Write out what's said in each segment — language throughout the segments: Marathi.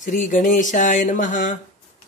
श्री गणेशाय नमः,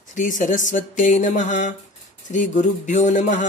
श्री सरस्वत्यै नमः, श्री गुरुभ्यो नमः,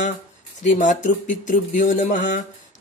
श्री मातृपितृभ्यो नमः,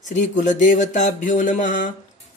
श्री कुलदेवताभ्यो नमः.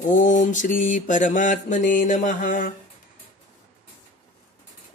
ओम श्री परमात्मने नमः.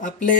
आपले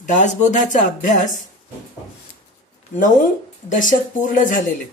दासबोधाचा अभ्यास 9 दशक पूर्ण झालेले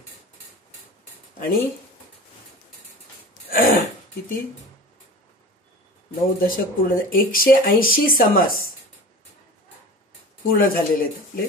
आणि किती 9 दशक पूर्ण 180 समास पूर्ण झालेले आहेत आपले.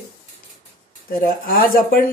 तर आज आपण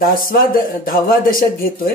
10वा दशक घेतोय.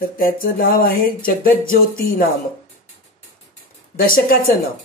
तर त्याचं नाव आहे जगज्योती नाम. दशकाचं नाव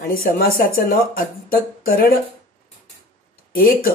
आणि समासाचं नाव अंतःकरण एक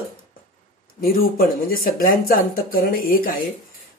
निरूपण, म्हणजे सगळ्यांचं अंतःकरण एक आहे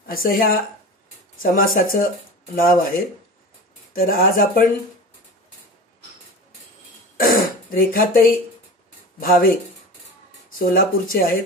असं ह्या समासाचं नाव आहे. तर आज आपण रेखाताई भावे सोलापूरचे आहेत,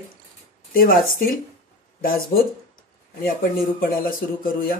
ते वाचतील दासबोध आणि आपण निरूपणाला सुरू करूया.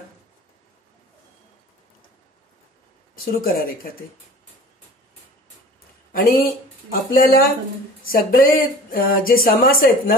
सुरू करा रेखाताई. आणि आपल्याला सगळे जे समास आहेत ना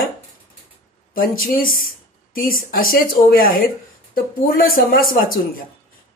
25-30 असेच ओवे आहेत, तर पूर्ण समास वाचून घ्या.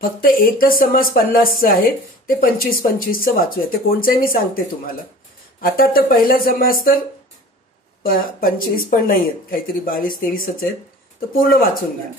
फक्त एकच समास 50चं आहे, ते 25-25चं वाचूया. ते कोणचंही मी सांगते तुम्हाला. आता तर पहिला समास तर 25 पण नाही आहेत, काहीतरी 22-23च आहेत. तर पूर्ण वाचून घ्या.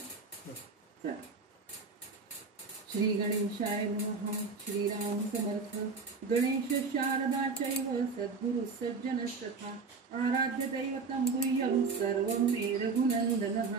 श्री गणेशाय नमः. श्रीराम समर्थ. गणेश शारदा चैव सद्गुरु सज्जनस्तथा आराध्य दैवतं गुह्यं सर्वं मे रघुनन्दनः.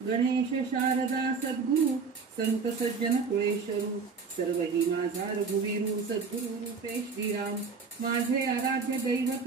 गणेश शारदा सद्गुरु संत सज्जन कुळेश्वरू सर्वही माझा रघुवीरू सद्गुरु रूपे श्रीराम. माझे आराध्य दैवत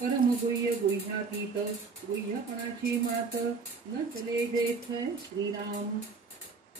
परम गुह्य गुह्यातीत गुह्यपणाची मात नचले जेठ श्रीराम.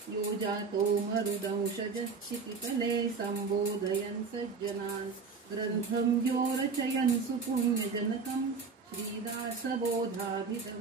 यो जातो मरुदंशज क्षितितले संबोधयन् सज्जनान् ग्रंथं यो रचयन् सुपुण्यजनकं श्रीदासबोधाभिधं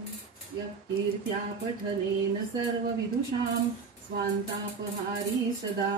यत्कीर्त्या पठनेन सर्वविदुषां स्वान्तापहारी सदा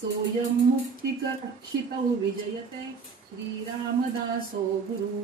सोऽयं मुक्तिकरक्षितौ विजयते श्रीरामदासो गुरु.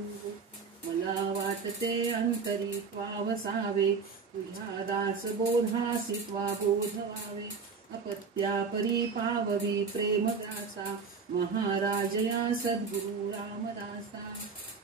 मला वाटते अंतरी त्वावसावे तुझ्या दासबोधासी त्वा बोधवावे. अपत्या परिपाववी प्रेम व्यासा महाराजया सद्गुरु रामदासा.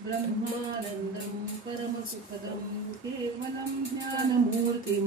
ब्रह्मानंदं परमसुखदं केवलं ज्ञानमूर्तिं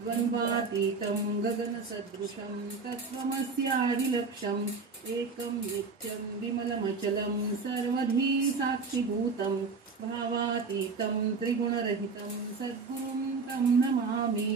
द्वन्द्वातीतं गगनसदृशं तत्त्वमस्यादिलक्ष्यम् एकं नित्यं विमलमचलं सर्वधी साक्षिभूतं भावातीतं त्रिगुणरहितं सद्गुरुं तं नमामि.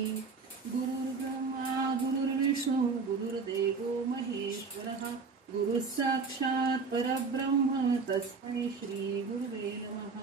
गुरुर्ब्रह्मा गुरुर्विष्णु गुरुर्देवो महेश्वरः गुरुः साक्षात् परब्रह्म तस्मै श्री गुरुवे नमः.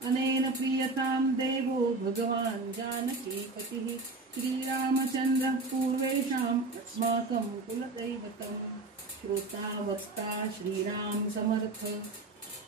अनेन प्रियतां देवो भगवान् जानकीपतिः श्रीरामचन्द्रः पूर्वेषाम् अस्माकं कुलदैवतं. श्रोता वक्ता श्रीराम समर्थ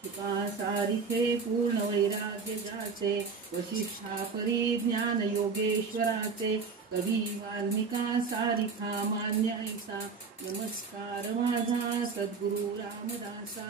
कृपा सारिखे पूर्ण वैराग्य जाचे वशिष्ठा परिज्ञान योगेश्वराचे कवी वाल्मिका सारिखा मान्य ऐसा. नमस्कार माझा सद्गुरु रामदासा.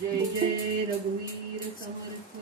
जय जय रघुवीर समर्थ.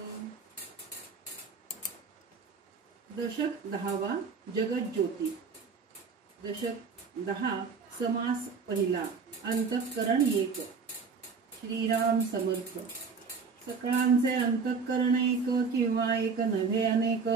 दशक 10वा जगज्योती. दशक 10 समास पहिला अंतःकरण एक. श्रीराम समर्थ. सकळांचे अंतःकरण एक किंवा एक नव्हे अनेक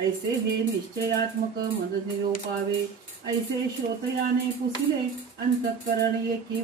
ऐसे हे निश्चयात्मक मन निरोपावे. ऐसे श्रोतयाने पुसिले अंतःकरण एकी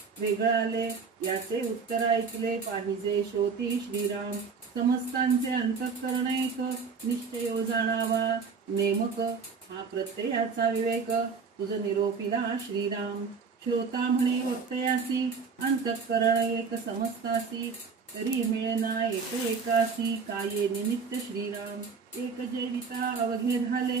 वेगळाले याचे उत्तर ऐकले पाहिजे श्रोती श्रीराम. समस्तांचे अंतःकरण एक निश्चयो जाणावा नेमक हा प्रत्ययाचा विवेक तुझ निरोपिला श्रीराम. श्रोता म्हणे वक्तयासी अंतःकरण एक समस्तासी तरी मिळेना एक एकासी काये निमित्त श्रीराम. एक जेविता अवघे झाले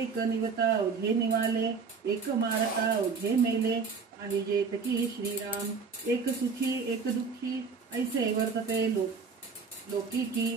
एक निवता अवघे निवाले एक मारता अवघे मेले पाहिजेत की श्रीराम. एक सुखी एक दुःखी ऐसे वर्तते लोकिकी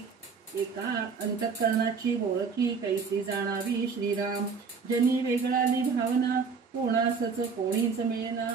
एका अंतःकरणाची ओळखी कैसी जाणावी श्रीराम. जनी वेगळाली भावना कोणासच कोणीच मिळेना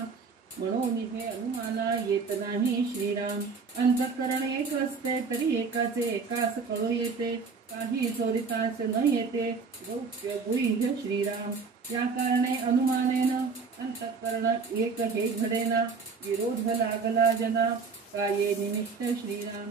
म्हणून हे अनुमाना येत नाही श्रीराम. अंतःकरण एक असते तरी एकाचे एकास कळू येते, काही चोरिताच न येते गौप्य गुह्य श्रीराम. या कारणे अनुमानेन अंतःकरण एक हे घडेना, विरोध लागला जना काये निमित्त श्रीराम.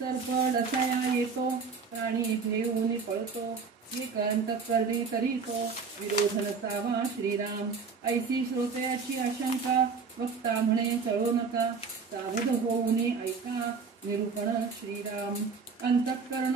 सर्प डसाया येतो प्राणी भेऊन पळतो, एक अंतःकरणी तरी तो विरोध नसावा श्रीराम. ऐसी श्रोत्याची आशंका वक्ता म्हणे चळू नका, सावध होऊन ऐका निरूपण श्रीराम. अंतःकरण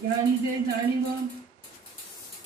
ह्यानी जे जाणीव,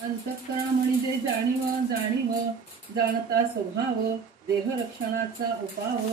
अंतःकरण म्हणजे जाणीव, जाणीव जाणता स्वभाव, देहरक्षणाचा उपाव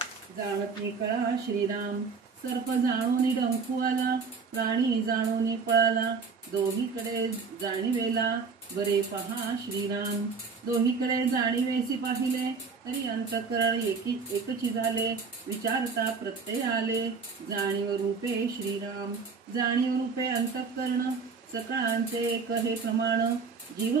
जाणती कळा श्रीराम. सर्प जाणून डंखू आला, प्राणी जाणून पळाला, दोहीकडे जाणीवेला बरे पहा श्रीराम. दोहीकडे जाणीवेसी पाहिले तरी अंतःकरण एकची झाले, विचारता प्रत्यय आले जाणीव रूपे श्रीराम. जाणीव रूपे अंतःकरण सकळांचे एक हे प्रमाण, जीव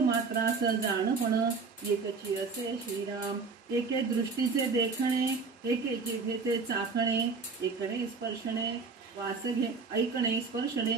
मात्रास जाणपण एकची असे श्रीराम. एके दृष्टीचे देखणे, एके जिभेचे चाखणे, ऐकणे स्पर्शणे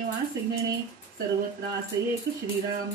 वास घेणे सर्व त्रास एक श्रीराम.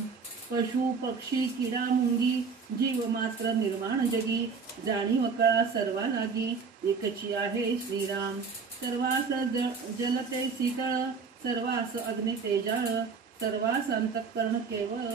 पशु पक्षी किडा मुंगी जीव मात्र निर्माण जगी, जाणीव कळा सर्वा लागी एकची आहे श्रीराम. सर्वास जलते शीतळ, सर्वास अग्नी तेजाळ, सर्वास अंतःकरण केवळ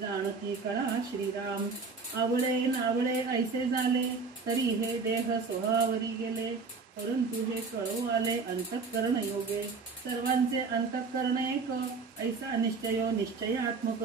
जाणती कळा श्रीराम. आवळे नावळे ऐसे झाले तरी हे देह स्वभावरी गेले, परंतु हे कळू आले अंतःकरण योगे. सर्वांचे अंतःकरण एक ऐसा निश्चयो निश्चयात्मक,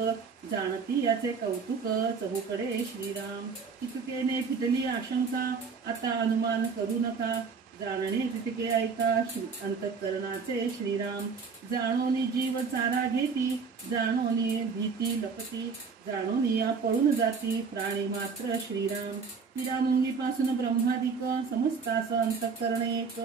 जाणती याचे कौतुक चहूकडे श्रीराम. तितकेने फिटली आशंका आता अनुमान करू नका, जाणणे तितके ऐका अंतःकरणाचे श्रीराम. जाणोनी जीव चारा घेती, जाणोनी भीती लपती, जाणोनी या पळून जाती प्राणी मात्र श्रीराम. पिरामुंगीपासून ब्रह्मादिक समजतास अंतःकरण एक,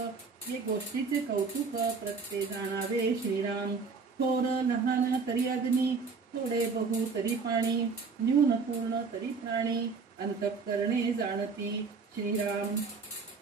ये गोष्टीचे कौतुक प्रत्यय जाणावे श्रीराम. थोर लहान तरी अग्नी, थोडे बहु तरी पाणी, न्यून पूर्ण तरी प्राणी अंतःकरणे जाणती श्रीराम.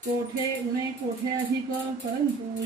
कोठे उणे कोठे अधिक, परंतु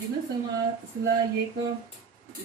जिनसमासला एक,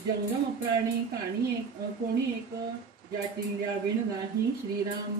जंगम प्राणी कोणी एक, जाटिल्या विण नाही श्रीराम.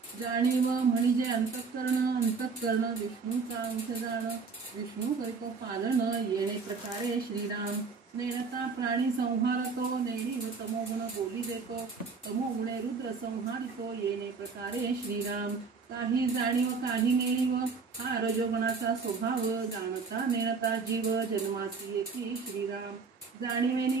जाणीव म्हणजे अंतःकरण, अंतःकरण विष्णूचा अंश जाण, विष्णू करितो पालन येणे प्रकारे श्रीराम. नेणता प्राणी संहारतो, नेणीव तमोगुण बोली देतो, तमोगुणे रुद्र संहारितो येणे प्रकारे श्रीराम. काही जाणीव काही नेणीव हा रजोगुणाचा स्वभाव, जाणता नेणता जीव जन्मासी येती श्रीराम. जाणीवेने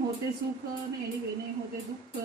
होते सुख, नेणीवेने होते दुःख,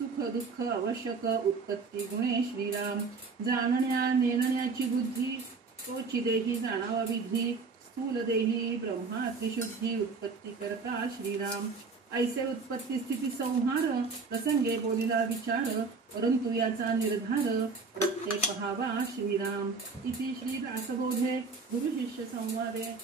सुख दुःख आवश्यक उत्पत्ती गुणे श्रीराम. जाणण्या नेणण्याची बुद्धी तोची देही जाणावा विधी, स्थूल देही ब्रह्मा त्रिशुद्धी उत्पत्ती करता श्रीराम. ऐसे उत्पत्ती स्थिती संहार प्रसंगे बोलिला विचार, परंतु याचा निर्धार प्रत्यय पहावा श्रीराम. इति श्री दासबोधे गुरु शिष्य संवादे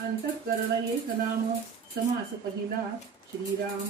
अंतःकरण एक नाम समास पहिला श्रीराम.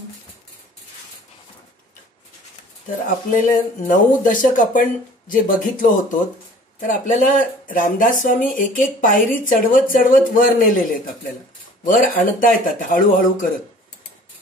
तर आपल्याला 9 दशक आपण जे बघितलो होतो, तर आपल्याला रामदास स्वामी एक एक पायरी चढवत चढवत वर नेलेले आहेत, आपल्याला वर आणता येतात हळूहळू करत.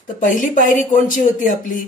तर पहिली पायरी कोणची होती आपली,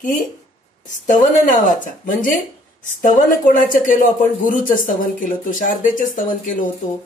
की स्तवन नावाचा, म्हणजे स्तवन कोणाचं केलं आपण, गुरुचं स्तवन केलं होतं, शारदेचे स्तवन केलं होतं,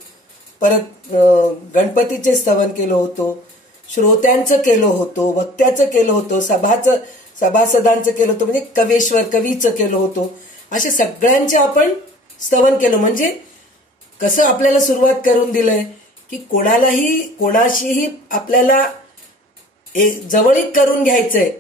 परत गणपतीचे स्तवन केलं होतं, श्रोत्यांचं केलं होतं, वक्त्याचं केलं होतं, सभासदांचं केलं होतं, म्हणजे कवेश्वर कवीचं केलं होतं. असे सगळ्यांचे आपण स्तवन केलं. म्हणजे कसं आपल्याला सुरुवात करून दिलंय की कोणाशीही आपल्याला जवळीक करून घ्यायचंय,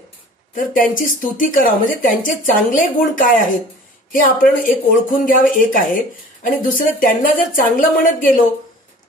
तर त्यांची स्तुती करावं, म्हणजे त्यांचे चांगले गुण काय आहेत हे आपण एक ओळखून घ्यावे एक आहे. आणि दुसरं, त्यांना जर चांगलं म्हणत गेलो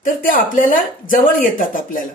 तर ते आपल्याला जवळ येतात आपल्याला.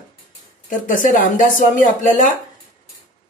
तर तसं रामदास स्वामी आपल्याला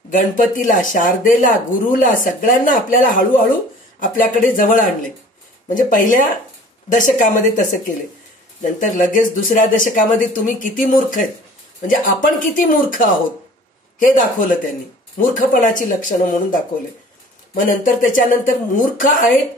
गणपतीला, शारदेला, गुरुला, सगळ्यांना आपल्याला हळूहळू आपल्याकडे जवळ आणले. म्हणजे पहिल्या दशकामध्ये तसं केले. नंतर लगेच दुसऱ्या दशकामध्ये तुम्ही किती मूर्ख आहेत, म्हणजे आपण किती मूर्ख आहोत हे दाखवलं त्यांनी, मूर्खपणाची लक्षणं म्हणून दाखवले. मग नंतर त्याच्यानंतर मूर्ख आहेत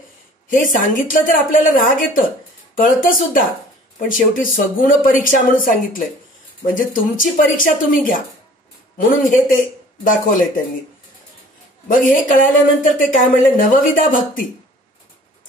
हे सांगितलं तर आपल्याला राग येतं, कळतं सुद्धा, पण शेवटी सगुण परीक्षा म्हणून सांगितलंय, म्हणजे तुमची परीक्षा तुम्ही घ्या म्हणून हे ते दाखवलंय त्यांनी. मग हे कळाल्यानंतर ते काय म्हणले, नवविधा भक्ती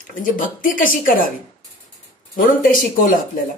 म्हणजे भक्ती कशी करावी म्हणून ते शिकवलं आपल्याला.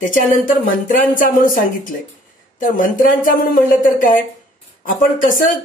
त्याच्यानंतर मंत्रांचा म्हणून सांगितलंय. तर मंत्रांचा म्हणून म्हणलं तर काय, आपण कसं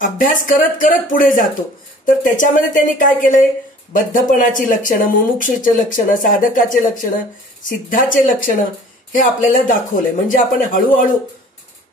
अभ्यास करत करत पुढे जातो. तर त्याच्यामध्ये त्यांनी काय केलंय, बद्धपणाची लक्षणं, मुमुक्षूचे लक्षणं, साधकाचे लक्षणं, सिद्धाचे लक्षणं हे आपल्याला दाखवलंय. म्हणजे आपण हळूहळू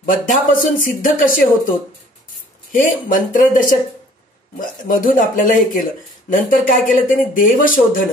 बद्धापासून सिद्ध कसे होतो हे मंत्रदशक मधून आपल्याला हे केलं. नंतर काय केलं त्यांनी, देव शोधन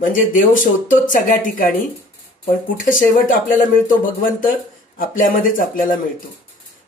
म्हणजे देव शोधतोच सगळ्या ठिकाणी, पण कुठं शेवट आपल्याला मिळतो, भगवंत आपल्यामध्येच आपल्याला मिळतो.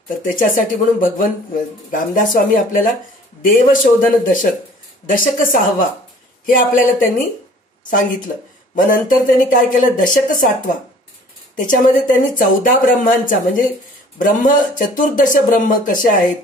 तर त्याच्यासाठी म्हणून भगवंत रामदास स्वामी आपल्याला देवशोधन दशक 6 हे आपल्याला त्यांनी सांगितलं. मग नंतर त्यांनी काय केलं, दशक 7 त्याच्यामध्ये त्यांनी 14 ब्रह्मांचा म्हणजे चतुर्दश ब्रह्म कसे आहेत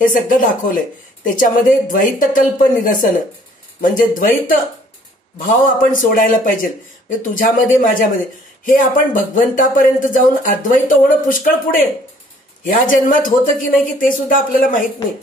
हे सगळं दाखवलंय. त्याच्यामध्ये द्वैतकल्प निरसन म्हणजे द्वैत भाव आपण सोडायला पाहिजे, म्हणजे तुझ्यामध्ये माझ्यामध्ये, हे आपण भगवंतापर्यंत जाऊन अद्वैत होणं पुष्कळ पुढे ह्या जन्मात होतं की नाही की ते सुद्धा आपल्याला माहित नाही.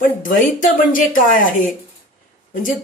पण द्वैत म्हणजे काय आहे, म्हणजे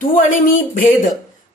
तू आणि मी भेद,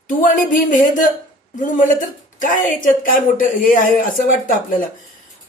तू आणि मी भेद म्हणून म्हणलं तर काय याच्यात काय मोठं हे आहे असं वाटतं आपल्याला.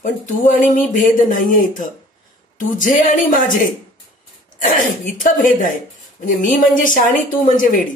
पण तू आणि मी भेद नाहीये इथं, तुझे आणि माझे इथं भेद आहे. म्हणजे मी म्हणजे शाणी, तू म्हणजे वेडी,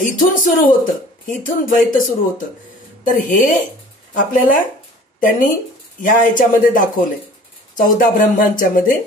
इथून सुरू होतं, इथून द्वैत सुरू होतं. तर हे आपल्याला त्यांनी ह्या ह्याच्यामध्ये दाखवले, 14 ब्रह्मांच्या मध्ये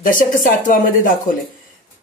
दशक 7 मध्ये दाखवले.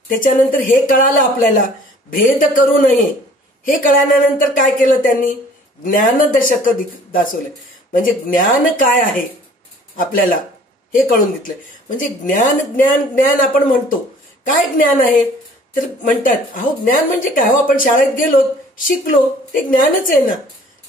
त्याच्यानंतर हे कळालं आपल्याला भेद करू नये. हे कळाल्यानंतर काय केलं त्यांनी, ज्ञान दशक दाखवले. म्हणजे ज्ञान काय आहे आपल्याला हे कळून घेतलं. म्हणजे ज्ञान ज्ञान ज्ञान आपण म्हणतो, काय ज्ञान आहे तर म्हणतात, अहो ज्ञान म्हणजे काय, हो आपण शाळेत गेलो शिकलो ते ज्ञानच आहे ना.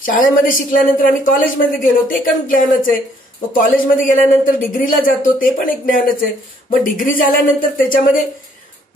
शाळेमध्ये शिकल्यानंतर आम्ही कॉलेजमध्ये गेलो ते पण ज्ञानच आहे. मग कॉलेजमध्ये गेल्यानंतर डिग्रीला जातो ते पण एक ज्ञानच आहे. मग डिग्री झाल्यानंतर त्याच्यामध्ये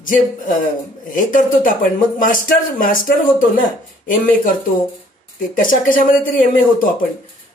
जे हे करतो आपण, मग मास्टर होतो ना, MA करतो, ते कशामध्ये तरी MA होतो आपण,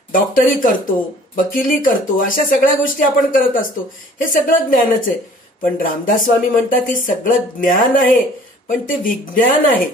डॉक्टरी करतो, वकिली करतो, अशा सगळ्या गोष्टी आपण करत असतो. हे सगळं ज्ञानच आहे. पण रामदास स्वामी म्हणतात हे सगळं ज्ञान आहे, पण ते विज्ञान आहे,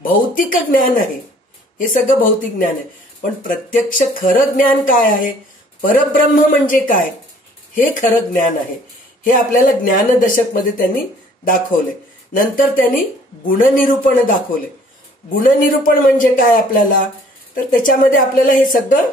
भौतिक ज्ञान आहे. हे सगळं भौतिक ज्ञान आहे. पण प्रत्यक्ष खरं ज्ञान काय आहे, परब्रह्म म्हणजे काय, हे खरं ज्ञान आहे. हे आपल्याला ज्ञानदशक मध्ये त्यांनी दाखवले. नंतर त्यांनी गुणनिरूपण दाखवले. गुणनिरूपण म्हणजे काय आपल्याला, तर त्याच्यामध्ये आपल्याला हे सगळं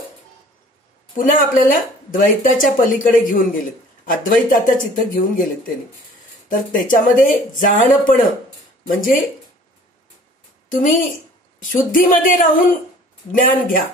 पुन्हा आपल्याला द्वैताच्या पलीकडे घेऊन गेलेत, अद्वैताच्याच इथं घेऊन गेलेत त्यांनी. तर त्याच्यामध्ये जाणपण म्हणजे तुम्ही शुद्धीमध्ये राहून ज्ञान घ्या.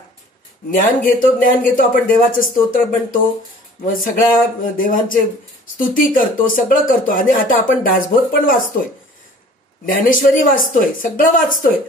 ज्ञान घेतो आपण, देवाचं स्तोत्र म्हणतो, सगळ्या देवांचे स्तुती करतो, सगळं करतो. आणि आता आपण दासबोध पण वाचतोय, ज्ञानेश्वरी वाचतोय, सगळं वाचतोय.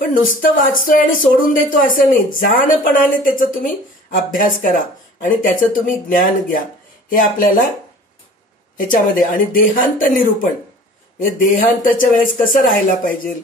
पण नुसतं वाचतोय आणि सोडून देतो असं नाही, जाणपणाने त्याचा तुम्ही अभ्यास करा आणि त्याचं तुम्ही ज्ञान घ्या. हे आपल्याला ह्याच्यामध्ये. आणि देहांत निरूपण म्हणजे देहांताच्या वेळेस कसं राहायला पाहिजे,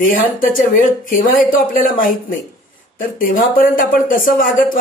देहांताच्या वेळ केव्हा येतो आपल्याला माहित नाही, तर तेव्हापर्यंत आपण कसं वागत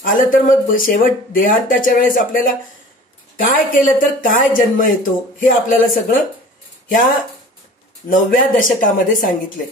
आलं तर मग शेवट देहांताच्या वेळेस आपल्याला काय केलं तर काय जन्म येतो हे आपल्याला सगळं ह्या 9व्या दशकामध्ये सांगितले.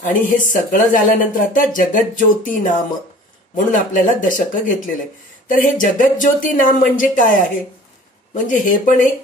आणि हे सगळं झाल्यानंतर आता जगज्योती नाम म्हणून आपल्याला दशक घेतलेले. तर हे जगज्योती नाम म्हणजे काय आहे, म्हणजे हे पण एक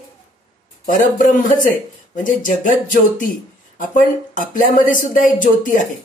परब्रह्मच आहे. म्हणजे जगज्योती, आपण आपल्यामध्ये सुद्धा एक ज्योती आहे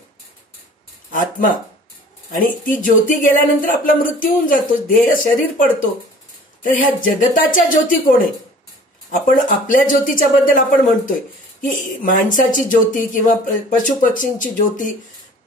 आत्मा, आणि ती ज्योती गेल्यानंतर आपला मृत्यू होऊन जातो, देह शरीर पडतो. तर ह्या जगताच्या ज्योती कोण आहे, आपण आपल्या ज्योतीच्या बद्दल आपण म्हणतोय की माणसाची ज्योती किंवा पशु पक्षींची ज्योती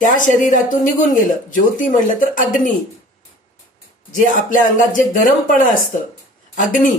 त्या शरीरातून निघून गेलं. ज्योती म्हणलं तर अग्नी, जे आपल्या अंगात जे गरमपणा असतं अग्नी,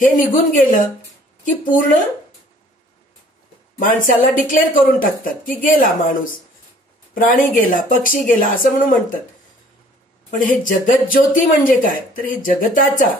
हे निघून गेलं की पूर्ण माणसाला डिक्लेअर करून टाकतात की गेला माणूस, प्राणी गेला, पक्षी गेला असं म्हणून म्हणतात. पण हे जगत ज्योती म्हणजे काय, तर हे जगताचा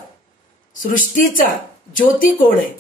सृष्टीचा ज्योती कोण आहे.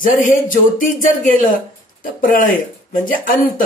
जर हे ज्योती जर गेलं तर प्रळय म्हणजे अंत,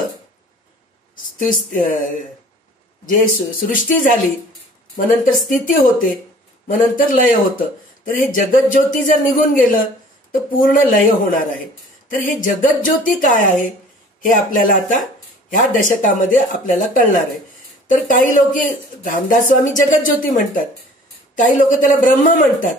जे सृष्टी झाली, मग नंतर स्थिती होते, मग नंतर लय होतं. तर हे जगज्योती जर निघून गेलं तर पूर्ण लय होणार आहे. तर हे जगज्योती काय आहे हे आपल्याला आता ह्या दशकामध्ये आपल्याला कळणार आहे. तर काही लोक रामदास स्वामी जगज्योती म्हणतात, काही लोक त्याला ब्रह्म म्हणतात,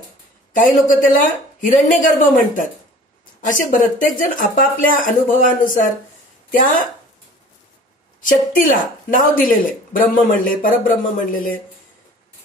काही लोक त्याला हिरण्यगर्भ म्हणतात. असे प्रत्येक जण आपापल्या अनुभवानुसार त्या शक्तीला नाव दिलेले. ब्रह्म म्हणले, परब्रह्म म्हणलेले,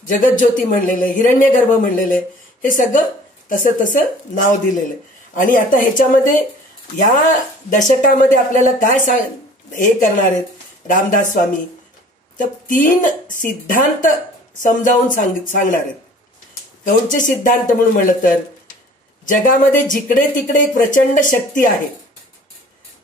जगज्योती म्हणलेले, हिरण्यगर्भ म्हणलेले, हे सगळं तसं तसं नाव दिलेलं. आणि आता ह्याच्यामध्ये ह्या दशकामध्ये आपल्याला काय हे करणार आहेत रामदास स्वामी, तर 3 सिद्धांत समजावून सांगणार आहेत. कोणते सिद्धांत म्हणून म्हणलं तर जगामध्ये जिकडे तिकडे एक प्रचंड शक्ती आहे,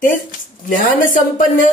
ते ज्ञानसंपन्न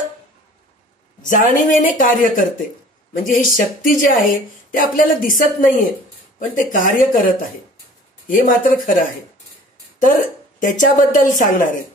जाणीवेने कार्य करते. म्हणजे ही शक्ती जी आहे ते आपल्याला दिसत नाहीये, पण ते कार्य करत आहे, हे मात्र खरं आहे. तर त्याच्याबद्दल सांगणार आहेत.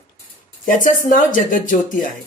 त्याचंच नाव जगज्योती आहे.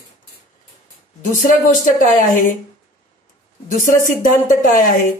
दुसरं गोष्ट काय आहे, दुसरं सिद्धांत काय आहे,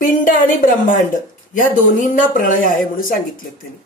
पिंड आणि ब्रह्मांड या दोन्हींना प्रळय आहे म्हणून सांगितलं त्यांनी.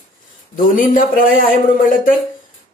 दोन्हींना प्रळय आहे म्हणून म्हणलं तर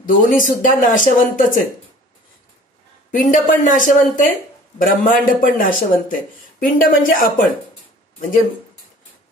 दोन्ही सुद्धा नाशवंतच आहेत. पिंड पण नाशवंत आहे, ब्रह्मांड पण नाशवंत आहे. पिंड म्हणजे आपण, म्हणजे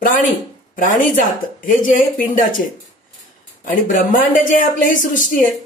प्राणी जात हे जे आहे पिंडाचे, आणि ब्रह्मांड जे आहे आपलं ही सृष्टी आहे.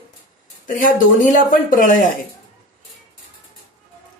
तर ह्या दोन्हीला पण प्रळय आहे.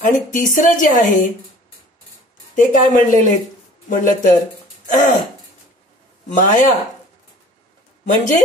आणि तिसरं जे आहे ते काय म्हणलं तर माया म्हणजे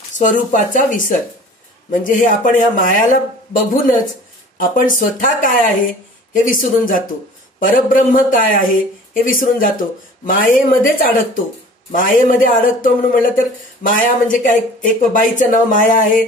स्वरूपाचा विसर. म्हणजे हे आपण ह्या मायाला बघूनच आपण स्वतः काय आहे हे विसरून जातो, परब्रह्म काय आहे हे विसरून जातो, मायेमध्येच अडकतो. मायेमध्ये अडकतो म्हणून म्हणलं तर माया म्हणजे काय, एक बाईचं नाव माया आहे,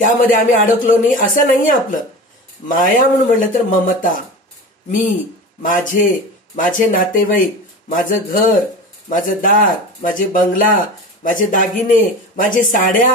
त्यामध्ये आम्ही अडकलो नाही असं नाहीये आपलं. माया म्हणून म्हणलं तर ममता, मी, माझे नातेवाईक, माझं घर, माझं दार, माझे बंगला, माझे दागिने, माझे साड्या,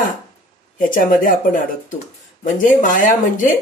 ह्याच्यामध्ये आपण अडकतो. म्हणजे माया म्हणजे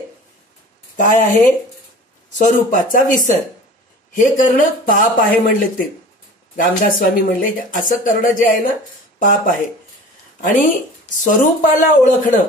काय आहे, स्वरूपाचा विसर. हे करणं पाप आहे म्हणले ते रामदास स्वामी म्हणले. असं करणं जे आहे ना पाप आहे. आणि स्वरूपाला ओळखणं,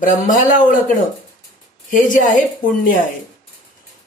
ब्रह्माला ओळखणं हे जे आहे पुण्य आहे.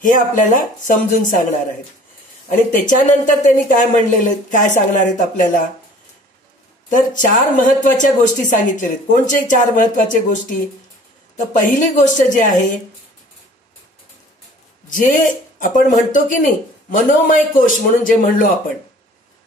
हे आपल्याला समजून सांगणार आहेत. आणि त्याच्यानंतर त्यांनी काय म्हणलेले, काय सांगणार आहेत आपल्याला, तर 4 महत्वाच्या गोष्टी सांगितलेल्या आहेत. कोणते 4 महत्वाच्या गोष्टी, तर पहिली गोष्ट जी आहे, जे आपण म्हणतो की नाही मनोमय कोश म्हणून जे म्हणलो आपण,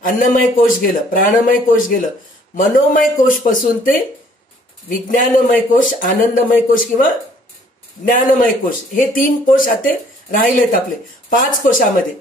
अन्नमय कोश गेलं, प्राणमय कोश गेलं, मनोमय कोश पासून ते विज्ञानमय कोश, आनंदमय कोश किंवा ज्ञानमय कोश, हे 3 कोश आता राहिलेत आपले 5 कोशामध्ये.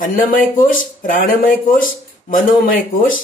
अन्नमय कोश, प्राणमय कोश, मनोमय कोश,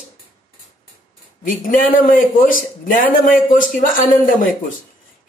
विज्ञानमय कोश, ज्ञानमय कोश किंवा आनंदमय कोश,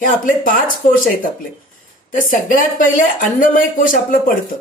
हे आपले 5 कोश आहेत आपले. तर सगळ्यात पहिले अन्नमय कोश आपलं पडतं,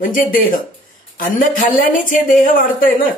म्हणजे देह. अन्न खाल्ल्यानेच हे देह वाढतंय ना.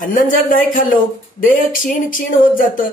अन्न जर नाही खाल्लो देह क्षीण होत जातं,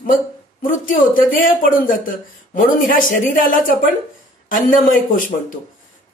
मग मृत्यू होतं, देह पडून जातं. म्हणून ह्या शरीरालाच आपण अन्नमय कोश म्हणतो.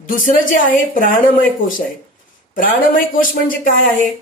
दुसरं जे आहे प्राणमय कोश आहे. प्राणमय कोश म्हणजे काय आहे,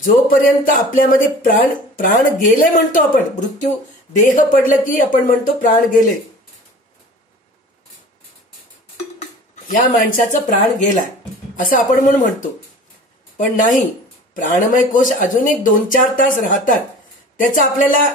जोपर्यंत आपल्यामध्ये प्राण गेले म्हणतो आपण, मृत्यू देह पडलं की आपण म्हणतो प्राण गेले, या माणसाचा प्राण गेलाय असं आपण म्हणून म्हणतो. पण नाही, प्राणमय कोश अजून एक 2-4 तास राहतात. त्याचा आपल्याला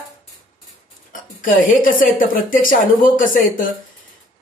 हे कसं येतं, प्रत्यक्ष अनुभव कसं येतं,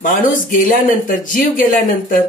माणूस गेल्यानंतर, जीव गेल्यानंतर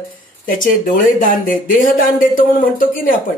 त्याचे डोळे दान देहदान देतो म्हणून म्हणतो की नाही आपण.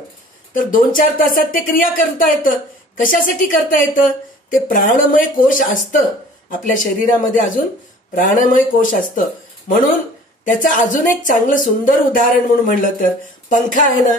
तर 2-4 तासात ते क्रिया करता येतं. कशासाठी करता येतं, ते प्राणमय कोश असतं आपल्या शरीरामध्ये, अजून प्राणमय कोश असतं. म्हणून त्याचं अजून एक चांगलं सुंदर उदाहरण म्हणून म्हणलं तर पंखा आहे ना,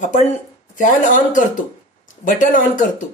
आपण फॅन ऑन करतो, बटन ऑन करतो,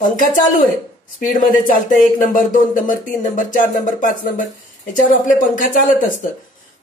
पंखा चालू आहे, स्पीडमध्ये चालतंय, 1 number, 2 number, 3 number, 4 number, 5 number, याच्यावर आपले पंखा चालत असतं.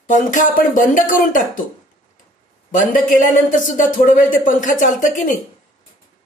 पंखा आपण बंद करून टाकतो, बंद केल्यानंतर सुद्धा थोडा वेळ ते पंखा चालतं की नाही,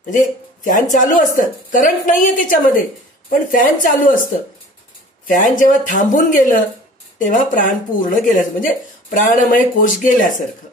म्हणजे फॅन चालू असतं, करंट नाहीये त्याच्यामध्ये, पण फॅन चालू असतं. फॅन जेव्हा थांबून गेलं तेव्हा प्राण पूर्ण गेल्याचं, म्हणजे प्राणमय कोश गेल्यासारखं.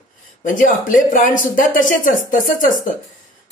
म्हणजे आपले प्राण सुद्धा तसंच असतं.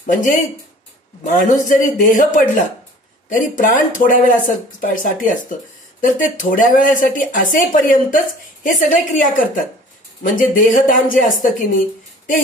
म्हणजे माणूस जरी देह पडला तरी प्राण थोड्या वेळासाठी असतं. तर ते थोड्या वेळासाठी असेपर्यंतच हे सगळे क्रिया करतात. म्हणजे देहदान जे असतं की नाही ते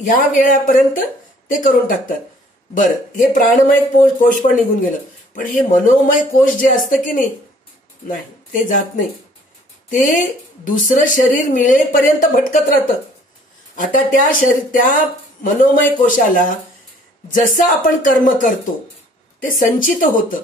ह्या वेळापर्यंत ते करून टाकतात. बरं, हे प्राणमय कोश पण निघून गेलं, पण हे मनोमय कोश जे असतं की नाही ते जात नाही. ते दुसरं शरीर मिळेपर्यंत भटकत राहतं. आता त्या मनोमय कोशाला जसं आपण कर्म करतो ते संचित होतं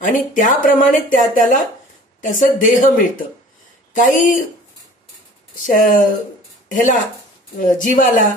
आणि त्याप्रमाणे त्याला तसं देह मिळतं. काही जीवाला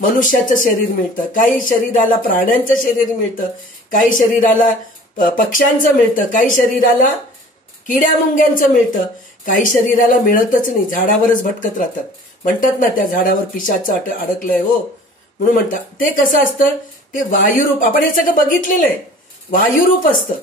मनुष्याचं शरीर मिळतं, काही शरीराला प्राण्यांचं शरीर मिळतं, काही शरीराला पक्ष्यांचं मिळतं, काही शरीराला किड्या मुंग्यांचं मिळतं, काही शरीराला मिळतच नाही, झाडावरच भटकत राहतात. म्हणतात ना त्या झाडावर पिशाचं अडकलंय हो म्हणून म्हणतात. ते कसं असतं, ते वायुरूप, आपण हे सगळं बघितलेलं आहे, वायुरूप असतं.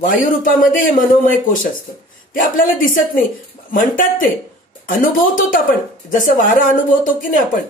वायुरूपामध्ये हे मनोमय कोश असतं. ते आपल्याला दिसत नाही. म्हणतात ते अनुभवतो आपण, जसं वारा अनुभवतो की नाही आपण,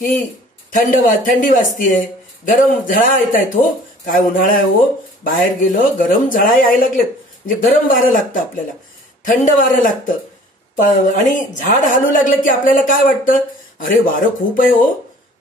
की थंडी वाजतीये, गरम झळा येत आहेत, हो काय उन्हाळा आहे हो, बाहेर गेलो गरम झळा यायला लागलेत, म्हणजे गरम वारं लागतं आपल्याला, थंड वारं लागतं. आणि झाड हलू लागलं की आपल्याला काय वाटतं, अरे वारं खूप आहे हो,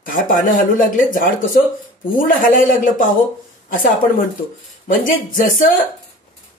काय पानं हलू लागले, झाड कसं पूर्ण हलायला लागलं पाहो, असं आपण म्हणतो. म्हणजे जसं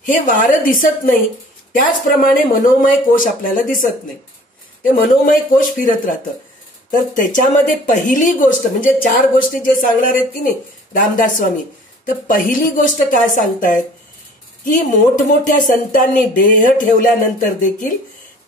हे वारं दिसत नाही त्याचप्रमाणे मनोमय कोश आपल्याला दिसत नाही. ते मनोमय कोश फिरत राहतं. तर त्याच्यामध्ये पहिली गोष्ट म्हणजे 4 गोष्टी जे सांगणार आहेत की नाही रामदास स्वामी, तर पहिली गोष्ट काय सांगतायत की मोठमोठ्या संतांनी देह ठेवल्यानंतर देखील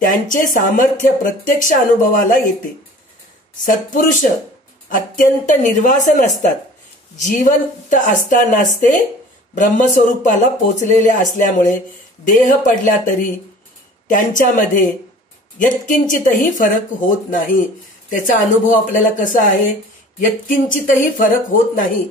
त्यांचे सामर्थ्य प्रत्यक्ष अनुभवाला येते. सत्पुरुष अत्यंत निर्वासन असतात. जिवंत असतानाच ते ब्रह्मस्वरूपाला पोचलेले असल्यामुळे देह पडला तरी त्यांच्यामध्ये यत्किंचितही फरक होत नाही. त्याचा अनुभव आपल्याला कसा आहे, यत्किंचितही फरक होत नाही.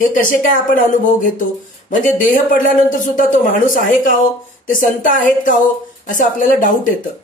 हे कसे काय आपण अनुभव घेतो, म्हणजे देह पडल्यानंतर सुद्धा तो माणूस आहे का हो, ते संत आहेत का हो, असं आपल्याला डाऊट येतं.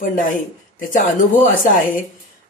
पण नाही, त्याचा अनुभव असा आहे.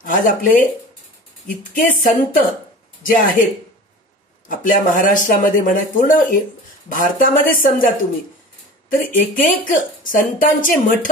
आज आपले इतके संत जे आहेत आपल्या महाराष्ट्रामध्ये म्हणा, पूर्ण भारतामध्ये समजा तुम्ही, तर एक संतांचे मठ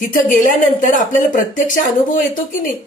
तिथं गेल्यानंतर आपल्याला प्रत्यक्ष अनुभव येतो की नाही.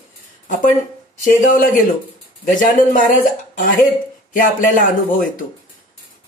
आपण शेगावला गेलो, गजानन महाराज आहेत हे आपल्याला अनुभव येतो.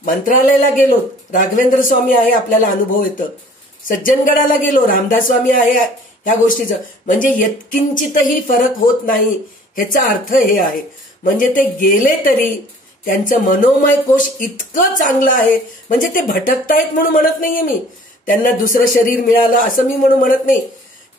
मंत्रालयाला गेलो, राघवेंद्र स्वामी आहे आपल्याला अनुभव येतं. सज्जनगडाला गेलो, रामदास स्वामी आहे ह्या गोष्टीचं. म्हणजे यत्किंचितही फरक होत नाही, ह्याचा अर्थ हे आहे. म्हणजे ते गेले तरी त्यांचं मनोमय कोश इतकं चांगलं आहे, म्हणजे ते भटकतायत म्हणून म्हणत नाहीये मी, त्यांना दुसरं शरीर मिळालं असं मी म्हणून म्हणत नाही.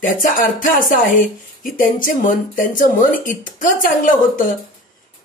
त्याचा अर्थ असा आहे की त्यांचं मन इतकं चांगलं होतं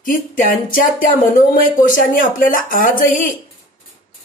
की त्यांच्या त्या मनोमय कोशाने आपल्याला आजही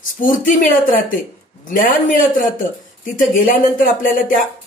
स्फूर्ती मिळत राहते, ज्ञान मिळत राहतं. तिथं गेल्यानंतर आपल्याला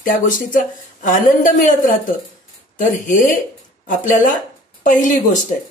त्या गोष्टीचा आनंद मिळत राहतं. तर हे आपल्याला पहिली गोष्ट आहे.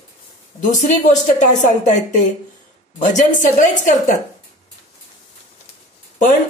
दुसरी गोष्ट काय सांगतायत ते, भजन सगळेच करतात, पण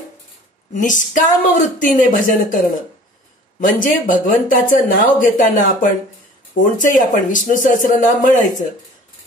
निष्काम वृत्तीने भजन करणं. म्हणजे भगवंताचं नाव घेताना आपण कोणचंही, आपण विष्णू सहस्रनाम म्हणायचं,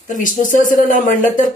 तर विष्णू सहस्रनाम म्हणलं तर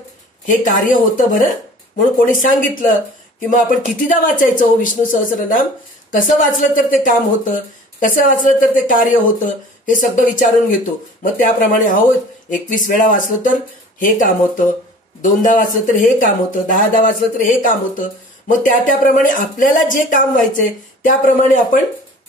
हे कार्य होतं बरं म्हणून कोणी सांगितलं की मग आपण कितीदा वाचायचं हो विष्णू सहस्रनाम, कसं वाचलं तर ते काम होतं, कसं वाचलं तर ते कार्य होतं, हे सगळं विचारून घेतो. मग त्याप्रमाणे अहो 21 वेळा वाचलं तर हे काम होतं, 2दा वाचलं तर हे काम होतं, 10दा वाचलं तर हे काम होतं. मग त्याप्रमाणे आपल्याला जे काम व्हायचंय त्याप्रमाणे आपण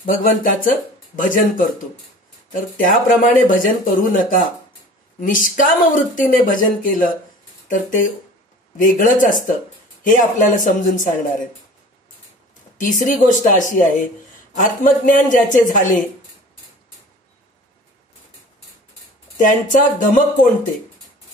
भगवंताचं भजन करतो. तर त्याप्रमाणे भजन करू नका. निष्काम वृत्तीने भजन केलं तर ते वेगळंच असतं, हे आपल्याला समजून सांगणार आहे. तिसरी गोष्ट अशी आहे, आत्मज्ञान ज्याचे झाले त्यांचा गमक कोणते,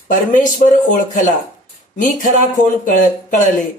परमेश्वर ओळखला, मी खरा कोण कळले,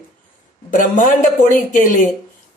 ब्रह्मांड कोणी केले,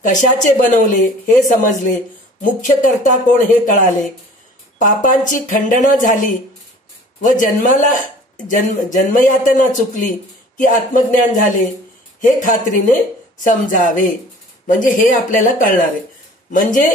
कशाचे बनवले हे समजले, मुख्य कर्ता कोण हे कळाले, पापांची खंडना झाली व जन्मयातना चुकली की आत्मज्ञान झाले हे खात्रीने समजावे. म्हणजे हे आपल्याला कळणार आहे. म्हणजे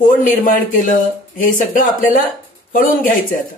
कोण निर्माण केलं हे सगळं आपल्याला कळून घ्यायचंय आता.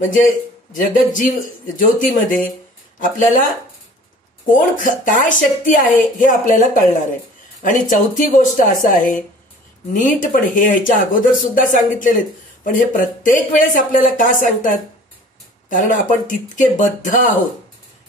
म्हणजे जगत जीव ज्योतीमध्ये आपल्याला कोण काय शक्ती आहे हे आपल्याला कळणार आहे. आणि चौथी गोष्ट असं आहे, नीटपणे हे ह्याच्या अगोदर सुद्धा सांगितलेले, पण हे प्रत्येक वेळेस आपल्याला का सांगतात, कारण आपण तितके बद्ध आहोत.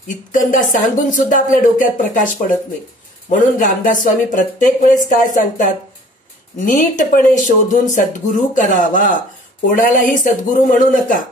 इतकंदा सांगून सुद्धा आपल्या डोक्यात प्रकाश पडत नाही. म्हणून रामदास स्वामी प्रत्येक वेळेस काय सांगतात, नीटपणे शोधून सद्गुरू करावा. कोणालाही सद्गुरू म्हणू नका.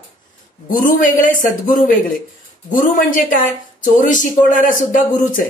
गुरु वेगळे, सद्गुरू वेगळे. गुरु म्हणजे काय, चोरी शिकवणारा सुद्धा गुरुच आहे,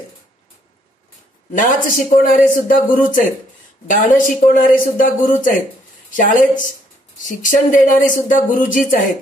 नाच शिकवणारे सुद्धा गुरुच आहेत, गाणं शिकवणारे सुद्धा गुरुच आहेत, शाळेत शिक्षण देणारे सुद्धा गुरुजीच आहेत.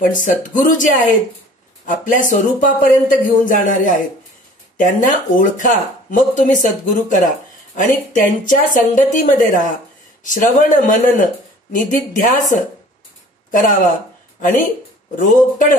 पण सद्गुरू जे आहेत, आपल्या स्वरूपापर्यंत घेऊन जाणारे आहेत, त्यांना ओळखा, मग तुम्ही सद्गुरू करा. आणि त्यांच्या संगतीमध्ये राहा. श्रवण मनन निधिध्यास करावा आणि रोकड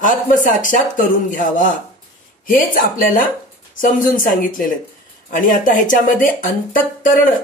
आत्मसाक्षात करून घ्यावा. हेच आपल्याला समजून सांगितलेले. आणि आता ह्याच्यामध्ये अंतःकरण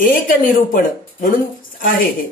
एक निरूपण म्हणून आहे हे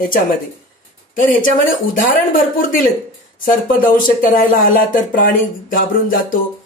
ह्याच्यामध्ये. तर ह्याच्यामध्ये उदाहरण भरपूर दिलेत. सर्प दंश करायला आला तर प्राणी घाबरून जातो.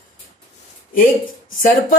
एक सर्प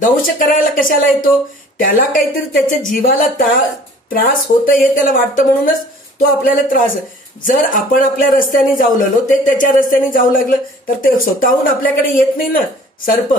दंश करायला कशाला येतो, त्याला काहीतरी त्याच्या जीवाला त्रास होतोय हे त्याला वाटतं, म्हणूनच तो आपल्याला त्रास. जर आपण आपल्या रस्त्याने जाऊ लागलो, ते त्याच्या रस्त्याने जाऊ लागलं, तर ते स्वतःहून आपल्याकडे येत नाही ना सर्प.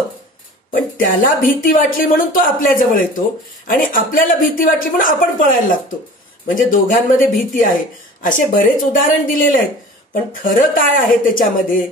पण त्याला भीती वाटली म्हणून तो आपल्या जवळ येतो, आणि आपल्याला भीती वाटली म्हणून आपण पळायला लागतो. म्हणजे दोघांमध्ये भीती आहे. असे बरेच उदाहरण दिलेले आहेत. पण खरं काय आहे त्याच्यामध्ये,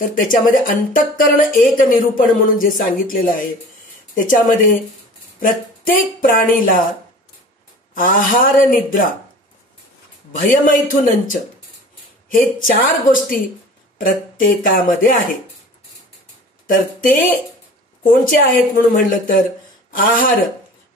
तर त्याच्यामध्ये अंतःकरण एक निरूपण म्हणून जे सांगितलेलं आहे, त्याच्यामध्ये प्रत्येक प्राणीला आहार निद्रा भयमैथुनंच हे 4 गोष्टी प्रत्येकामध्ये आहेत. तर ते कोणचे आहेत म्हणून म्हणलं तर, आहार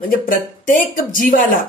म्हणजे प्रत्येक जीवाला,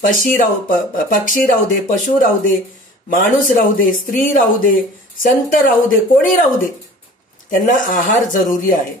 पक्षी राहू दे, पशु राहू दे, माणूस राहू दे, स्त्री राहू दे, संत राहू दे, कोणी राहू दे, त्यांना आहार जरुरी आहे.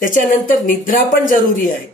त्याच्यानंतर निद्रा पण जरुरी आहे,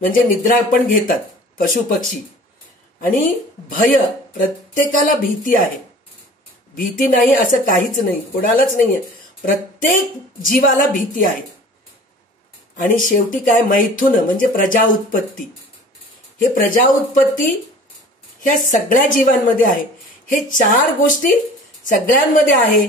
म्हणजे निद्रा पण घेतात पशु पक्षी. आणि भय, प्रत्येकाला भीती आहे. भीती नाही असं काहीच नाही, कोणालाच नाहीये, प्रत्येक जीवाला भीती आहे. आणि शेवटी काय, मैथुन म्हणजे प्रजा उत्पत्ती. हे प्रजा उत्पत्ती ह्या सगळ्या जीवांमध्ये आहे. हे 4 गोष्टी सगळ्यांमध्ये आहे.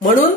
म्हणून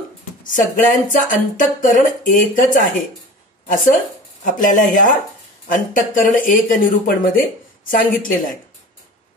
सगळ्यांचं अंतःकरण एकच आहे, असं आपल्याला ह्या अंतःकरण एक निरूपण मध्ये सांगितलेलं आहे.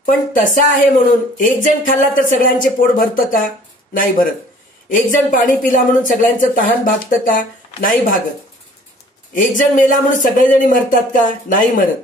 पण तसं आहे म्हणून एक जण खाल्ला तर सगळ्यांचे पोट भरतं का, नाही भरत. एक जण पाणी पिला म्हणून सगळ्यांचं तहान भागतं का, नाही भागत. एक जण मेला म्हणून सगळेजणी मरतात का, नाही मरत.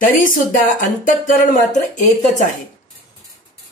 तरी सुद्धा अंतःकरण मात्र एकच आहे.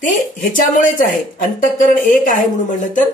ते ह्याच्यामुळेच आहे, अंतःकरण एक आहे म्हणून म्हणलं तर,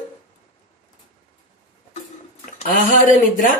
आहार निद्रा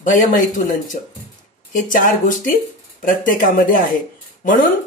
भयमैथुनंच हे 4 गोष्टी प्रत्येकामध्ये आहे. म्हणून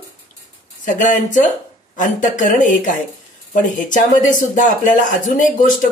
सगळ्यांचं अंतःकरण एक आहे. पण ह्याच्यामध्ये सुद्धा आपल्याला अजून एक गोष्ट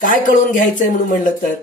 काय कळून घ्यायचंय म्हणून म्हणलं तर,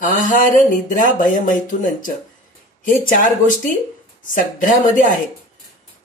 आहार निद्रा भयमैथुनंच हे 4 गोष्टी सगळ्यामध्ये आहे.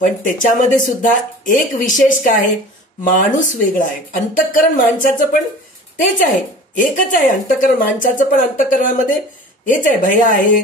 पण त्याच्यामध्ये सुद्धा एक विशेष काय आहे, माणूस वेगळा आहे. अंतःकरण माणसाचं पण तेच आहे, एकच आहे. अंतःकरण माणसाचं पण अंतःकरणामध्ये हेच आहे. भय आहे,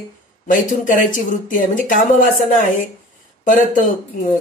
मैथून करायची वृत्ती आहे, म्हणजे कामवासना आहे. परत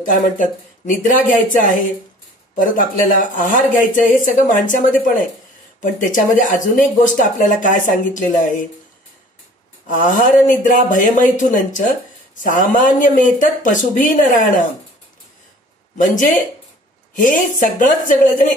काय म्हणतात, निद्रा घ्यायचं आहे, परत आपल्याला आहार घ्यायचा आहे, हे सगळं माणसामध्ये पण आहे. पण त्याच्यामध्ये अजून एक गोष्ट आपल्याला काय सांगितलेलं आहे, आहार निद्रा भयमैथुनंच सामान्यमेतत् पशुभी नराणाम. म्हणजे हे सगळेजणी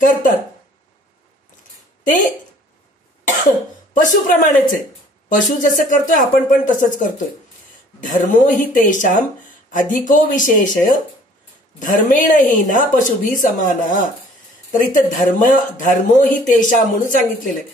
करतात ते पशुप्रमाणेच आहे. पशु जसं करतोय आपण पण तसंच करतोय. धर्मो हि तेषाम अधिको विशेष धर्मेण हि ना पशुभी समाना. तर इथं धर्मो हि तेषाम म्हणून सांगितलेलं आहे.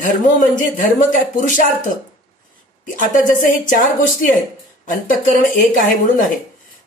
धर्मो म्हणजे धर्म काय, पुरुषार्थ. आता जसं हे 4 गोष्टी आहेत, अंतःकरण एक आहे म्हणून आहे,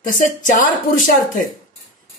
तसं 4 पुरुषार्थ आहेत.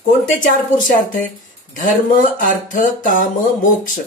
कोणते 4 पुरुषार्थ आहेत, धर्म अर्थ काम मोक्ष,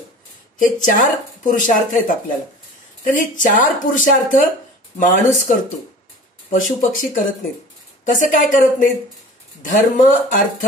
हे 4 पुरुषार्थ आहेत आपल्याला. तर हे 4 पुरुषार्थ माणूस करतो, पशु पक्षी करत नाहीत. कसं काय करत नाहीत, धर्म अर्थ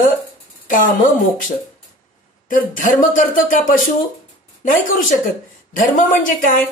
काम मोक्ष. तर धर्म करतो का पशु? नाही करू शकत. धर्म म्हणजे काय?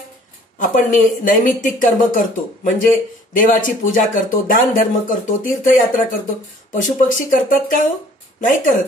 आपण नैमित्तिक कर्म करतो, म्हणजे देवाची पूजा करतो, दान धर्म करतो, तीर्थयात्रा करतो. पशु पक्षी करतात का हो? नाही करत.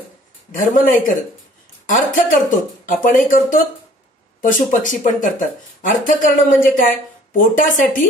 धर्म नाही करत. अर्थ करतो, आपणही करतो, पशु पक्षी पण करतात. अर्थ करणं म्हणजे काय? पोटासाठी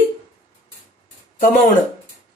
कमावणं,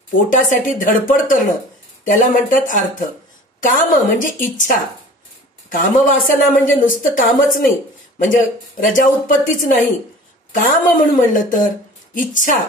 पोटासाठी धडपड करणं, त्याला म्हणतात अर्थ. काम म्हणजे इच्छा. कामवासना म्हणजे नुसतं कामच नाही, म्हणजे रजा उत्पत्तीच नाही. काम म्हणून म्हणलं तर इच्छा,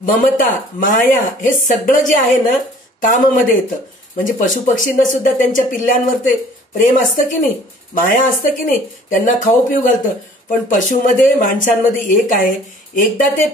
ममता, माया हे सगळं जे आहे ना काममध्ये येतं. म्हणजे पशु पक्षींना सुद्धा त्यांच्या पिल्लांवर ते प्रेम असतं की नाही, माया असतं की नाही, त्यांना खाऊ पिऊ घालतं. पण पशुमध्ये माणसांमध्ये एक आहे, एकदा ते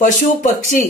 पशु पक्षी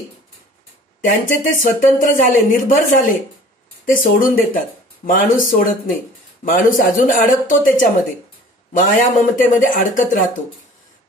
त्यांचे ते स्वतंत्र झाले, निर्भर झाले, ते सोडून देतात. माणूस सोडत नाही. माणूस अजून अडकतो त्याच्यामध्ये, माया ममतेमध्ये अडकत राहतो.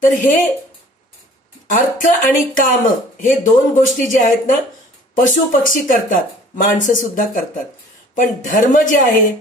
तर हे अर्थ आणि काम हे दोन गोष्टी जे आहेत ना पशु पक्षी करतात, माणसं सुद्धा करतात. पण धर्म जे आहे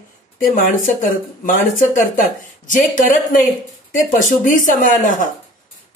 ते माणसं करतात. जे करत नाहीत ते पशुभी समान आहात.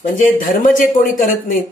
म्हणजे धर्म जे कोणी करत नाहीत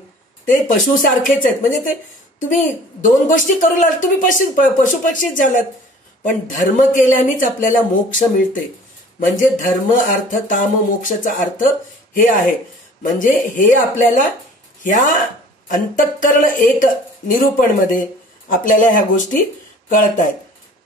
ते पशु सारखेच आहेत. म्हणजे ते तुम्ही दोन गोष्टी करू लागला तुम्ही पशु पक्षीच झालात. पण धर्म केल्यानेच आपल्याला मोक्ष मिळते. म्हणजे धर्म अर्थ काम मोक्षाचा अर्थ हे आहे. म्हणजे हे आपल्याला ह्या अंतःकरण एक निरूपण मध्ये आपल्याला ह्या गोष्टी कळत आहेत.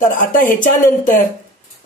तर आता ह्याच्यानंतर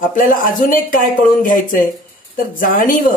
आपल्याला अजून एक काय कळून घ्यायचंय, तर जाणीव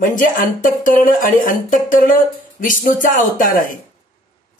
म्हणजे अंतःकरण, आणि अंतःकरण विष्णूचा अवतार आहे,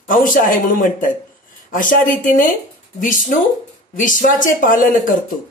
अंश आहे म्हणून म्हणतात. अशा रीतीने विष्णू विश्वाचे पालन करतो.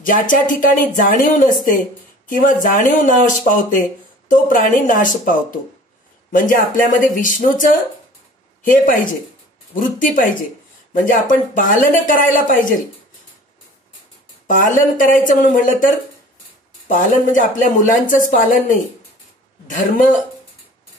ज्याच्या ठिकाणी जाणीव नसते किंवा जाणीव नाश पावते तो प्राणी नाश पावतो. म्हणजे आपल्यामध्ये विष्णूचं हे पाहिजे, वृत्ती पाहिजे. म्हणजे आपण पालन करायला पाहिजे. पालन करायचं म्हणून म्हणलं तर पालन म्हणजे आपल्या मुलांचंच पालन नाही,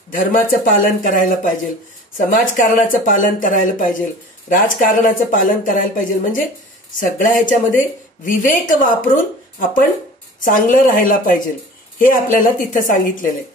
धर्माचं पालन करायला पाहिजे, समाजकारणाचं पालन करायला पाहिजे, राजकारणाचं पालन करायला पाहिजे. म्हणजे सगळ्या ह्याच्यामध्ये विवेक वापरून आपण चांगलं राहायला पाहिजे, हे आपल्याला तिथं सांगितलेलं आहे.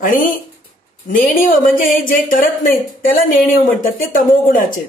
आणि नेणीव म्हणजे हे जे करत नाहीत त्याला नेणीव म्हणतात, ते तमोगुणाचे.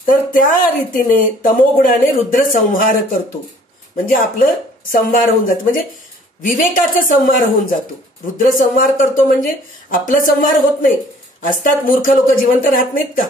तर त्या रीतीने तमोगुणाने रुद्र संहार करतो. म्हणजे आपलं संहार होऊन जातं, म्हणजे विवेकाचा संहार होऊन जातो. रुद्र संहार करतो म्हणजे आपला संहार होत नाही. असतात मूर्ख लोक, जिवंत राहत नाहीत का?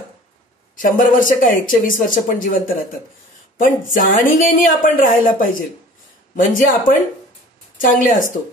100 वर्ष काय 120 वर्ष पण जिवंत राहतात. पण जाणीवेने आपण राहायला पाहिजे, म्हणजे आपण चांगले असतो.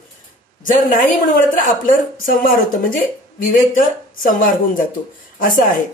जर नाही म्हणून म्हणलं तर आपलं संहार होतं, म्हणजे विवेक संहार होऊन जातो, असं आहे.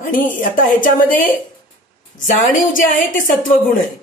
आणि आता ह्याच्यामध्ये जाणीव जे आहे ते सत्वगुण आहे,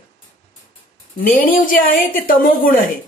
नेणीव जे आहे ते तमोगुण आहे.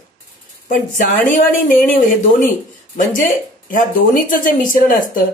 पण जाणीव आणि नेणीव हे दोन्ही म्हणजे ह्या दोन्हीचं जे मिश्रण असतं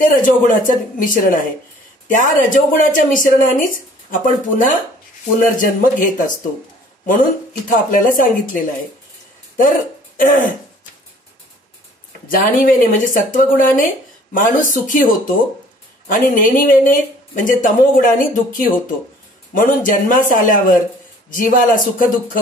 ते रजोगुणाचं मिश्रण आहे. त्या रजोगुणाच्या मिश्रणानेच आपण पुन्हा पुनर्जन्म घेत असतो, म्हणून इथं आपल्याला सांगितलेलं आहे. तर जाणीवेने म्हणजे सत्वगुणाने माणूस सुखी होतो आणि नेणीवेने म्हणजे तमोगुणाने दुःखी होतो. म्हणून जन्मास आल्यावर जीवाला सुख दुःख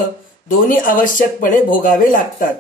दोन्ही आवश्यकपणे भोगावे लागतात.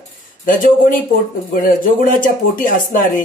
रजोगुणाच्या पोटी असणारे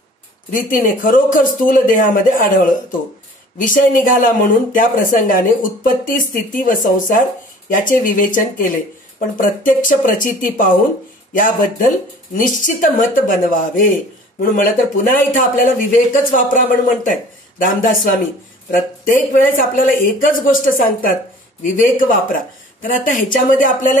रीतीने खरोखर स्थूल देहामध्ये आढळतो. विषय निघाला म्हणून त्या प्रसंगाने उत्पत्ती स्थिती व संसार याचे विवेचन केले. पण प्रत्यक्ष प्रचिती पाहून याबद्दल निश्चित मत बनवावे म्हणून म्हणलं. तर पुन्हा इथं आपल्याला विवेकच वापरा म्हणून म्हणतायत रामदास स्वामी. प्रत्येक वेळेस आपल्याला एकच गोष्ट सांगतात, विवेक वापरा. तर आता ह्याच्यामध्ये आपल्याला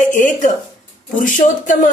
एक पुरुषोत्तम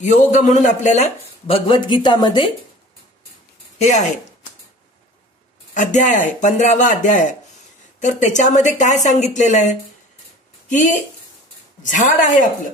योग म्हणून आपल्याला भगवद्गीतामध्ये हे आहे अध्याय आहे, 15वा अध्याय आहे. तर त्याच्यामध्ये काय सांगितलेलं आहे की झाड आहे आपलं,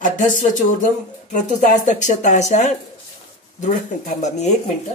अधस्वचोर्धम प्रतुतास दक्षताशा दृढ. थांबा मी 1 मिनिट.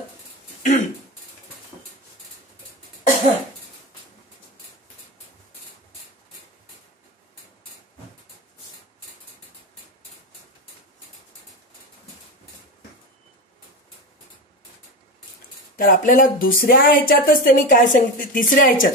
तर आपल्याला दुसऱ्या ह्याच्यातच त्यांनी काय सांगितले, तिसऱ्या ह्याच्यात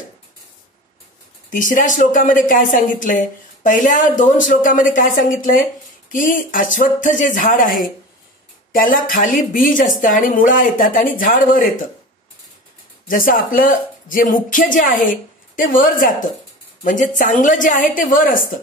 तिसऱ्या श्लोकामध्ये काय सांगितलंय, पहिल्या 2 श्लोकामध्ये काय सांगितलंय की अश्वत्थ जे झाड आहे त्याला खाली बीज असतं आणि मुळा येतात आणि झाड वर येतं. जसं आपलं जे मुख्य जे आहे ते वर जातं, म्हणजे चांगलं जे आहे ते वर असतं,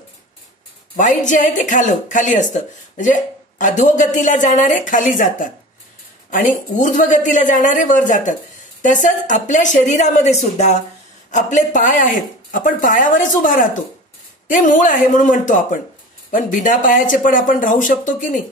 वाईट जे आहे ते खाली असतं. म्हणजे अधोगतीला जाणारे खाली जातात आणि ऊर्ध्वगतीला जाणारे वर जातात. तसंच आपल्या शरीरामध्ये सुद्धा आपले पाय आहेत, आपण पायावरच उभा राहतो, ते मूळ आहे म्हणून म्हणतो आपण. पण बिना पायाचे पण आपण राहू शकतो की नाही.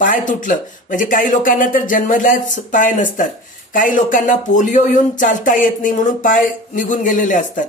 पाय तुटलं म्हणजे काही लोकांना तर जन्मलाच पाय नसतात, काही लोकांना पोलिओ येऊन चालता येत नाही म्हणून पाय निघून गेलेले असतात.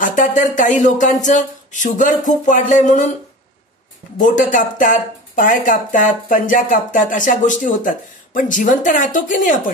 आता तर काही लोकांचं शुगर खूप वाढलंय म्हणून बोट कापतात, पाय कापतात, पंजा कापतात, अशा गोष्टी होतात. पण जिवंत राहतो की नाही आपण.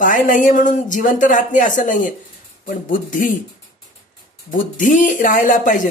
पाय नाहीये म्हणून जिवंत राहत नाही असं नाहीये. पण बुद्धी राहायला पाहिजे.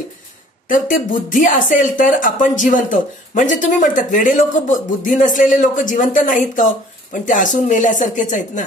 तर ते बुद्धी असेल तर आपण जिवंत आहोत. म्हणजे तुम्ही म्हणतात वेडे लोक, बुद्धी नसलेले लोक जिवंत नाहीत का? पण ते असून मेल्यासारखेच आहेत ना.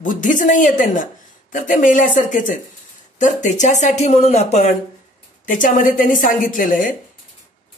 बुद्धीच नाहीये त्यांना, तर ते मेल्यासारखेच आहेत. तर त्याच्यासाठी म्हणून आपण त्याच्यामध्ये त्यांनी सांगितलेलं आहे,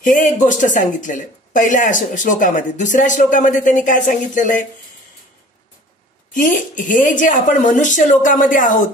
हे एक गोष्ट सांगितलेलं आहे पहिल्या श्लोकामध्ये. दुसऱ्या श्लोकामध्ये त्यांनी काय सांगितलेलं आहे की हे जे आपण मनुष्य लोकामध्ये आहोत,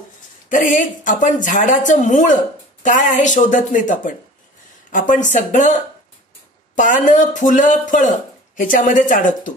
तर हे आपण झाडाचं मूळ काय आहे शोधत नाहीत. आपण सगळं पानं, फुलं, फळं ह्याच्यामध्येच अडकतो.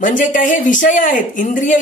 म्हणजे काय, हे विषय आहेत, इंद्रिय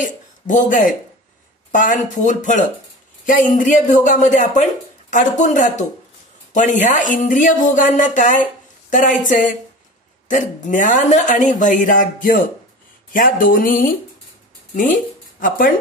भोग आहेत. पान, फूल, फळं ह्या इंद्रिय भोगामध्ये आपण अडकून राहतो. पण ह्या इंद्रिय भोगांना काय करायचंय, तर ज्ञान आणि वैराग्य ह्या दोन्हीनी आपण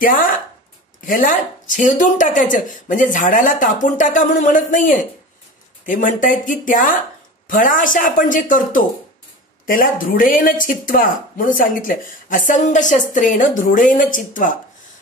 त्या ह्याला छेदून टाकायचं. म्हणजे झाडाला कापून टाका म्हणून म्हणत नाहीये, ते म्हणतायत की त्या फळाशा आपण जे करतो त्याला दृढेन चित्वा म्हणून सांगितलंय. असंग शस्त्रेण दृढेन चित्वा.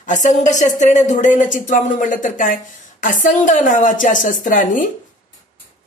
असंग शस्त्रेण दृढेन चित्वा म्हणून म्हणलं तर काय, असंग नावाच्या शस्त्रांनी,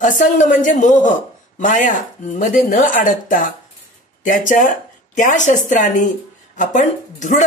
असंग म्हणजे मोह माया मध्ये न अडकता त्या शस्त्रांनी आपण दृढ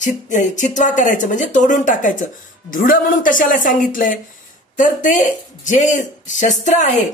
चित्वा करायचं, म्हणजे तोडून टाकायचं. दृढ म्हणून कशाला सांगितलंय, तर ते जे शस्त्र आहे,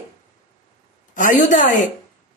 आयुध आहे,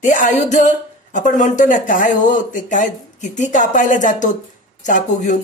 ते आयुध आपण म्हणतो ना, काय हो ते काय किती कापायला जातो चाकू घेऊन,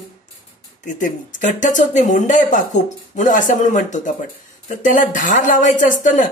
ते कट्टच होत नाही, मोंडा आहे खूप म्हणून असं म्हणून म्हणतो आपण. तर त्याला धार लावायचं असतं ना,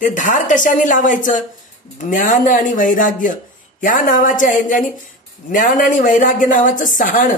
ते धार कशाने लावायचं, ज्ञान आणि वैराग्य या नावाच्या आहे. आणि ज्ञान आणि वैराग्य नावाचं सहाण,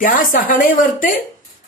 त्या सहाणेवर ते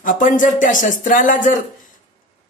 आपण जर त्या शस्त्राला जर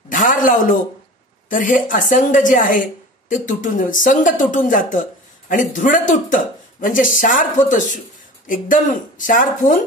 धार लावलो तर हे असंग जे आहे ते संग तुटून जातं आणि दृढ तुटतं. म्हणजे शार्प होतं, एकदम शार्प होऊन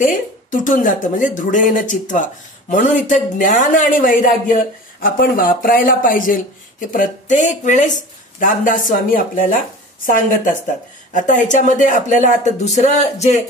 ते तुटून जातं, म्हणजे दृढेन चित्वा. म्हणून इथं ज्ञान आणि वैराग्य आपण वापरायला पाहिजे, हे प्रत्येक वेळेस रामदास स्वामी आपल्याला सांगत असतात. आता ह्याच्यामध्ये आपल्याला आता दुसरं जे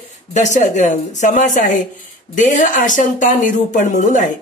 समास आहे, देह आशंका निरूपण म्हणून आहे.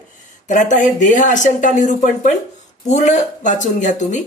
तर आता हे देह आशंका निरूपण पण पूर्ण वाचून घ्या तुम्ही,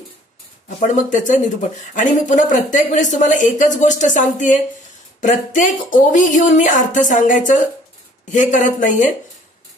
आपण मग त्याचं निरूपण. आणि मी पुन्हा प्रत्येक वेळेस तुम्हाला एकच गोष्ट सांगतेय, प्रत्येक ओवी घेऊन मी अर्थ सांगायचं हे करत नाहीये.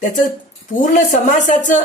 त्याचं पूर्ण समासाचं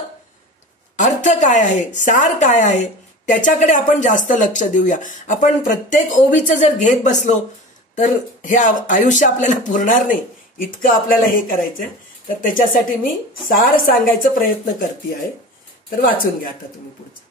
अर्थ काय आहे, सार काय आहे, त्याच्याकडे आपण जास्त लक्ष देऊया. आपण प्रत्येक ओवीचं जर घेत बसलो तर हे आयुष्य आपल्याला पुरणार नाही, इतकं आपल्याला हे करायचंय. तर त्याच्यासाठी मी सार सांगायचा प्रयत्न करते आहे. तर वाचून घ्या आता तुम्ही पुढचं.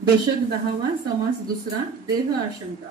दशक 10वा समास दुसरा, देह आशंका.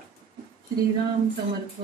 श्रीराम समर्थ.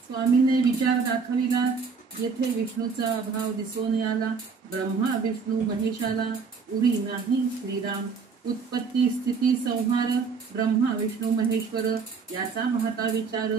स्वामीने विचार दाखविला, येथे विष्णूचा अभाव दिसून आला. ब्रह्मा विष्णू महेशाला उरी नाही श्रीराम. उत्पत्ती स्थिती संहार ब्रह्मा विष्णू महेश्वर याचा महता विचार.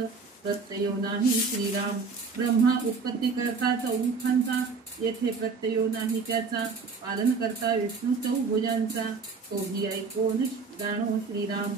प्रत्ययो नाही श्रीराम. ब्रह्मा उत्पत्ती करता चौमुखांचा, येथे प्रत्ययो नाही त्याचा. पालन करता विष्णू चौभुजांचा, तोही ऐकोन जाणो श्रीराम.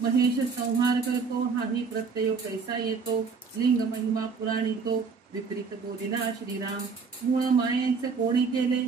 महेश संहार करतो, हाही प्रत्ययो कैसा येतो. लिंग महिमा पुराणी तो, विपरीत बोलिला श्रीराम. मूळ मायेचे कोणी केले,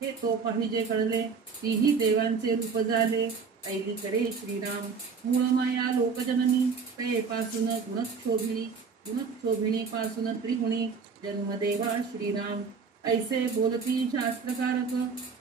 हे तो पाहिजे कळले. तीही देवांचे रूप झाले, ऐलीकडे श्रीराम. मूळ माया लोकजननी, पेपासून गुणक्षोभिणी. गुणक्षोभिणी पासून त्रिगुणी, जन्मदेवा श्रीराम. ऐसे बोलती शास्त्रकारक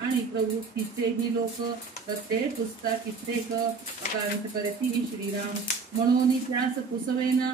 आणि प्रवृत्तीचे ही लोक प्रत्येक पुसता कित्येक अकांत करती श्रीराम म्हणून त्यास पुसावेना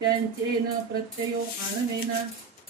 त्यांचे न प्रत्ययो आणवेना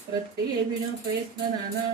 प्रत्यय विण प्रयत्न नाना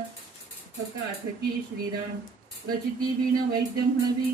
थकाथकी श्रीराम प्रचिती विण वैद्य म्हणवी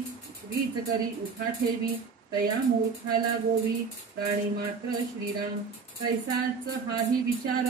वीज करी उठा ठेवी तया मूर्खाला गोवी प्राणी मात्र श्रीराम कैसाच हाही विचार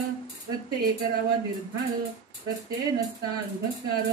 प्रत्यय करावा निर्धार प्रत्यय नसता अंधकार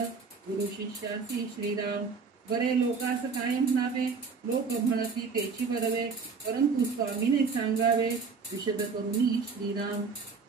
गुरु शिष्यासी श्रीराम बरे लोकास काय म्हणावे लोक म्हणती तेची बरवे परंतु स्वामीने सांगावे विशद करुणी श्रीराम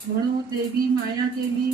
म्हणून देवी माया केली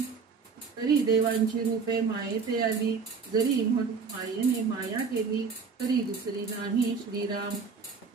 तरी देवांची रूपे मायेते आली जरी म्हणून मायेने माया केली तरी दुसरी नाही श्रीराम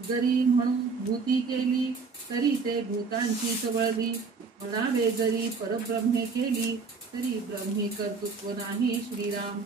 जरी म्हणून भूती केली तरी ते भूतांचीच वळली म्हणावे जरी परब्रह्मे केली तरी ब्रह्मी कर्तृत्व नाही श्रीराम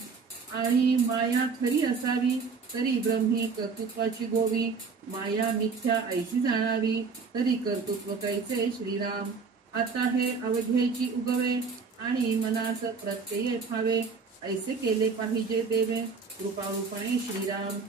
आणि माया खरी असावी तरी ब्रह्मी कर्तृत्वाची गोवी माया मिथ्या ऐशी जाणावी तरी कर्तृत्व कैसे श्रीराम आता हे अवघेची उगवे आणि मनास प्रत्यय ठावे ऐसे केले पाहिजे देवे कृपारूपाने श्रीराम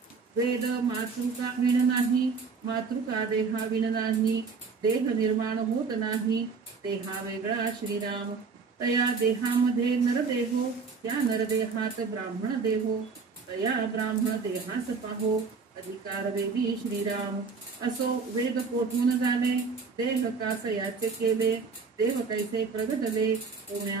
वेद मातृका विण नाही मातृका देहा विण नाही देह निर्माण होत नाही देहा वेगळा श्रीराम तया देहामध्ये नरदेहो त्या नरदेहात ब्राह्मण देहो तया ब्राह्मण देहास पाहो अधिकार वेदी श्रीराम असो वेद कोठून झाले देह कास याचे केले देव कैसे प्रगटले कोण्या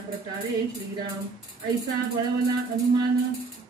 प्रकारे श्रीराम ऐसा बळवला अनुमान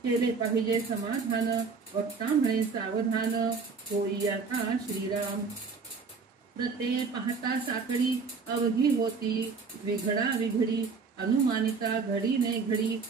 केले पाहिजे समाधान वक्ता म्हणे सावधान होई आता श्रीराम प्रत्यय पाहता साकडी अवघी होती विघडा विघडी अनुमानिता घडीने घडी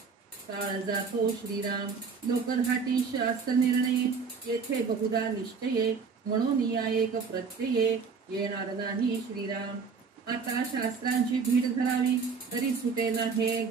काळ जातो श्रीराम लोकरहाटी शास्त्र निर्णय येथे बहुधा निश्चये म्हणून या एक प्रत्यये येणार नाही श्रीराम आता शास्त्रांची भीड धरावी तरी सुटेना हे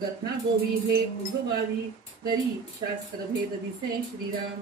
गथा गोवी हे उगवावी तरी शास्त्र भेद दिसे श्रीराम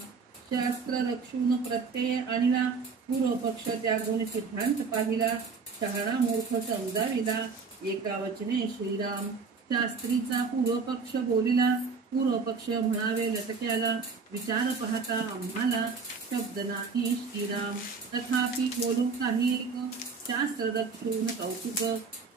शास्त्र रक्षून प्रत्यय आणिला पूर्व पक्ष त्यागून सिद्धांत पाहिला शहाणा मूर्ख समजाविला एका वचने श्रीराम शास्त्रीचा पूर्व पक्ष बोलिला पूर्व पक्ष म्हणावे लटक्याला विचार पाहता आम्हाला शब्द नाही श्रीराम तथापि बोलू काही एक शास्त्र रक्षून कौतुक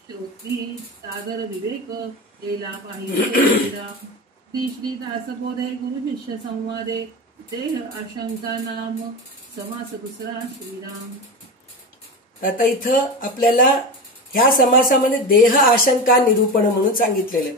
श्रोत्री सागर विवेक केला पाहिजे श्रीराम श्री दास बोधे गुरु शिष्य संवादे देह आशंका नाम समास दुसरा श्रीराम आता इथं आपल्याला ह्या समासामध्ये देह आशंका निरूपण म्हणून सांगितलेलं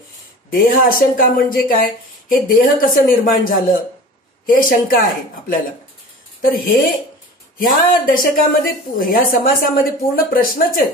देह आशंका म्हणजे काय हे देह कसं निर्माण झालं हे शंका आहे आपल्याला तर हे ह्या दशकामध्ये ह्या समासामध्ये पूर्ण प्रश्नच आहे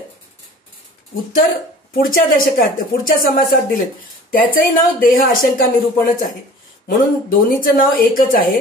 उत्तर पुढच्या दशकात पुढच्या समासात दिलेत त्याचंही नाव देह आशंका निरूपणच आहे म्हणून दोन्हीचं नाव एकच आहे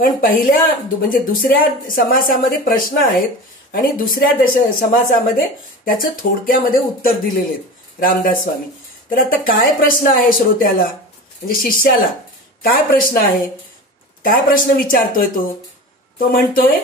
पण पहिल्या म्हणजे दुसऱ्या समासामध्ये प्रश्न आहेत आणि दुसऱ्या समासामध्ये त्याचं थोडक्यामध्ये उत्तर दिलेले आहेत रामदास स्वामी तर आता काय प्रश्न आहे श्रोत्याला म्हणजे शिष्याला काय प्रश्न आहे काय प्रश्न विचारतोय तो म्हणतोय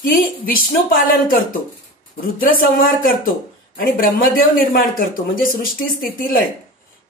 की विष्णू पालन करतो रुद्रसंहार करतो आणि ब्रह्मदेव निर्माण करतो म्हणजे सृष्टी स्थिती लय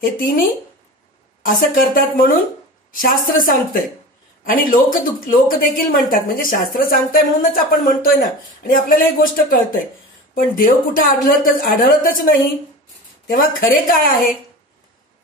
हे तिन्ही असं करतात म्हणून शास्त्र सांगतंय आणि लोक देखील म्हणतात म्हणजे शास्त्र सांगताय म्हणूनच आपण म्हणतोय ना आणि आपल्याला ही गोष्ट कळतंय पण देव कुठं आढळतच नाही तेव्हा खरे काय आहे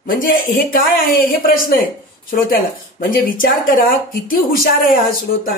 म्हणजे हे काय आहे हे प्रश्न आहे श्रोत्याला म्हणजे विचार करा किती हुशार आहे हा श्रोता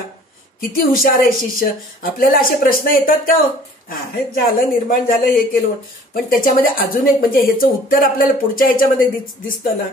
किती हुशार आहे शिष्य आपल्याला असे प्रश्न येतात का हे झालं निर्माण झालं हे केलं पण त्याच्यामध्ये अजून एक म्हणजे ह्याचं उत्तर आपल्याला पुढच्या ह्याच्यामध्ये दिसतं ना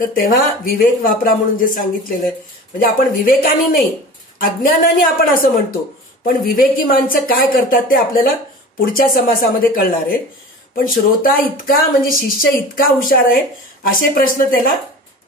तर तेव्हा विवेक वापरा म्हणून जे सांगितलेलं आहे म्हणजे आपण विवेकाने नाही अज्ञानाने आपण असं म्हणतो पण विवेकी माणसं काय करतात ते आपल्याला पुढच्या समासामध्ये कळणार आहे पण श्रोता इतका म्हणजे शिष्य इतका हुशार आहे असे प्रश्न त्याला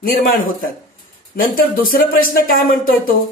निर्माण होतात नंतर दुसरं प्रश्न काय म्हणतोय तो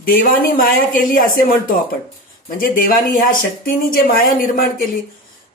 देवानी माया केली असे म्हणतो आपण म्हणजे देवानी ह्या शक्तीने जे माया निर्माण केली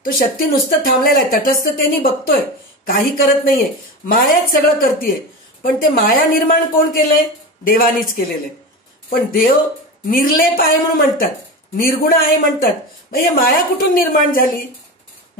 तो शक्ती नुसतं थांबलेला आहे तटस्थतेने बघतोय काही करत नाहीये मायाच सगळं करतीये पण ते माया निर्माण कोण केलंय देवानीच केलेलं आहे पण देव निर्लेप आहे म्हणून म्हणतात निर्गुण आहे म्हणतात मग हे माया कुठून निर्माण झाली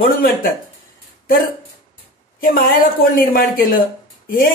म्हणून म्हणतात. तर हे मायाला कोण निर्माण केलं, हे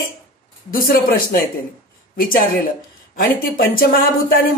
दुसरं प्रश्न आहे त्याने विचारलेलं. आणि ती पंचमहाभूतांनी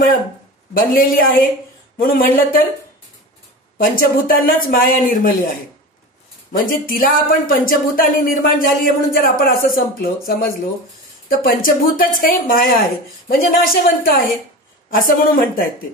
बनलेली आहे म्हणून म्हणलं तर पंचभूतांनाच माया निर्मली आहे. म्हणजे तिला आपण पंचभूतांनी निर्माण झाली आहे म्हणून जर आपण असं समजलो तर पंचभूतच हे माया आहे, म्हणजे नाशवंत आहे असं म्हणून म्हणतायत ते.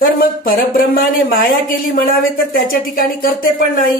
तर मग परब्रह्माने माया केली म्हणावे तर त्याच्या ठिकाणी करते पण नाही.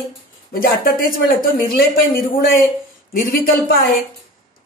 म्हणजे आता तेच म्हणलं, तो निर्लेप आहे, निर्गुण आहे, निर्विकल्प आहे.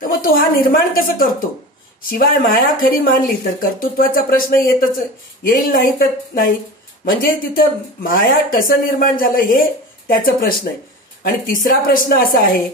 तर मग तो हा निर्माण कसं करतो? शिवाय माया खरी मानली तर कर्तृत्वाचा प्रश्न येईल नाही तर नाही. म्हणजे तिथं माया कसं निर्माण झालं हे त्याचा प्रश्न आहे. आणि तिसरा प्रश्न असा आहे,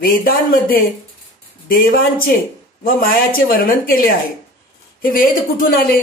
वेदांमध्ये देवांचे व मायाचे वर्णन केले आहे. हे वेद कुठून आले?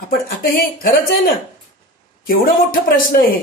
आपण आता हे खरंच आहे ना, केवढं मोठं प्रश्न आहे.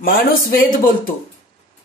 माणूस वेद बोलतो,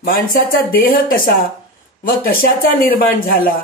माणसाचा देह कसा व कशाचा निर्माण झाला,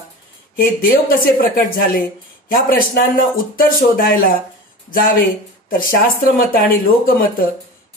हे देव कसे प्रकट झाले, ह्या प्रश्नांना उत्तर शोधायला जावे तर शास्त्रमत आणि लोकमत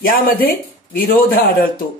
यामध्ये विरोध आढळतो.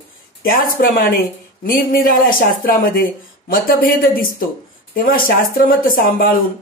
त्याचप्रमाणे निरनिराळ्या शास्त्रामध्ये मतभेद दिसतो. तेव्हा शास्त्रमत सांभाळून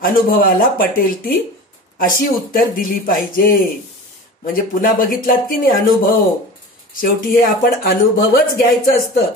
अनुभवाला पटेल ती अशी उत्तर दिली पाहिजे. म्हणजे पुन्हा बघितलात की नाही, अनुभव शेवटी हे आपण अनुभवच घ्यायचं असतं.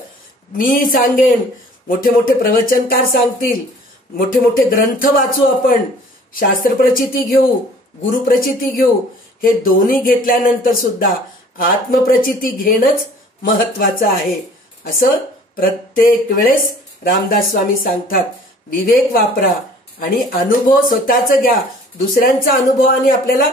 मी सांगेन, मोठे मोठे प्रवचनकार सांगतील, मोठे मोठे ग्रंथ वाचू, आपण शास्त्रप्रचिती घेऊ, गुरुप्रचिती घेऊ, हे दोन्ही घेतल्यानंतर सुद्धा आत्मप्रचिती घेणंच महत्वाचं आहे असं प्रत्येक वेळेस रामदास स्वामी सांगतात. विवेक वापरा आणि अनुभव स्वतःच घ्या. दुसऱ्यांचा अनुभव आणि आपल्याला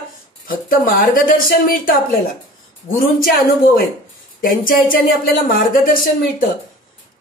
फक्त मार्गदर्शन मिळतं. आपल्याला गुरूंचे अनुभव आहेत, त्यांच्या ह्याच्याने आपल्याला मार्गदर्शन मिळतं,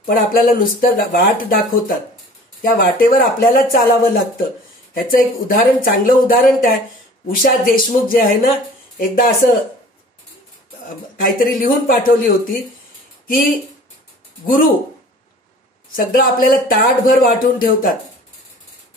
पण आपल्याला नुसतं वाट दाखवतात. त्या वाटेवर आपल्याला चालावं लागतं. ह्याचं एक उदाहरण, चांगलं उदाहरण काय, उषा देशमुख जे आहे ना, एकदा असं काहीतरी लिहून पाठवली होती की गुरु सगळं आपल्याला ताटभर वाटून ठेवतात.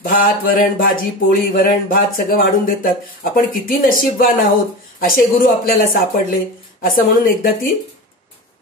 भात, वरण, भाजी, पोळी, वरण, भात सगळं वाढून देतात. आपण किती नशीबवान आहोत, असे गुरु आपल्याला सापडले, असं म्हणून एकदा ती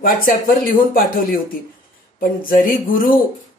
व्हॉट्सअपवर लिहून पाठवली होती. पण जरी गुरु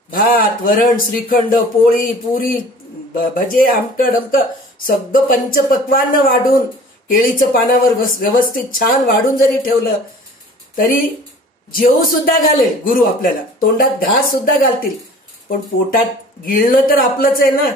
भात, वरण, श्रीखंड, पोळी, पुरी, भजे, आमकड सगळं पंचपक्वान्न वाढून केळीचं पानावर व्यवस्थित छान वाढून जरी ठेवलं तरी जेवू सुद्धा घालेल गुरु, आपल्याला तोंडात घास सुद्धा घालतील, पण पोटात गिळणं तर आपलंच आहे ना,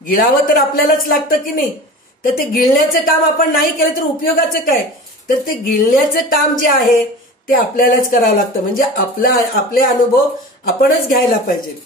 गिळावं तर आपल्यालाच लागतं की नाही. तर ते गिळण्याचं काम आपण नाही केलं तर उपयोगाचं काय? तर ते गिळण्याचं काम जे आहे ते आपल्यालाच करावं लागतं. म्हणजे आपले अनुभव आपणच घ्यायला पाहिजे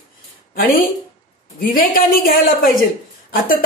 आणि विवेकाने घ्यायला पाहिजे. आता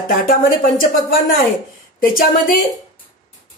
ताटामध्ये पंचपक्वान्न आहे, त्याच्यामध्ये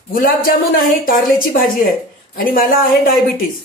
गुलाबजामुन आहे, कारल्याची भाजी आहे आणि मला आहे डायबिटीस,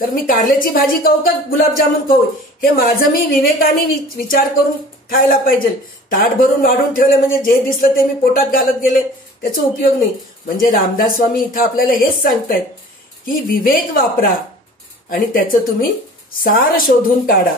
तर मी कारल्याची भाजी खाऊ का गुलाबजामुन खाऊ, हे माझं मी विवेकाने विचार करून खायला पाहिजे. ताट भरून वाढून ठेवले म्हणजे जे दिसलं ते मी पोटात घालत गेले, त्याचा उपयोग नाही. म्हणजे रामदास स्वामी इथं आपल्याला हेच सांगतायत की विवेक वापरा आणि त्याचं तुम्ही सार शोधून काढा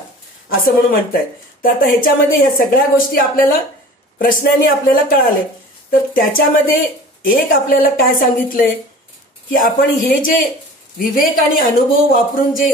असं म्हणून म्हणतायत. तर आता ह्याच्यामध्ये ह्या सगळ्या गोष्टी आपल्याला प्रश्नांनी आपल्याला कळाले. तर त्याच्यामध्ये एक आपल्याला काय सांगितलंय की आपण हे जे विवेक आणि अनुभव वापरून जे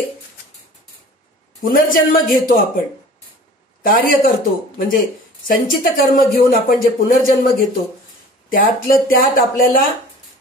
पुनर्जन्म घेतो, आपण कार्य करतो, म्हणजे संचित कर्म घेऊन आपण जे पुनर्जन्म घेतो, त्यातलं त्यात आपल्याला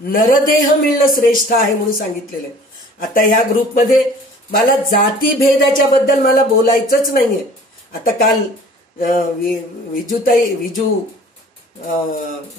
नरदेह मिळणं श्रेष्ठ आहे म्हणून सांगितलेलं आहे. आता ह्या ग्रुपमध्ये मला जाती भेदाच्या बद्दल मला बोलायचंच नाहीये. आता काल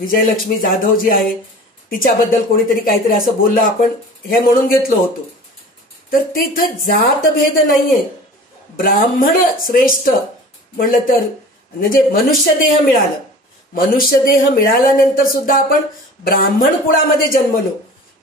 विजयलक्ष्मी जाधव जी आहे तिच्याबद्दल कोणीतरी काहीतरी असं बोललं, आपण हे म्हणून घेतलं होतं. तर तिथं जात भेद नाहीये. ब्राह्मण श्रेष्ठ म्हणलं तर म्हणजे मनुष्य देह मिळालं, मनुष्य देह मिळाल्यानंतर सुद्धा आपण ब्राह्मण कुळामध्ये जन्मलो,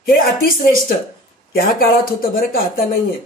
हे अतिश्रेष्ठ त्या काळात होतं बरं का, आता नाहीये.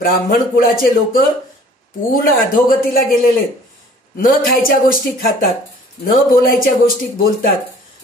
ब्राह्मण कुळाचे लोक पूर्ण अधोगतीला गेलेले, न खायच्या गोष्टी खातात, न बोलायच्या गोष्टी बोलतात,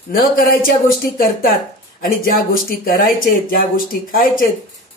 न करायच्या गोष्टी करतात आणि ज्या गोष्टी करायचे, ज्या गोष्टी खायचे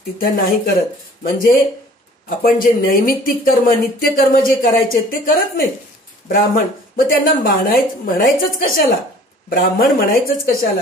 तिथं नाही करत. म्हणजे आपण जे नैमित्तिक कर्म, नित्य कर्म जे करायचे ते करत नाहीत ब्राह्मण. मग त्यांना म्हणायचंच कशाला, ब्राह्मण म्हणायचंच कशाला?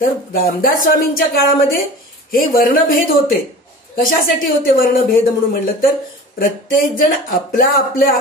तर रामदास स्वामींच्या काळामध्ये हे वर्णभेद होते. कशासाठी होते वर्णभेद म्हणून म्हणलं तर प्रत्येक जण आपल्या आपल्या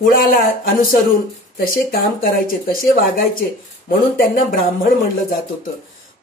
कुळाला अनुसरून तसे काम करायचे, तसे वागायचे, म्हणून त्यांना ब्राह्मण म्हणलं जात होतं.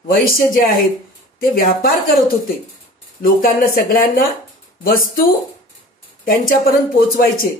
वैश्य जे आहेत ते व्यापार करत होते, लोकांना सगळ्यांना वस्तू त्यांच्यापर्यंत पोचवायचे,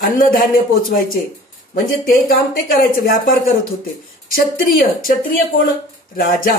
अन्नधान्य पोचवायचे, म्हणजे ते काम ते करायचे, व्यापार करत होते. क्षत्रिय कोण? राजा.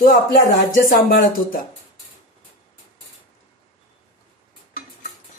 तो आपला राज्य सांभाळत होता,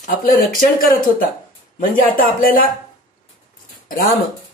आपलं रक्षण करत होता. म्हणजे आता आपल्याला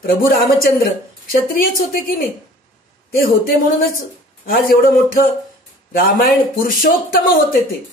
प्रभू रामचंद्र क्षत्रियच होते की नाही? ते होते म्हणूनच आज एवढं मोठं रामायण पुरुषोत्तम होते ते,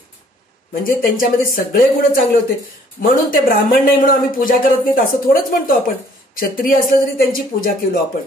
म्हणजे त्यांच्यामध्ये सगळे गुण चांगले होते. म्हणून ते ब्राह्मण नाही म्हणून आम्ही पूजा करत नाहीत असं थोडंच म्हणतो आपण. क्षत्रिय असलं तरी त्यांची पूजा केलो आपण.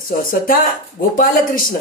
स्वतः गोपाल कृष्ण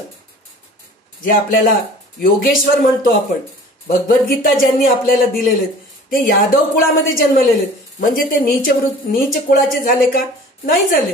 जे आपल्याला योगेश्वर म्हणतो आपण, भगवद्गीता ज्यांनी आपल्याला दिलेले ते यादव कुळामध्ये जन्मलेले, म्हणजे ते नीच कुळाचे झाले का? नाही झाले.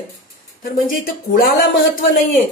तर म्हणजे इथं कुळाला महत्व नाहीये,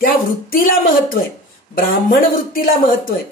त्या वृत्तीला महत्व आहे, ब्राह्मण वृत्तीला महत्व आहे.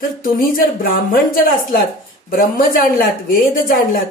तर तुम्ही जर ब्राह्मण जर असलात, ब्रह्म जाणलात, वेद जाणलात,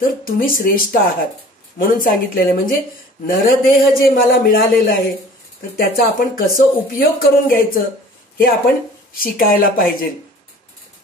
तर तुम्ही श्रेष्ठ आहात म्हणून सांगितलेलं. म्हणजे नरदेह जे मला मिळालेलं आहे तर त्याचा आपण कसं उपयोग करून घ्यायचं हे आपण शिकायला पाहिजे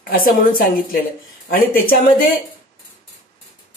असं म्हणून सांगितलेलं आहे. आणि त्याच्यामध्ये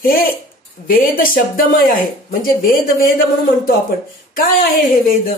हे वेद शब्दमय आहे, म्हणजे वेद म्हणून म्हणतो आपण. काय आहे हे वेद?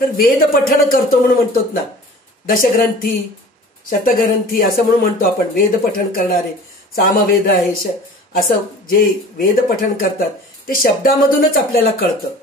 तर वेद पठण करतो म्हणून म्हणतो ना, दशग्रंथी, शतग्रंथी असं म्हणून म्हणतो आपण. वेद पठण करणारे, सामवेद आहे असं जे वेद पठण करतात ते शब्दामधूनच आपल्याला कळतं.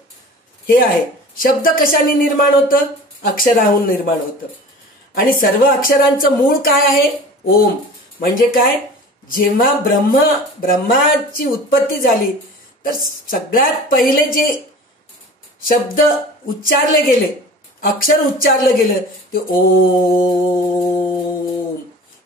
हे आहे. शब्द कशाने निर्माण होतं? अक्षराहून निर्माण होतं. आणि सर्व अक्षरांचं मूळ काय आहे? ओम. म्हणजे काय? जेव्हा ब्रह्माची उत्पत्ती झाली तर सगळ्यात पहिले जे शब्द उच्चारले गेले, अक्षर उच्चारलं गेलं ते ओम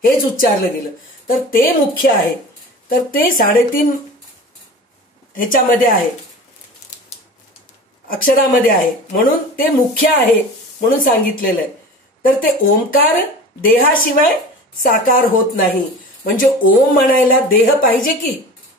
हेच उच्चारलं गेलं. तर ते मुख्य आहे. तर ते 3.5 ह्याच्यामध्ये आहे, अक्षरामध्ये आहे, म्हणून ते मुख्य आहे म्हणून सांगितलेलं आहे. तर ते ओंकार देहाशिवाय साकार होत नाही. म्हणजे ओम म्हणायला देह पाहिजे की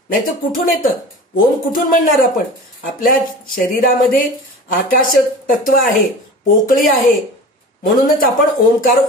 नाही, तर कुठून येतं ओम? कुठून म्हणणार आपण? आपल्या शरीरामध्ये आकाश तत्व आहे, पोकळी आहे, म्हणूनच आपण ओंकार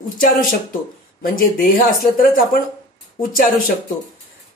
उच्चारू शकतो. म्हणजे देह असलं तरच आपण उच्चारू शकतो.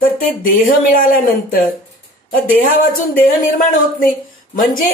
तर ते देह मिळाल्यानंतर देहा वाचून देह निर्माण होत नाही. म्हणजे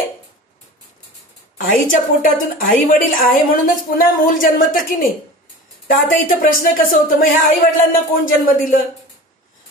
आईच्या पोटातून आई वडील आहे म्हणूनच पुन्हा मूल जन्मतं की नाही? तर आता इथं प्रश्न कसं होतं, मग ह्या आई वडिलांना कोण जन्म दिलं?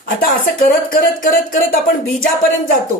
आता असं करत करत करत करत आपण बीजापर्यंत जातो.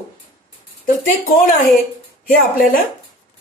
तर ते कोण आहे हे आपल्याला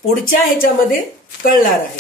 पुढच्या ह्याच्यामध्ये कळणार आहे.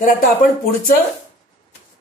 तर आता आपण पुढचं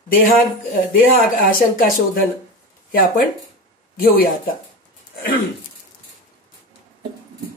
देह आशंका शोधन हे आपण घेऊया आता.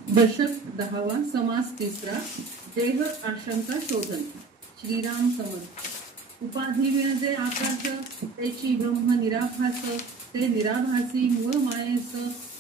दशक 10वा समास 3रा देह आशंका शोधन. श्रीराम समर्थ. उपाधी विणजे आकाश, त्याची ब्रह्म निराभास, ते निराभासी मूळ मायेस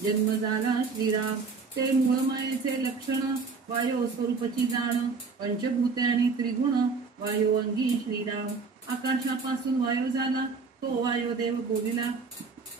जन्म झाला श्रीराम. ते मूळ मायेचे लक्षण वायो स्वरूपची जाण, पंचभूते आणि त्रिगुण वायो अंगी श्रीराम. आकाशापासून वायू झाला तो वायुदेव बोलिला,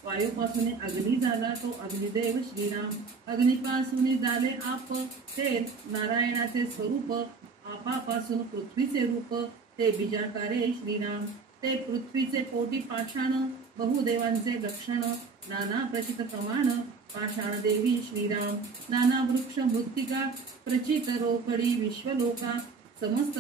वायूपासून अग्नी झाला तो अग्निदेव श्रीराम. अग्निपासून झाले आप ते नारायणाचे स्वरूप, आपापासून पृथ्वीचे रूप ते बीजाकारे श्रीराम. ते पृथ्वीचे पोटी पाषाण, बहुदेवांचे लक्षण, नाना प्रचित प्रमाण पाषाण देवी श्रीराम. नाना वृक्ष मृत्तिका प्रचित रोकडी विश्वलोका, समस्त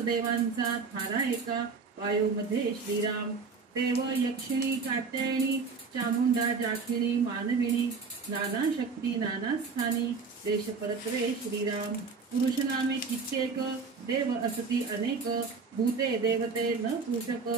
देवांचा थारा एका वायूमध्ये श्रीराम. देव यक्षिणी कात्यायनी चामुंडा जाखिणी मानविणी, नाना शक्ती नाना स्थानी देश परत्वे श्रीराम. पुरुष नामे कित्येक देव असती अनेक, भूते देवते न पुषक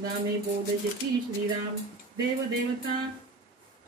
नामे बोधयती श्रीराम. देव देवता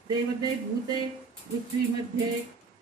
देवते भूते पृथ्वीमध्ये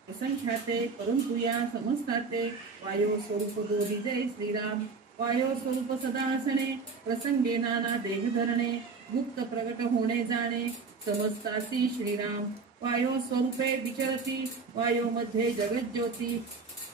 असंख्याते, परंतु या समस्ताते वायो स्वरूप बोधिते श्रीराम. वायो स्वरूप सदा असणे, प्रसंगे नाना देह धरणे, गुप्त प्रगट होणे जाणे समजतासी श्रीराम. वायो स्वरूपे विचरती, वायो मध्ये जगत ज्योती,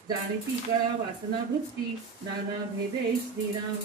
जाणती कळा वासना वृत्ती नाना भेदे श्रीराम.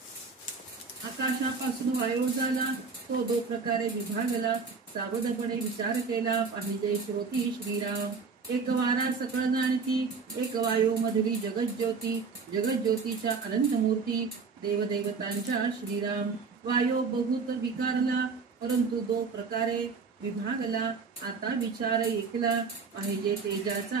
आकाशापासून वायू झाला तो दो प्रकारे विभागला, सावधपणे विचार केला पाहिजे श्रोती श्रीराम. एक वारा सकळ जाणती, एक वायू मधली जगज्योती, जगज्योतीच्या अनंत मूर्ती, देवदेवतांच्या श्रीराम. वायू बहुत विकारला, परंतु दो प्रकारे विभागला. आता विचार ऐकला पाहिजे तेजाचा,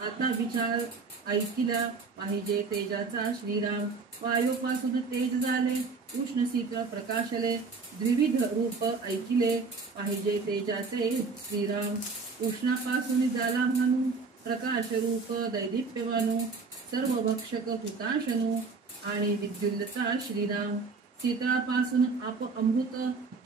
आता विचार ऐकिला पाहिजे तेजाचा श्रीराम. वायूपासून तेज झाले, उष्ण शीतळ प्रकाशले, द्विविध रूप ऐकिले पाहिजे तेजाचे श्रीराम. उष्णापासून जाला म्हणू, प्रकाश रूप दैदिप्यवानू, सर्व भक्षक हुताशनू आणि विद्युल्लता श्रीराम. शीतळापासून आप अमृत,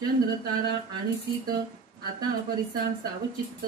चंद्र तारा आणि शीत, आता परिसा सावचित्त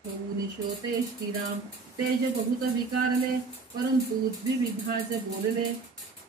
होऊन शोते श्रीराम. तेज बहुत विकारले, परंतु द्विविधाच बोलले,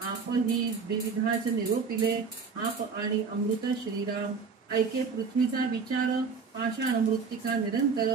आपही द्विविधाच निरोपिले, आप आणि अमृत श्रीराम. ऐके पृथ्वीचा विचार, पाषाण मृत्तिका निरंतर,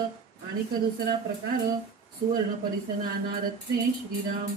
आणि दुसरा प्रकार सुवर्ण परिसना रत्ने श्रीराम.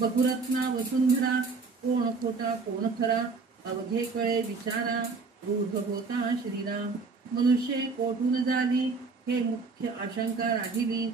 बहुरत्ना वसुंधरा, कोण खोटा कोण खरा, अवघे कळे विचारा, रूढ होता श्रीराम. मनुष्य कोठून झाली, हे मुख्य आशंका राहिली,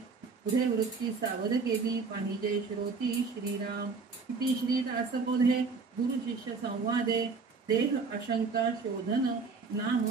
पुढे वृत्ती सावध केली पाहिजे श्रोती श्रीराम. किती श्री दासबोधे, गुरु शिष्य संवादे, देह आशंका शोधन, नाम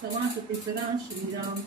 समास तिसरा श्रीराम.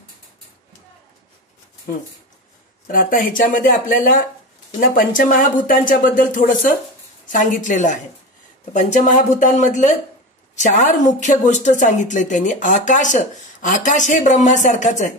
तर आता ह्याच्यामध्ये आपल्याला पुन्हा पंचमहाभूतांच्या बद्दल थोडस सांगितलेलं आहे. तर पंचमहाभूतांमधलं 4 मुख्य गोष्ट सांगितलंय त्यांनी. आकाश, आकाश हे ब्रह्मासारखाच आहे,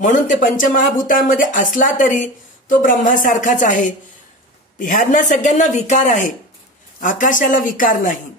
म्हणून ते पंचमहाभूतांमध्ये असला तरी तो ब्रह्मासारखाच आहे. ह्यांना सगळ्यांना विकार आहे, आकाशाला विकार नाही.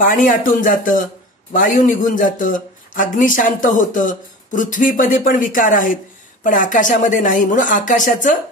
पाणी आटून जातं, वायू निघून जातं, अग्नी शांत होतं, पृथ्वीमध्ये पण विकार आहेत, पण आकाशामध्ये नाही. म्हणून आकाशाचं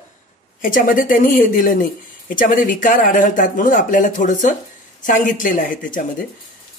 ह्याच्यामध्ये त्यांनी हे दिलं नाही, ह्याच्यामध्ये विकार आढळतात, म्हणून आपल्याला थोडंसं सांगितलेलं आहे त्याच्यामध्ये.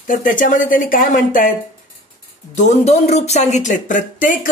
तर त्याच्यामध्ये त्यांनी काय म्हणतायत, 2 रूप सांगितलेत प्रत्येक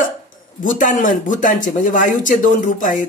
भूतांचे. म्हणजे वायूचे 2 रूप आहेत,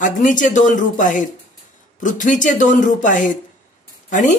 अग्नीचे 2 रूप आहेत, पृथ्वीचे 2 रूप आहेत आणि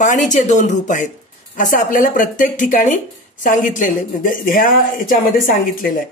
पाणीचे 2 रूप आहेत, असं आपल्याला प्रत्येक ठिकाणी सांगितलेलं, ह्या ह्याच्यामध्ये सांगितलेलं आहे.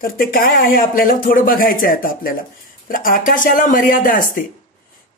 तर ते काय आहे आपल्याला थोडं बघायचं आहे आता आपल्याला. तर आकाशाला मर्यादा असते,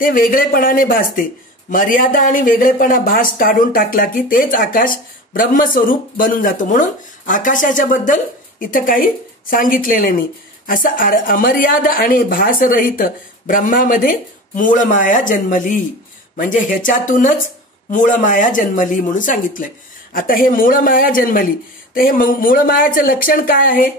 ते वेगळेपणाने भासते. मर्यादा आणि वेगळेपणा भास काढून टाकला की तेच आकाश ब्रह्मस्वरूप बनून जातो. म्हणून आकाशाच्या बद्दल इथं काही सांगितलेले नाही. असं अमर्याद आणि भासरहित ब्रह्मामध्ये मूळ माया जन्मली, म्हणजे ह्याच्यातूनच मूळ माया जन्मली म्हणून सांगितलंय. आता हे मूळ माया जन्मली, तर हे मूळ मायाचं लक्षण काय आहे,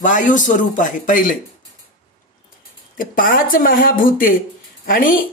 वायू स्वरूप आहे. पहिले ते 5 महाभूते आणि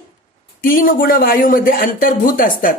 3 गुण वायूमध्ये अंतर्भूत असतात.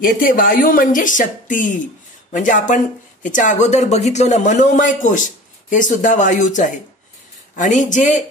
येथे वायू म्हणजे शक्ती, म्हणजे आपण ह्याच्या अगोदर बघितलो ना, मनोमय कोश हे सुद्धा वायूच आहे. आणि जे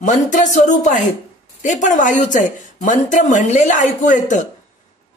मंत्र स्वरूप आहेत ते पण वायूच आहे. मंत्र म्हणलेलं ऐकू येतं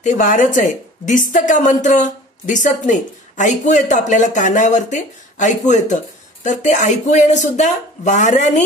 ते वारच आहे. दिसतं का मंत्र, दिसत नाही, ऐकू येतं आपल्याला, कानावर ते ऐकू येतं. तर ते ऐकू येणं सुद्धा वाऱ्याने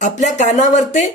आपल्या कानावर ते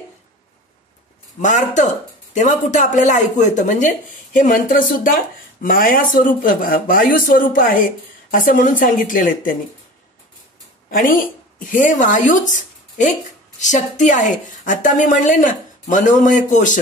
मारतं, तेव्हा कुठं आपल्याला ऐकू येतं. म्हणजे हे मंत्र सुद्धा माया स्वरूप, वायू स्वरूप आहे असं म्हणून सांगितलेलं आहे त्यांनी. आणि हे वायूच एक शक्ती आहे. आता मी म्हणले ना, मनोमय कोश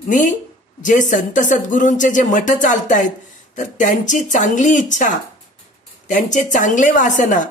नी जे संत सद्गुरूंचे जे मठ चालतायत, तर त्यांची चांगली इच्छा, त्यांचे चांगले वासना,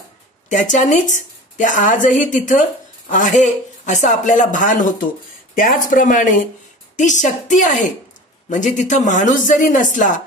त्याच्यानीच त्या आजही तिथं आहे असं आपल्याला भान होतो. त्याचप्रमाणे ती शक्ती आहे, म्हणजे तिथं माणूस जरी नसला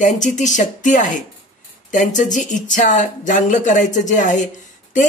त्यांची ती शक्ती आहे. त्यांचं जी इच्छा, चांगलं करायचं जे आहे ते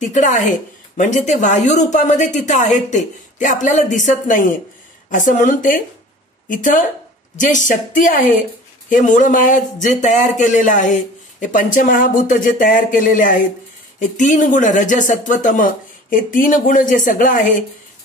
तिकडं आहे. म्हणजे ते वायू रूपामध्ये तिथं आहेत, ते आपल्याला दिसत नाहीये. असं म्हणून ते इथं जे शक्ती आहे, हे मूळ माया जे तयार केलेलं आहे, हे पंचमहाभूत जे तयार केलेले आहेत, हे 3 गुण रज सत्व तम, हे 3 गुण जे सगळं आहे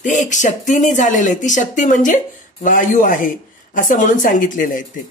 ते एक शक्तीने झालेलं आहे. ती शक्ती म्हणजे वायू आहे असं म्हणून सांगितलेलं आहे ते.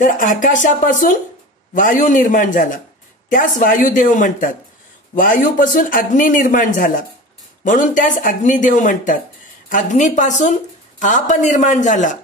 तर आकाशापासून वायू निर्माण झाला, त्यास वायुदेव म्हणतात. वायूपासून अग्नी निर्माण झाला, म्हणून त्यास अग्निदेव म्हणतात. अग्नीपासून आप निर्माण झाला,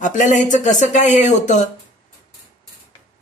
आपल्याला ह्याचं कसं काय हे होतं?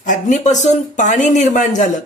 अग्नीपासून पाणी निर्माण झालं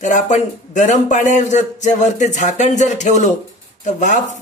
तर आपण गरम पाण्याच्या वरती झाकण जर ठेवलो तर वाफ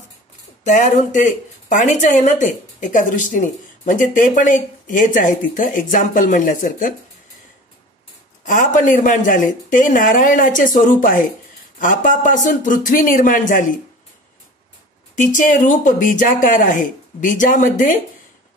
तयार होऊन ते पाणीच आहे ना ते एका दृष्टीने, म्हणजे ते पण एक हेच आहे तिथं एक्झाम्पल म्हणल्यासारखं. आप निर्माण झाले ते नारायणाचे स्वरूप आहे. आपापासून पृथ्वी निर्माण झाली, तिचे रूप बीजाकार आहे. बीजामध्ये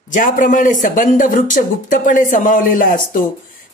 ज्याप्रमाणे सबंध वृक्ष गुप्तपणे समावलेला असतो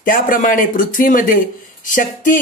त्याप्रमाणे पृथ्वीमध्ये शक्ती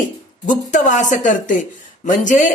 गुप्त वास करते. म्हणजे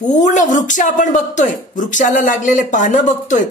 पूर्ण वृक्ष आपण बघतोय, वृक्षाला लागलेले पानं बघतोय,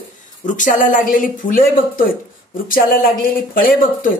वृक्षाला लागलेली फुले बघतोय, वृक्षाला लागलेली फळे बघतोय,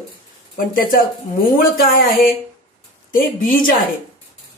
पण त्याचं मूळ काय आहे? ते बीज आहे,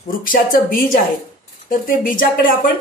वृक्षाचं बीज आहे. तर ते बीजाकडे आपण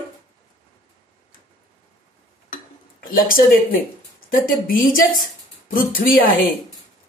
लक्ष देत नाही, तर ते बीजच पृथ्वी आहे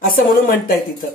असं म्हणून म्हणताय तिथं.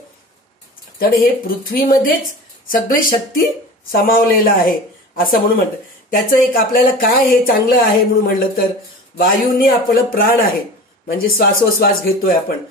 तर हे पृथ्वीमध्येच सगळी शक्ती समावलेलं आहे असं म्हणून म्हणतात. त्याचं एक आपल्याला काय हे चांगलं आहे म्हणून म्हणलं तर वायूनी आपलं प्राण आहे, म्हणजे श्वासोश्वास घेतोय आपण.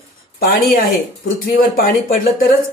पाणी आहे, पृथ्वीवर पाणी पडलं तरच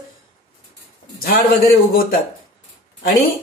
झाड वगैरे उगवतात. आणि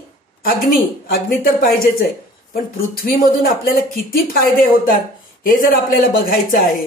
अग्नी तर पाहिजेच आहे, पण पृथ्वीमधून आपल्याला किती फायदे होतात हे जर आपल्याला बघायचं आहे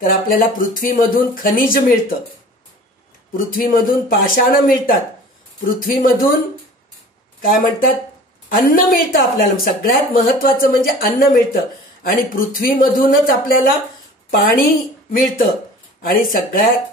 तर आपल्याला पृथ्वीमधून खनिज मिळतं, पृथ्वीमधून पाषाण मिळतात, पृथ्वीमधून काय म्हणतात अन्न मिळतं आपल्याला. सगळ्यात महत्वाचं म्हणजे अन्न मिळतं आणि पृथ्वीमधूनच आपल्याला पाणी मिळतं. आणि सगळ्यात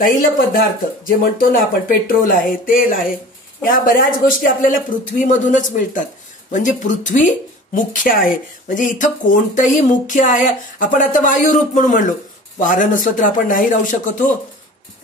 तैल पदार्थ जे म्हणतो ना आपण, पेट्रोल आहे, तेल आहे, या बऱ्याच गोष्टी आपल्याला पृथ्वीमधूनच मिळतात. म्हणजे पृथ्वी मुख्य आहे. म्हणजे इथं कोणतंही मुख्य आहे. आपण आता वायुरूप म्हणून म्हणलो, वारं नसलं तर आपण नाही राहू शकत हो.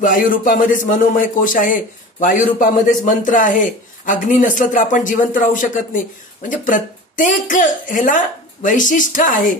वायुरूपामध्येच मनोमय कोश आहे, वायुरूपामध्येच मंत्र आहे. अग्नी नसलं तर आपण जिवंत राहू शकत नाही. म्हणजे प्रत्येक ह्याला वैशिष्ट्य आहे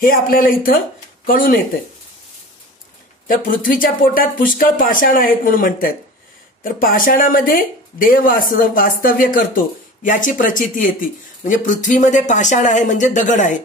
हे आपल्याला इथं कळून येते. तर पृथ्वीच्या पोटात पुष्कळ पाषाण आहेत म्हणून म्हणतात. तर पाषाणामध्ये देव वास्तव्य करतो याची प्रचिती येते. म्हणजे पृथ्वीमध्ये पाषाण आहे म्हणजे दगड आहे,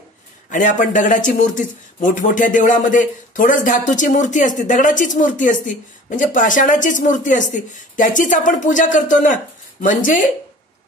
आणि आपण दगडाची मूर्ती, मोठमोठ्या देवळामध्ये थोडंच धातूची मूर्ती असते, दगडाचीच मूर्ती असती, म्हणजे पाषाणाचीच मूर्ती असती, त्याचीच आपण पूजा करतो ना. म्हणजे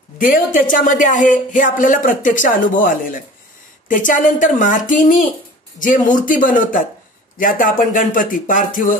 देव त्याच्यामध्ये आहे हे आपल्याला प्रत्यक्ष अनुभव आलेला आहे. त्याच्यानंतर मातीनी जे मूर्ती बनवतात, जे आता आपण गणपती, पार्थिव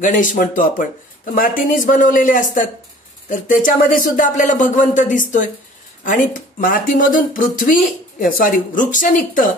गणेश म्हणतो आपण, तर मातीनीच बनवलेले असतात. तर त्याच्यामध्ये सुद्धा आपल्याला भगवंत दिसतोय. आणि मातीमधून वृक्ष निघतं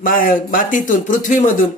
मातीतून, पृथ्वीमधून.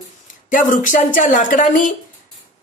त्या वृक्षांच्या लाकडांनी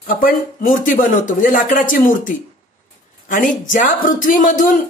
आपण मूर्ती बनवतो, म्हणजे लाकडाची मूर्ती. आणि ज्या पृथ्वीमधून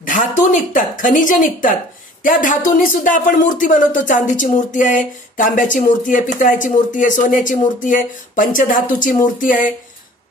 धातू निघतात, खनिज निघतात, त्या धातूंनी सुद्धा आपण मूर्ती बनवतो. चांदीची मूर्ती आहे, तांब्याची मूर्ती आहे, पितळाची मूर्ती आहे, सोन्याची मूर्ती आहे, पंचधातूची मूर्ती आहे.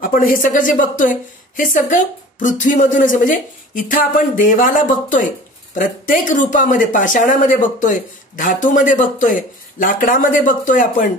आपण हे सगळं जे बघतोय हे सगळं पृथ्वीमधूनच आहे. म्हणजे इथं आपण देवाला बघतोय, प्रत्येक रूपामध्ये, पाषाणामध्ये बघतोय, धातूमध्ये बघतोय, लाकडामध्ये बघतोय, आपण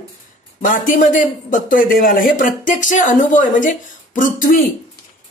मातीमध्ये बघतोय देवाला. हे प्रत्यक्ष अनुभव आहे. म्हणजे पृथ्वी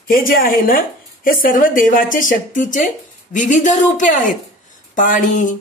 हे जे आहे ना, हे सर्व देवाचे शक्तीचे विविध रूपे आहेत. पाणी,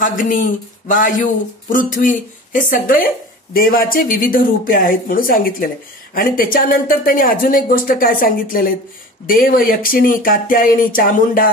अग्नी, वायू, पृथ्वी हे सगळे देवाचे विविध रूपे आहेत म्हणून सांगितलेले आहे. आणि त्याच्यानंतर त्यांनी अजून एक गोष्ट काय सांगितलेले आहेत, देव, यक्षिणी, कात्यायनी, चामुंडा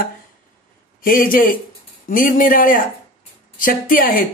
हे जे निरनिराळ्या शक्ती आहेत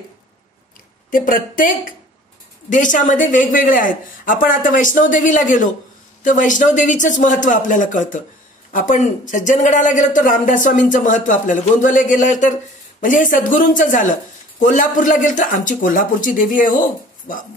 ते प्रत्येक देशामध्ये वेगवेगळे आहेत. आपण आता वैष्णवदेवीला गेलो तर वैष्णवदेवीचंच महत्व आपल्याला कळतं. आपण सज्जनगडाला गेलो तर रामदास स्वामींचं महत्व आपल्याला, गोंदवले गेलं तर म्हणजे हे सद्गुरूंचं झालं. कोल्हापूरला गेलं तर आमची कोल्हापूरची देवी आहे हो,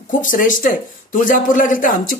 खूप श्रेष्ठ आहे. तुळजापूरला गेलं तर आमची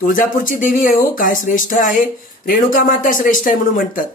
तुळजापूरची देवी आहे हो, काय श्रेष्ठ आहे. रेणुका माता श्रेष्ठ आहे म्हणून म्हणतात.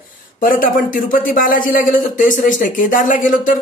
परत आपण तिरुपती बालाजीला गेलो तर ते श्रेष्ठ आहे. केदारला गेलो तर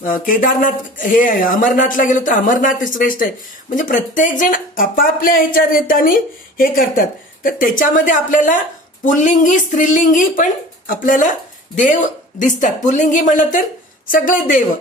केदारनाथ हे आहे, अमरनाथला गेलो तर अमरनाथ श्रेष्ठ आहे. म्हणजे प्रत्येक जण आपापल्या ह्याच्या रेताने हे करतात. तर त्याच्यामध्ये आपल्याला पुल्लिंगी, स्त्रीलिंगी पण आपल्याला देव दिसतात. पुल्लिंगी म्हणलं तर सगळे देव,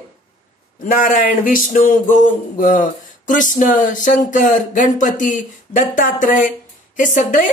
नारायण, विष्णू, कृष्ण, शंकर, गणपती, दत्तात्रय हे सगळे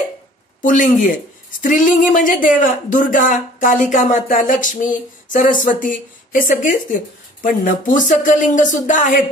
पुल्लिंगी आहे. स्त्रीलिंगी म्हणजे देवा, दुर्गा, कालिका माता, लक्ष्मी, सरस्वती हे सगळे. पण नपुंसकलिंग सुद्धा आहेत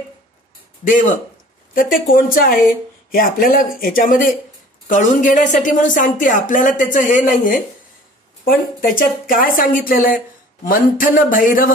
देव. तर ते कोणचं आहे हे आपल्याला याच्यामध्ये कळून घेण्यासाठी म्हणून सांगते, आपल्याला त्याचं हे नाहीये. पण त्याच्यात काय सांगितलेलं आहे, मंथन भैरव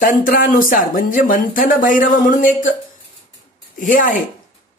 तंत्रानुसार, म्हणजे मंथन भैरव म्हणून एक हे आहे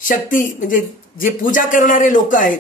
शक्ती, म्हणजे जे पूजा करणारे लोक आहेत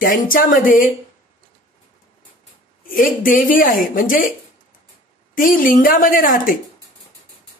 त्यांच्यामध्ये एक देवी आहे, म्हणजे ती लिंगामध्ये राहते,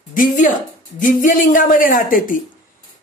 दिव्य लिंगामध्ये राहते ती.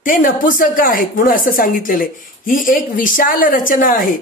ते नपुसक आहेत म्हणून असं सांगितलेलं आहे. ही एक विशाल रचना आहे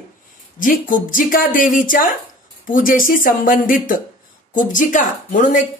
जी कुब्जिका देवीच्या पूजेशी संबंधित, कुब्जिका म्हणून एक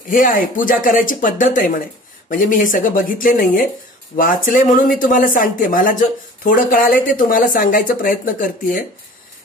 हे आहे, पूजा करायची पद्धत आहे म्हणे. म्हणजे मी हे सगळं बघितले नाहीये, वाचले म्हणून मी तुम्हाला सांगते. मला जो थोडं कळालंय ते तुम्हाला सांगायचा प्रयत्न करतेय.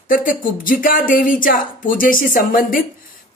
तर ते कुब्जिका देवीच्या पूजेशी संबंधित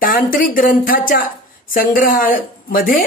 तांत्रिक ग्रंथाच्या संग्रहामध्ये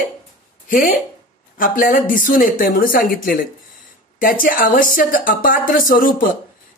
हे आपल्याला दिसून येतंय म्हणून सांगितलेले. त्याचे आवश्यक अपात्र स्वरूप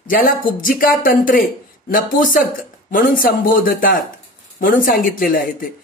ज्याला कुब्जिका तंत्रे नपुसक म्हणून संबोधतात म्हणून सांगितलेलं आहे ते.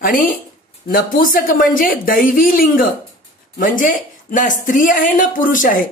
आणि नपुसक म्हणजे दैवी लिंग, म्हणजे ना स्त्री आहे ना पुरुष आहे,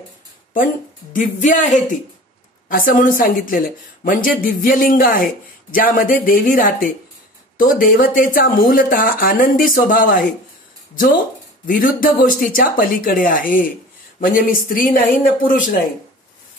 पण दिव्य आहे ती, असं म्हणून सांगितलेलं आहे. म्हणजे दिव्यलिंग आहे ज्यामध्ये देवी राहते. तो देवतेचा मूलतः आनंदी स्वभाव आहे जो विरुद्ध गोष्टीच्या पलीकडे आहे. म्हणजे मी स्त्री नाही ना पुरुष नाही,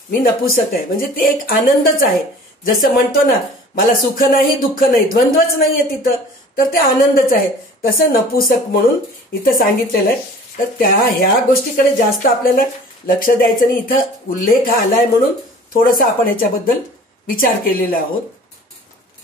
मी नपुसक आहे, म्हणजे ते एक आनंदच आहे. जसं म्हणतो ना, मला सुख नाही दुःख नाही, द्वंद्वच नाहीये तिथं, तर ते आनंदच आहे. तसं नपुसक म्हणून इथं सांगितलेलं आहे. तर ह्या गोष्टीकडे जास्त आपल्याला लक्ष द्यायचं नाही. इथं उल्लेख आलाय म्हणून थोडंसं आपण ह्याच्याबद्दल विचार केलेला आहोत.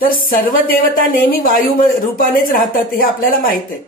तर सर्व देवता नेहमी वायू रूपानेच राहतात हे आपल्याला माहित आहे.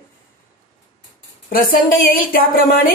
प्रसंग येईल त्याप्रमाणे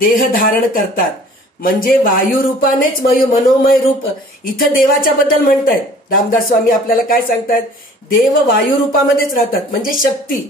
देह धारण करतात, म्हणजे वायू रूपानेच मनोमय रूप. इथं देवाच्या बद्दल म्हणतायत रामदास स्वामी, आपल्याला काय सांगतायत, देव वायू रूपामध्येच राहतात, म्हणजे शक्ती,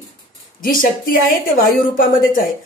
जी शक्ती आहे ते वायू रूपामध्येच आहे.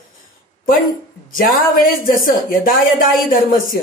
पण ज्या वेळेस जसं यदा यदा हि धर्मस्य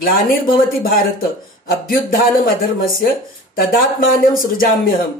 ग्लानिर्भवती भारत अभ्युत्थानम् अधर्मस्य तदात्मानं सृजाम्यहम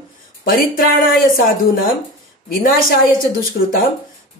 परित्राणाय साधूनां विनाशाय च दुष्कृतां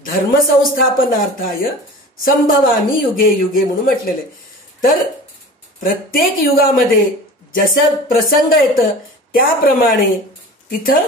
धर्मसंस्थापनार्थाय संभवामी युगे युगे म्हणून म्हटलेले. तर प्रत्येक युगामध्ये जसं प्रसंग येतं त्याप्रमाणे तिथं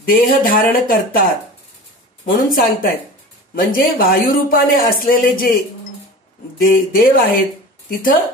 देह धारण करतात म्हणून सांगतायत. म्हणजे वायुरूपाने असलेले जे देव आहेत तिथं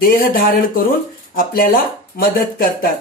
देह धारण करून आपल्याला मदत करतात.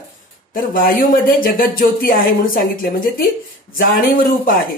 तर वायूमध्ये जगत ज्योती आहे म्हणून सांगितले, म्हणजे ती जाणीव रूप आहे.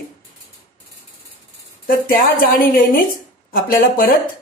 तर त्या जाणीवेनीच आपल्याला परत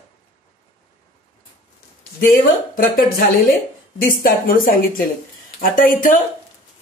देव प्रकट झालेले दिसतात म्हणून सांगितलेले. आता इथं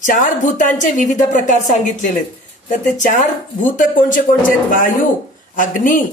4 भूतांचे विविध प्रकार सांगितलेले आहेत. तर ते 4 भूत कोणते कोणते आहेत, वायू, अग्नी,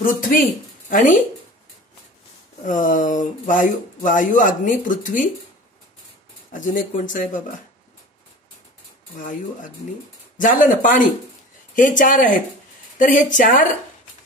पृथ्वी आणि वायू अग्नी पृथ्वी, अजून एक कोणचं आहे बाबा, वायू अग्नी झालं ना, पाणी, हे 4 आहेत. तर हे 4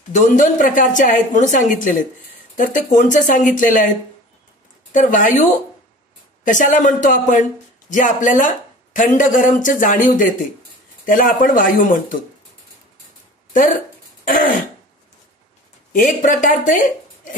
2-2 प्रकारचे आहेत म्हणून सांगितलेले आहेत. तर ते कोणचं सांगितलेलं आहे, तर वायू कशाला म्हणतो आपण, जे आपल्याला थंड गरमचं जाणीव देते त्याला आपण वायू म्हणतो. तर एक प्रकार ते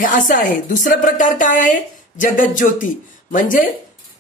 असं आहे. दुसरा प्रकार काय आहे, जगत ज्योती, म्हणजे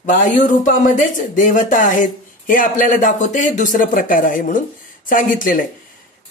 वायू रूपामध्येच देवता आहेत हे आपल्याला दाखवते. हे दुसरं प्रकार आहे म्हणून सांगितलेलं आहे.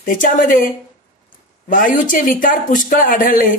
त्याच्यामध्ये वायूचे विकार पुष्कळ आढळले,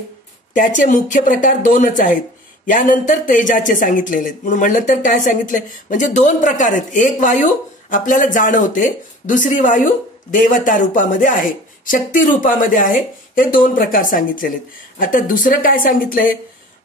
त्याचे मुख्य प्रकार 2च आहेत. यानंतर तेजाचे सांगितलेले आहेत. म्हणून म्हणलं तर काय सांगितलंय, म्हणजे 2 प्रकार आहेत. एक वायू आपल्याला जाणवते, दुसरी वायू देवता रूपामध्ये आहे, शक्ती रूपामध्ये आहे. हे 2 प्रकार सांगितलेले आहेत. आता दुसरं काय सांगितलंय,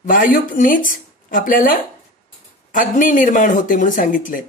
वायूनीच आपल्याला अग्नी निर्माण होते म्हणून सांगितलंय.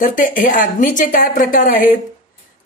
तर ते हे अग्नीचे काय प्रकार आहेत,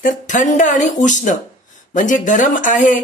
तर थंड आणि उष्ण, म्हणजे गरम आहे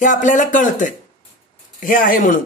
हे आपल्याला कळतंय हे आहे म्हणून.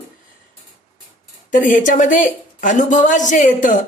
तर ह्याच्यामध्ये अनुभवास जे येतं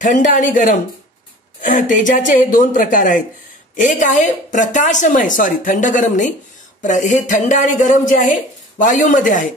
थंड आणि गरम, तेजाचे हे 2 प्रकार आहेत. एक आहे प्रकाशमय, थंड गरम नाही, हे थंड आणि गरम जे आहे वायूमध्ये आहे.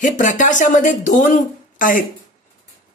हे प्रकाशामध्ये 2 आहेत.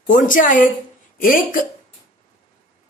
कोणचे आहेत, एक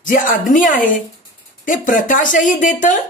जे अग्नी आहे ते प्रकाशही देतं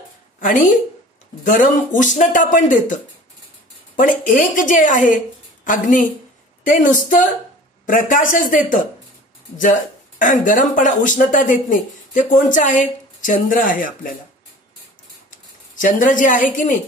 आणि गरम उष्णता पण देतं. पण एक जे आहे अग्नी ते नुसतं प्रकाशच देतं गरमपणा उष्णता देत नाही ते कोणचं आहे? चंद्र आहे. आपल्याला चंद्र जे आहे की नाही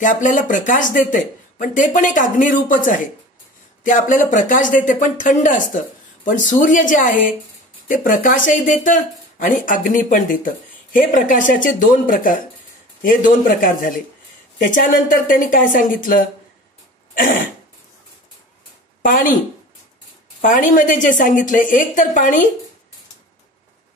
ते आपल्याला प्रकाश देते, पण ते पण एक अग्निरूपच आहे. ते आपल्याला प्रकाश देते पण थंड असतं. पण सूर्य जे आहे ते प्रकाशही देतं आणि अग्नी पण देतं. हे प्रकाशाचे दोन प्रकार झाले. त्याच्यानंतर त्यांनी काय सांगितलं? पाणीमध्ये जे सांगितलंय, एक तर पाणी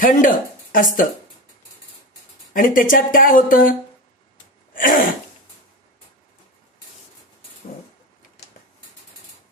थंड असतं आणि त्याच्यात काय होतं?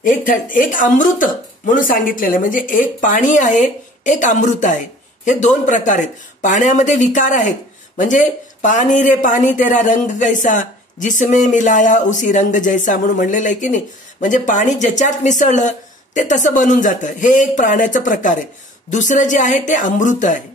एक अमृत म्हणून सांगितलेलं आहे. म्हणजे एक पाणी आहे, एक अमृत आहे. हे दोन प्रकार आहेत. पाण्यामध्ये विकार आहेत. म्हणजे पाणी रे पाणी तेरा रंग कैसा, जिसमें मिलाया उसी रंग जैसा म्हणून म्हणलेलं आहे की नाही. म्हणजे पाणी ज्याच्यात मिसळलं ते तसं बनून जातं. हे एक प्राण्याचं प्रकार आहे. दुसरं जे आहे ते अमृत आहे.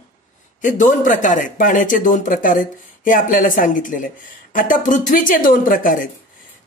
हे दोन प्रकार आहेत. पाण्याचे दोन प्रकार आहेत हे आपल्याला सांगितलेलं आहे. आता पृथ्वीचे दोन प्रकार आहेत.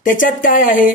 त्याच्यात काय आहे?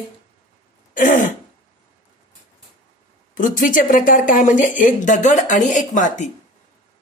पृथ्वीचे प्रकार काय? म्हणजे एक दगड आणि एक माती.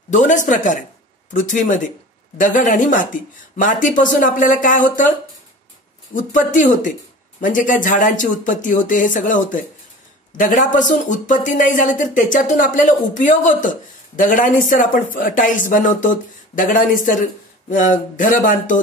दोनच प्रकार आहेत पृथ्वीमध्ये, दगड आणि माती. मातीपासून आपल्याला काय होतं? उत्पत्ती होते. म्हणजे काय? झाडांची उत्पत्ती होते, हे सगळं होतंय. दगडापासून उत्पत्ती नाही झाली तर त्याच्यातून आपल्याला उपयोग होतं. दगडानीच तर आपण टाईल्स बनवतो, दगडानीच तर घरं बांधतो,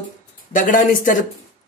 दगडानीच तर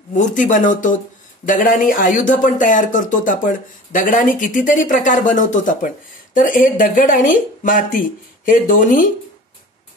मूर्ती बनवतो, दगडानी आयुध पण तयार करतो आपण, दगडानी कितीतरी प्रकार बनवतो आपण. तर हे दगड आणि माती हे दोन्ही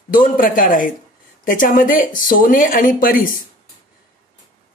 दोन प्रकार आहेत. त्याच्यामध्ये सोने आणि परीस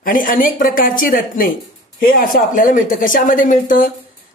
आणि अनेक प्रकारची रत्ने हे असं आपल्याला मिळतं. कशामध्ये मिळतं?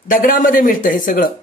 दगडामध्ये मिळतं हे सगळं.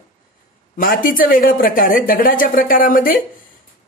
मातीचं वेगळं प्रकार आहे. दगडाच्या प्रकारामध्ये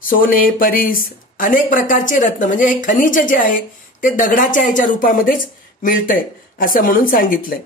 सोने, परीस, अनेक प्रकारचे रत्न म्हणजे हे खनिज जे आहे ते दगडाच्या ह्याच्या रूपामध्येच मिळतंय असं म्हणून सांगितलंय.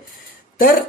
तर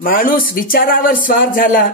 माणूस विचारावर स्वार झाला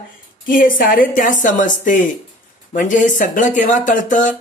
की हे सारे त्यास समजते. म्हणजे हे सगळं केव्हा कळतं?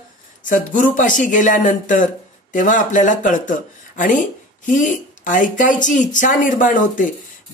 सद्गुरूपाशी गेल्यानंतर तेव्हा आपल्याला कळतं. आणि ही ऐकायची इच्छा निर्माण होते,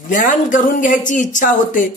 ज्ञान करून घ्यायची इच्छा होते,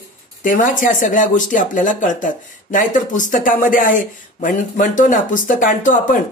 तेव्हाच ह्या सगळ्या गोष्टी आपल्याला कळतात. नाहीतर पुस्तकामध्ये आहे म्हणतो ना, पुस्तक आणतो आपण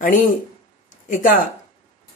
आणि एका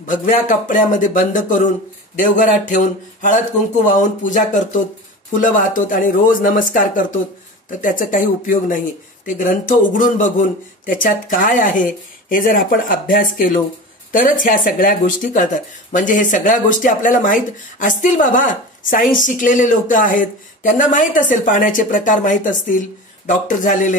भगव्या कपड्यामध्ये बंद करून देवघरात ठेवून हळद कुंकू वाहून पूजा करतो, फुलं वाहतो आणि रोज नमस्कार करतो, तर त्याचा काही उपयोग नाही. ते ग्रंथ उघडून बघून त्याच्यात काय आहे हे जर आपण अभ्यास केलो तरच ह्या सगळ्या गोष्टी कळतात. म्हणजे हे सगळ्या गोष्टी आपल्याला माहीत असतील. बाबा सायन्स शिकलेले लोक आहेत, त्यांना माहीत असेल, पाण्याचे प्रकार माहीत असतील, डॉक्टर झालेले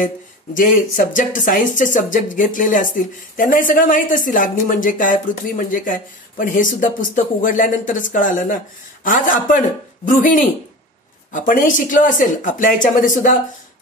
आहेत, जे सब्जेक्ट सायन्सचे सब्जेक्ट घेतलेले असतील त्यांना हे सगळं माहीत असतील. अग्नी म्हणजे काय, पृथ्वी म्हणजे काय. पण हे सुद्धा पुस्तक उघडल्यानंतरच कळालं ना. आज आपण गृहिणी, आपणही शिकलो असेल, आपल्या ह्याच्यामध्ये सुद्धा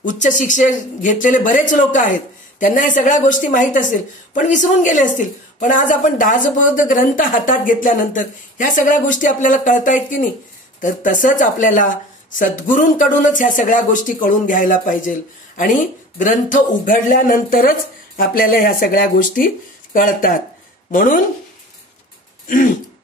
उच्च शिक्षण घेतलेले बरेच लोक आहेत, त्यांना या सगळ्या गोष्टी माहीत असेल पण विसरून गेले असतील. पण आज आपण दासबोध ग्रंथ हातात घेतल्यानंतर ह्या सगळ्या गोष्टी आपल्याला कळतायत की नाही. तर तसंच आपल्याला सद्गुरूंकडूनच ह्या सगळ्या गोष्टी कळून घ्यायला पाहिजे आणि ग्रंथ उघडल्यानंतरच आपल्याला ह्या सगळ्या गोष्टी कळतात. म्हणून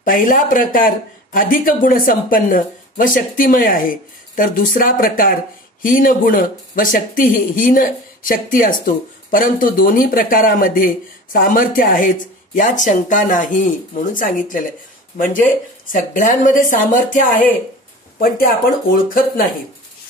पहिला प्रकार अधिक गुणसंपन्न व शक्तिमय आहे, तर दुसरा प्रकार हीन गुण व हीन शक्ती असतो. परंतु दोन्ही प्रकारामध्ये सामर्थ्य आहेच यात शंका नाही म्हणून सांगितलेलं आहे. म्हणजे सगळ्यांमध्ये सामर्थ्य आहे पण ते आपण ओळखत नाही,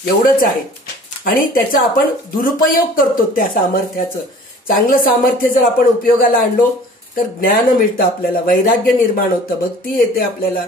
एवढंच आहे. आणि त्याचा आपण दुरुपयोग करतो त्या सामर्थ्याचं. चांगलं सामर्थ्य जर आपण उपयोगाला आणलो तर ज्ञान मिळतं आपल्याला, वैराग्य निर्माण होतं, भक्ती येते आपल्याला.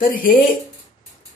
तर हे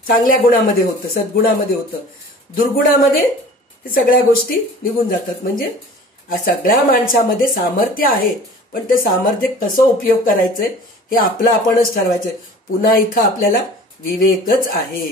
चांगल्या गुणामध्ये होतं, सद्गुणामध्ये होतं. दुर्गुणामध्ये हे सगळ्या गोष्टी निघून जातात. म्हणजे सगळ्या माणसामध्ये सामर्थ्य आहे पण ते सामर्थ्य कसं उपयोग करायचंय हे आपलं आपणच ठरवायचंय. पुन्हा इथं आपल्याला विवेकच आहे.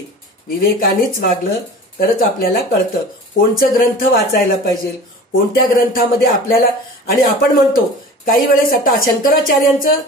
विवेकानेच वागलं तरच आपल्याला कळतं कोणचं ग्रंथ वाचायला पाहिजे, कोणत्या ग्रंथामध्ये आपल्याला. आणि आपण म्हणतो काही वेळेस, आता शंकराचार्यांचं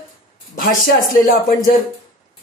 भाष्य असलेलं आपण जर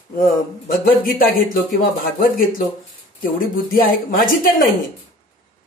भगवद्गीता घेतलो किंवा भागवत घेतलो, तेवढी बुद्धी आहे माझी तर नाहीये.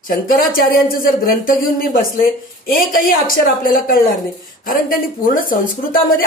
शंकराचार्यांचं जर ग्रंथ घेऊन मी बसले, एकही अक्षर आपल्याला कळणार नाही. कारण त्यांनी पूर्ण संस्कृतामध्ये,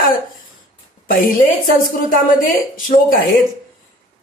पहिलेच संस्कृतामध्ये श्लोक आहेत,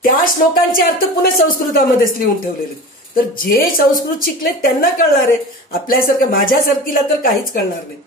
त्या श्लोकांचे अर्थ पुन्हा संस्कृतामध्येच लिहून ठेवलेले. तर जे संस्कृत शिकले त्यांना कळणार आहे, आपल्यासारखं माझ्यासारखीला तर काहीच कळणार नाही.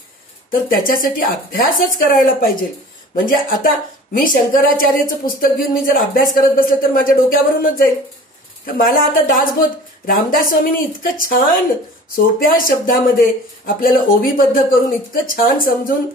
तर त्याच्यासाठी अभ्यासच करायला पाहिजे. म्हणजे आता मी शंकराचार्याचं पुस्तक घेऊन मी जर अभ्यास करत बसले तर माझ्या डोक्यावरूनच जाईल. तर मला आता दासबोध रामदास स्वामींनी इतकं छान सोप्या शब्दामध्ये आपल्याला ओवीबद्ध करून इतकं छान समजून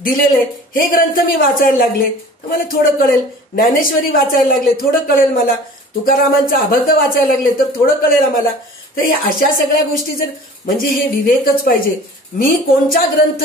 दिलेले हे ग्रंथ मी वाचायला लागले तर मला थोडं कळेल. ज्ञानेश्वरी वाचायला लागले थोडं कळेल मला. तुकारामांचा अभंग वाचायला लागले तर थोडं कळेल आम्हाला. तर हे अशा सगळ्या गोष्टी जर म्हणजे हे विवेकच पाहिजे. मी कोणता ग्रंथ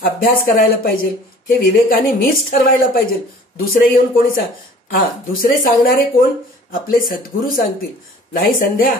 अभ्यास करायला पाहिजे हे विवेकाने मीच ठरवायला पाहिजे. दुसरे येऊन कोणी दुसरे सांगणारे कोण? आपले सद्गुरू सांगतील. नाही संध्या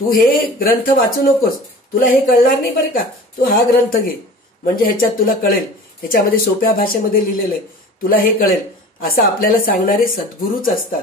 तू हे ग्रंथ वाचू नकोस, तुला हे कळणार नाही बरं का, तू हा ग्रंथ घे म्हणजे ह्याच्यात तुला कळेल, ह्याच्यामध्ये सोप्या भाषेमध्ये लिहिलेलं आहे, तुला हे कळेल, असं आपल्याला सांगणारे सद्गुरूच असतात.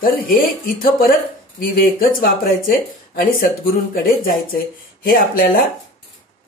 तर हे इथं परत विवेकच वापरायचे आणि सद्गुरूंकडे जायचे. हे आपल्याला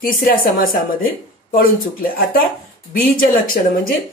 तिसऱ्या समासामध्ये कळून चुकलं. आता बीज लक्षण म्हणजे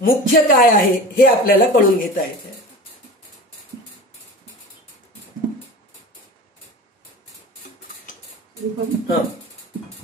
मुख्य काय आहे हे आपल्याला कळून घेता येते.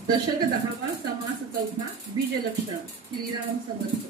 दशक 10वा समास 4 बीज लक्षण श्रीराम समर्थ.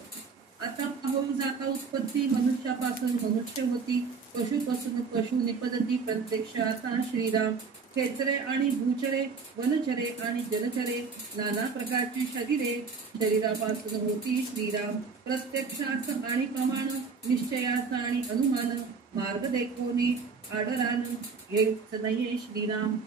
आता पाहू जाता उत्पत्ती मनुष्यापासून मनुष्य होती, पशुपासून पशु निपदती प्रत्यक्ष आता श्रीराम. खेचरे आणि भूचरे, वनचरे आणि जलचरे, नाना प्रकारची शरीरे, शरीरापासून होती श्रीराम. प्रत्यक्षास आणि प्रमाण, निश्चयास आणि अनुमान, मार्ग देखोनी आदरान घेत नाहीये श्रीराम.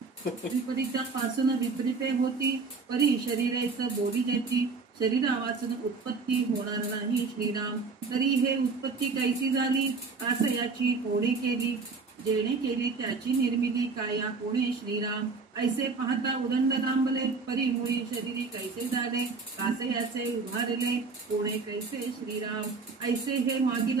विपरीता पासून विपरीते होती, परी शरीरेच बोली ज्याची, शरीरा वाचून उत्पत्ती होणार नाही श्रीराम. तरी हे उत्पत्ती कैसी झाली, आसयाची कोणे केली, जेणे केली त्याची निर्मिती काया कोणे श्रीराम. ऐसे पाहता उदंड लांबले, परी मुळी शरीरी कैसे झाले, आसयाचे उभारले कोणे कैसे श्रीराम. ऐसे हे मागील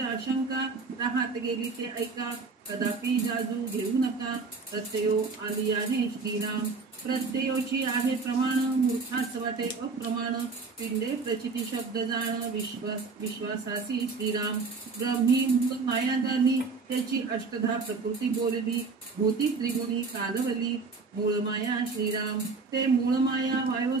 आशंका राहत गेली ते ऐका, कदापि जाजू घेऊ नका, प्रत्ययो आलियाने श्रीराम. प्रत्ययोची आहे प्रमाण, मूर्खास वाटे अप्रमाण, पिंडे प्रचिती शब्द जाण, विश्वासासी श्रीराम. ब्रह्मी मूळ माया झाली, त्याची अष्टधा प्रकृती बोलली, भूती त्रिगुणी कालवली, मूळ माया श्रीराम. ते मूळ माया वायो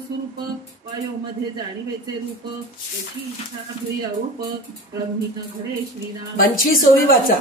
स्वरूप, वायो मध्ये जाणीवेचे रूप, त्याची इच्छा होई आरोप, ब्रह्मी न घडे श्रीराम. 25 ओवी वाचा,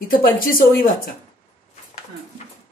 इथं 25 ओवी वाचा.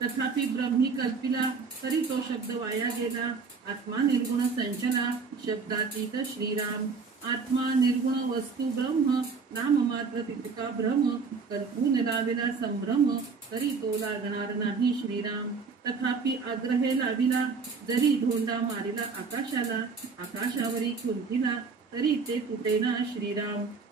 तथापि ब्रह्मी कल्पिला, तरी तो शब्द वाया गेला, आत्मा निर्गुण संचला, शब्दातीत श्रीराम. आत्मा निर्गुण वस्तू ब्रह्म, नाम मात्र तितका भ्रम, कल्पून लाविला संभ्रम, तरी तो लागणार नाही श्रीराम. तथापि आग्रहे लाविला, जरी धोंडा मारिला आकाशाला, आकाशावरी खुंटीला, तरी ते तुटेना श्रीराम.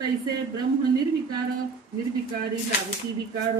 तैसे ब्रह्म निर्विकार, निर्विकारी लावती विकार,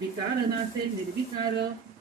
विकार नासे निर्विकार,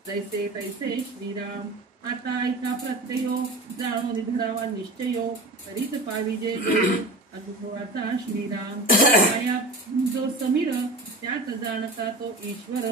जैसे तैसे श्रीराम. आता ऐका प्रत्ययो, जाणो निधरावा निश्चयो, तरीच पाविजे अनुभवाचा श्रीराम. माया जो समीर, त्यात जाणता तो ईश्वर,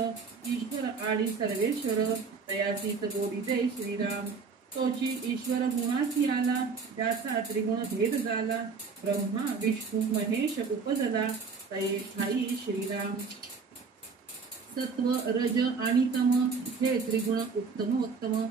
ईश्वर आणि सर्वेश्वर, तयाचीच बोलिते श्रीराम. तोची ईश्वर गुणासी आला, त्याचा त्रिगुण भेद झाला, ब्रह्मा विष्णू महेश उपजला, तये ठाई श्रीराम. सत्व रज आणि तम, हे त्रिगुण उत्तमोत्तम,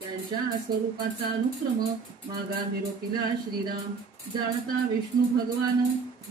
त्यांच्या स्वरूपाचा अनुक्रम, मागा निरोपिला श्रीराम. जाणता विष्णू भगवान,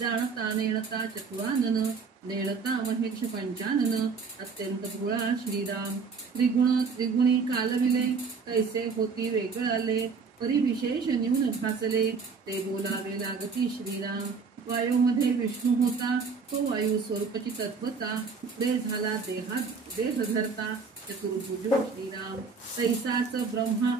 जाणता नेणता चतुरानन, नेणता महेश पंचानन, अत्यंत भोळा श्रीराम. त्रिगुण त्रिगुणी कालविले, कैसे होती वेगळाले, परी विशेष न्यून भासले, ते बोलावे लागती श्रीराम. वायूमध्ये विष्णू होता, तो वायू स्वरूपची तत्वता, पुढे झाला देह धरता, चतुर्भुज श्रीराम. तैसाच ब्रह्मा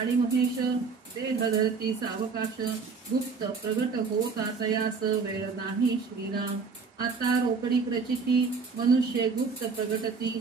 आणि महेश, देह धरती सावकाश, गुप्त प्रगट होता तयास वेळ नाही श्रीराम. आता रोकडी प्रचिती, मनुष्य गुप्त प्रगटती,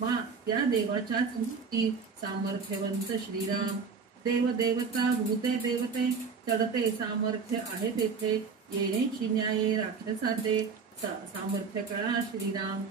मा त्या देवाच्याच मुक्ती, सामर्थ्यवंत श्रीराम. देव देवता भूते देवते, चढते सामर्थ्य आहे तेथे, येण्याची न्याये राक्षसाते, सामर्थ्य कळा श्रीराम.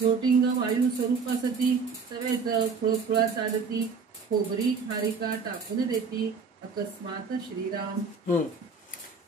झोटिंग वायू स्वरूप सती, सवेत खुळखुळा चालती, खोबरी खारिका टाकून देती, अकस्मात श्रीराम.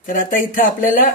तर आता इथं आपल्याला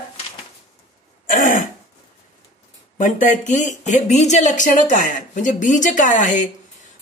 म्हणतायत की हे बीज लक्षण काय आहे, म्हणजे बीज काय आहे,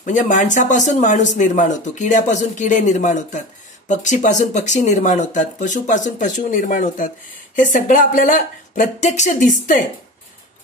म्हणजे माणसापासून माणूस निर्माण होतो, किड्यापासून किडे निर्माण होतात, पक्षीपासून पक्षी निर्माण होतात, पशुपासून पशु निर्माण होतात. हे सगळं आपल्याला प्रत्यक्ष दिसतंय.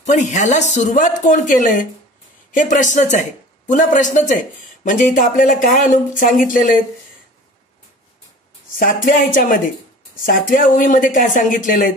पण ह्याला सुरुवात कोण केलंय हे प्रश्नच आहे, पुन्हा प्रश्नच आहे. म्हणजे इथं आपल्याला काय सांगितलेलं आहे, 7व्या ओळीमध्ये काय सांगितलेलं आहे,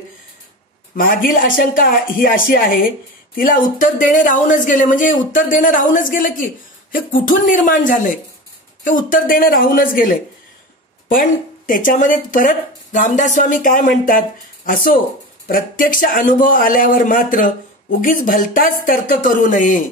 मागील आशंका ही अशी आहे, तिला उत्तर देणे राहूनच गेले. म्हणजे हे उत्तर देणं राहूनच गेलं की हे कुठून निर्माण झालंय, हे उत्तर देणं राहूनच गेले. पण त्याच्यामध्ये परत रामदास स्वामी काय म्हणतात, असो प्रत्यक्ष अनुभव आल्यावर मात्र उगीच भलताच तर्क करू नये.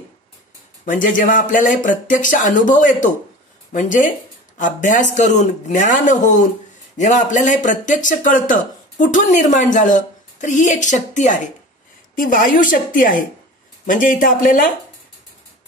म्हणजे जेव्हा आपल्याला हे प्रत्यक्ष अनुभव येतो, म्हणजे अभ्यास करून ज्ञान होऊन जेव्हा आपल्याला हे प्रत्यक्ष कळतं कुठून निर्माण झालं, तर ही एक शक्ती आहे, ती वायू शक्ती आहे. म्हणजे इथं आपल्याला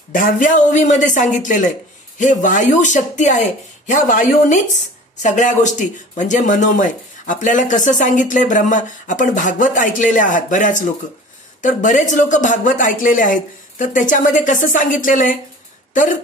10व्या ओवीमध्ये सांगितलेलं आहे हे वायू शक्ती आहे. ह्या वायूनीच सगळ्या गोष्टी म्हणजे मनोमय. आपल्याला कसं सांगितलंय ब्रह्मा, आपण भागवत ऐकलेले आहात बऱ्याच लोक, तर बरेच लोक भागवत ऐकलेले आहेत. तर त्याच्यामध्ये कसं सांगितलेलं आहे, तर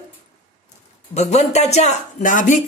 भगवंताच्या नाभी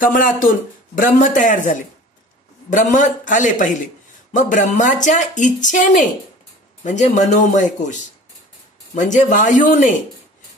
कमळातून ब्रह्म तयार झाले, ब्रह्म आले पहिले. मग ब्रह्माच्या इच्छेने म्हणजे मनोमय कोश, म्हणजे वायूने,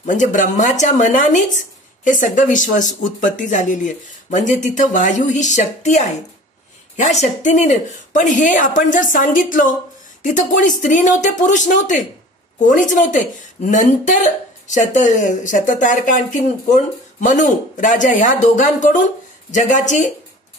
म्हणजे ब्रह्माच्या मनानेच हे सगळं विश्व उत्पत्ती झालेली आहे. म्हणजे तिथं वायू ही शक्ती आहे, ह्या शक्तीने. पण हे आपण जर सांगितलं, तिथं कोणी स्त्री नव्हते, पुरुष नव्हते, कोणीच नव्हते. नंतर शततारका आणखीन कोण, मनु राजा, ह्या दोघांकडून जगाची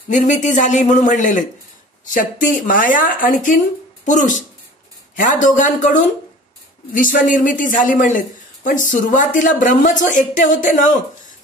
निर्मिती झाली म्हणून म्हणलेले. शक्ती माया आणखीन पुरुष ह्या दोघांकडून विश्वनिर्मिती झाली म्हणले. पण सुरुवातीला ब्रह्मच एकटे होते ना,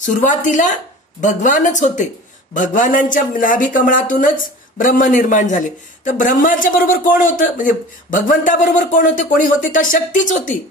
सुरुवातीला भगवानच होते. भगवानांच्या नाभी कमळातूनच ब्रह्म निर्माण झाले. तर ब्रह्माच्या बरोबर कोण होतं, म्हणजे भगवंताबरोबर कोण होते, कोणी होते का, शक्तीच होती.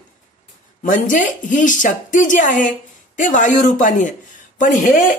म्हणजे ही शक्ती जी आहे ते वायू रूपानी आहे. पण हे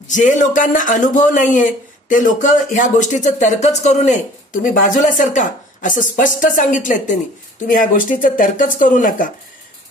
जे लोकांना अनुभव नाहीये ते लोक ह्या गोष्टीचं तर्कच करू नये, तुम्ही बाजूला सरका असं स्पष्ट सांगितलंय त्यांनी. तुम्ही ह्या गोष्टीचं तर्कच करू नका.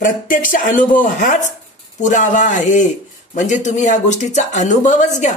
प्रत्यक्ष अनुभव हाच पुरावा आहे. म्हणजे तुम्ही ह्या गोष्टीचा अनुभवच घ्या,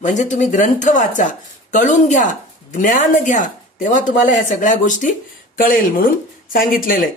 म्हणजे तुम्ही ग्रंथ वाचा, कळून घ्या, ज्ञान घ्या, तेव्हा तुम्हाला ह्या सगळ्या गोष्टी कळेल म्हणून सांगितलेलं आहे.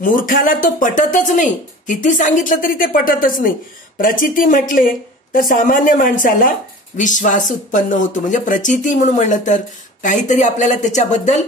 मूर्खाला तो पटतच नाही, किती सांगितलं तरी ते पटतच नाही. प्रचिती म्हटले तर सामान्य माणसाला विश्वास उत्पन्न होतो. म्हणजे प्रचिती म्हणून म्हणलं तर काहीतरी आपल्याला त्याच्याबद्दल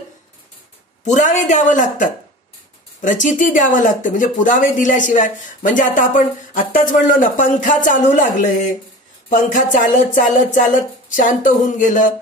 पुरावे द्यावं लागतात, प्रचिती द्यावं लागतं. म्हणजे पुरावे दिल्याशिवाय, म्हणजे आता आपण आत्ताच म्हणलो ना, पंखा चालू लागलंय, पंखा चालत चालत चालत शांत होऊन गेलं,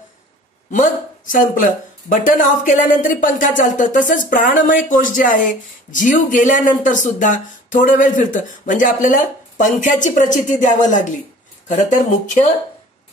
मग संपलं. बटन ऑफ केल्यानंतर पंखा चालतं. तसंच प्राणमय कोश जे आहे, जीव गेल्यानंतर सुद्धा थोडं वेळ फिरतं. म्हणजे आपल्याला पंख्याची प्रचिती द्यावं लागली. खरं तर मुख्य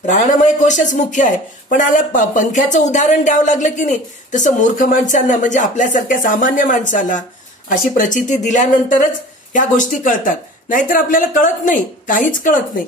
प्राणमय कोशच मुख्य आहे, पण आला पंख्याचं उदाहरण द्यावं लागलं की नाही. तसं मूर्ख माणसांना, म्हणजे आपल्यासारख्या सामान्य माणसाला अशी प्रचिती दिल्यानंतरच ह्या गोष्टी कळतात, नाहीतर आपल्याला कळत नाही, काहीच कळत नाही.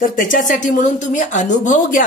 तर त्याच्यासाठी म्हणून तुम्ही अनुभव घ्या,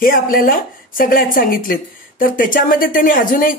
हे आपल्याला सगळ्यात सांगितलेत. तर त्याच्यामध्ये त्यांनी अजूनही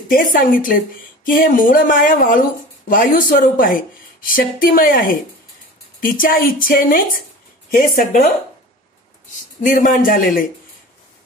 तेच सांगितलेत की हे मूळ माया वायू स्वरूप आहे, शक्तिमय आहे, तिच्या इच्छेनेच हे सगळं निर्माण झालेलं आहे.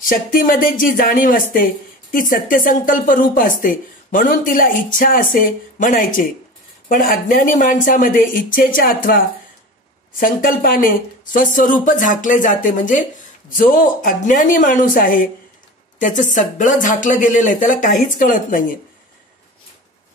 शक्तीमध्ये जी जाणीव असते ती सत्यसंकल्प रूप असते, म्हणून तिला इच्छा असे म्हणायचे. पण अज्ञानी माणसामध्ये इच्छेच्या अथवा संकल्पाने स्वस्वरूप झाकले जाते. म्हणजे जो अज्ञानी माणूस आहे त्याचं सगळं झाकलं गेलेलं आहे, त्याला काहीच कळत नाहीये.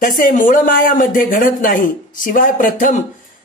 तसे मूळ मायामध्ये घडत नाही. शिवाय प्रथम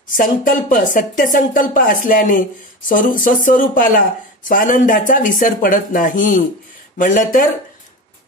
संकल्प सत्यसंकल्प असल्याने स्वस्वरूपाला स्वानंदाचा विसर पडत नाही. म्हणलं तर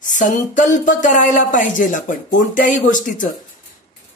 संकल्प करायला पाहिजे आपण कोणत्याही गोष्टीचं.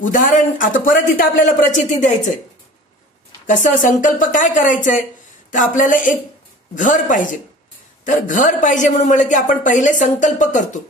उदाहरण आता परत इथं आपल्याला प्रचिती द्यायचंय. कसं संकल्प काय करायचंय, तर आपल्याला एक घर पाहिजे. तर घर पाहिजे म्हणून म्हणलं की आपण पहिले संकल्प करतो,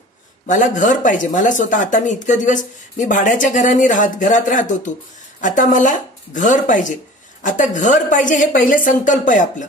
मला घर पाहिजे, मला स्वतः. आता मी इतके दिवस मी भाड्याच्या घरात राहत होतो, आता मला घर पाहिजे. आता घर पाहिजे हे पहिले संकल्प आहे आपलं.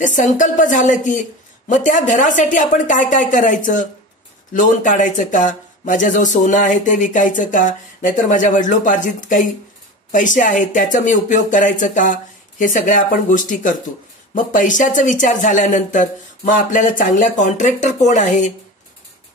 ते संकल्प झालं की मग त्या घरासाठी आपण काय काय करायचं, लोन काढायचं का, माझ्याजवळ सोनं आहे ते विकायचं का, नाहीतर माझ्या वडिलोपार्जित काही पैसे आहेत त्याचा मी उपयोग करायचं का, हे सगळ्या आपण गोष्टी करतो. मग पैशाचा विचार झाल्यानंतर मग आपल्याला चांगला कॉन्ट्रॅक्टर कोण आहे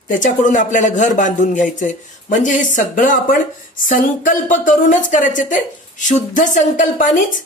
त्याच्याकडून आपल्याला घर बांधून घ्यायचंय. म्हणजे हे सगळं आपण संकल्प करूनच करायचे. ते शुद्ध संकल्पानेच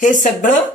हे सगळं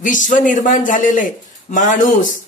विश्व निर्माण झालेलं आहे. माणूस,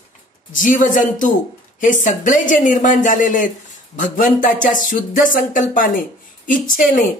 जीवजंतू हे सगळे जे निर्माण झालेले आहेत भगवंताच्या शुद्ध संकल्पाने, इच्छेने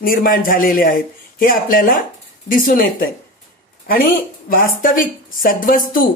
निर्माण झालेले आहेत हे आपल्याला दिसून येत आहे. आणि वास्तविक सद्वस्तू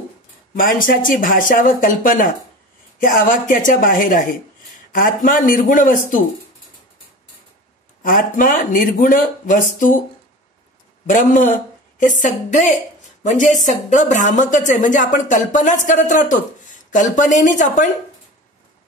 माणसाची भाषा व कल्पना हे अवाक्याच्या बाहेर आहे. आत्मा निर्गुण वस्तू ब्रह्म हे सगळे म्हणजे सगळं भ्रामकच आहे. म्हणजे आपण कल्पनाच करत राहतो, कल्पनेनेच आपण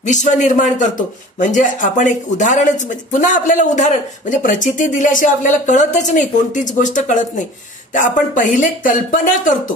विश्व निर्माण करतो. म्हणजे आपण एक उदाहरणच, पुन्हा आपल्याला उदाहरण म्हणजे प्रचिती दिल्याशिवाय आपल्याला कळतच नाही, कोणतीच गोष्ट कळत नाही. तर आपण पहिले कल्पना करतो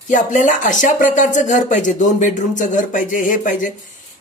की आपल्याला अशा प्रकारचं घर पाहिजे, 2 बेडरूमचं घर पाहिजे, हे पाहिजे.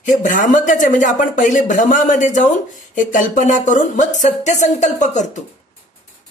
हे भ्रामकच आहे. म्हणजे आपण पहिले भ्रमामध्ये जाऊन हे कल्पना करून मग सत्य संकल्प करतो,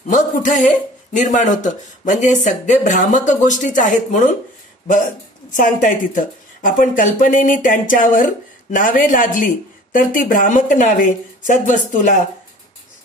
मग कुठं हे निर्माण होतं. म्हणजे हे सगळे भ्रामक गोष्टीच आहेत म्हणून सांगताय तिथं. आपण कल्पनेने त्यांच्यावर नावे लादली तर ती भ्रामक नावे सद्वस्तूला,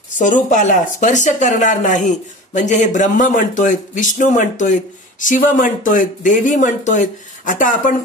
स्वरूपाला स्पर्श करणार नाही. म्हणजे हे ब्रह्म म्हणतोय, विष्णू म्हणतोय, शिव म्हणतोय, देवी म्हणतोय. आता आपण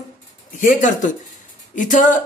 हे करतोय इथं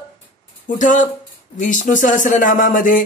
कुठं विष्णू सहस्रनामामध्ये,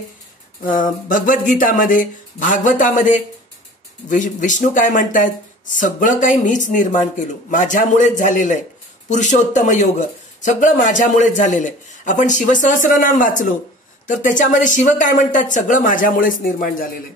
भगवद्गीतामध्ये, भागवतामध्ये विष्णू काय म्हणतात, सगळं काही मीच निर्माण केलं, माझ्यामुळेच झालेलं आहे. पुरुषोत्तम योग सगळं माझ्यामुळेच झालेलं आहे. आपण शिवसहस्रनाम वाचलो तर त्याच्यामध्ये शिव काय म्हणतात, सगळं माझ्यामुळेच निर्माण झालेलं आहे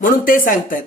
म्हणून ते सांगतात.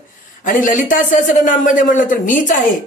आणि ललिता सहस्रनाम मध्ये म्हणलं तर मीच आहे,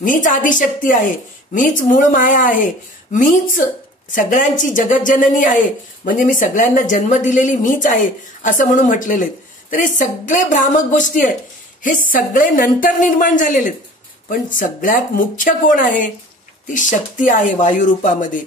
मीच आदिशक्ती आहे, मीच मूळ माया आहे, मीच सगळ्यांची जगज्जननी आहे. म्हणजे मी सगळ्यांना जन्म दिलेली मीच आहे असं म्हणून म्हटलेले आहेत. तर हे सगळे भ्रामक गोष्टी आहेत, हे सगळे नंतर निर्माण झालेले आहेत. पण सगळ्यात मुख्य कोण आहे, ती शक्ती आहे वायुरूपामध्ये.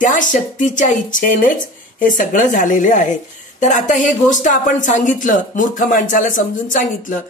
त्या शक्तीच्या इच्छेनेच हे सगळं झालेले आहे. तर आता हे गोष्ट आपण सांगितलं, मूर्ख माणसाला समजून सांगितलं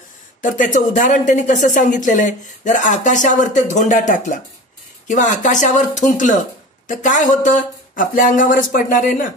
तर त्याचं उदाहरण त्यांनी कसं सांगितलेलं आहे. जर आकाशावर ते धोंडा टाकला किंवा आकाशावर थुंकलं तर काय होतं, आपल्या अंगावरच पडणार आहे ना.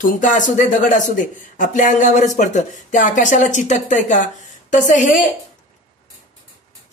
थुंका असू दे, दगड असू दे, आपल्या अंगावरच पडतं. त्या आकाशाला चिटकतंय का. तसं हे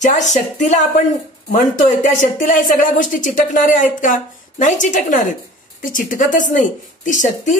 ज्या शक्तीला आपण म्हणतोय त्या शक्तीला हे सगळ्या गोष्टी चिटकणारे आहेत का, नाही चिटकणार आहेत. ते चिटकतच नाही. ती शक्ती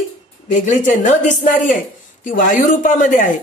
वेगळीच आहे, न दिसणारी आहे, ती वायुरूपामध्ये आहे.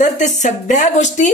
तर ते सगळ्या गोष्टी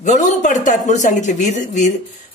गळून पडतात म्हणून सांगितले.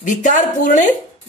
विकार पूर्ण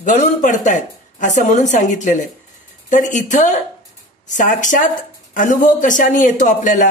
गळून पडतायत असं म्हणून सांगितलेलं आहे. तर इथं साक्षात अनुभव कशाने येतो आपल्याला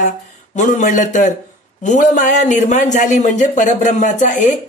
म्हणून म्हणलं तर मूळ माया निर्माण झाली म्हणजे परब्रह्माचा एक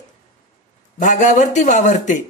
भागावरती वावरते.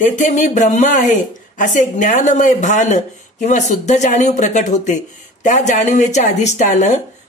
तेथे मी ब्रह्म आहे असे ज्ञानमय भान किंवा शुद्ध जाणीव प्रकट होते. त्या जाणीवेच्या अधिष्ठान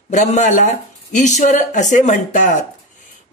ब्रह्माला ईश्वर असे म्हणतात.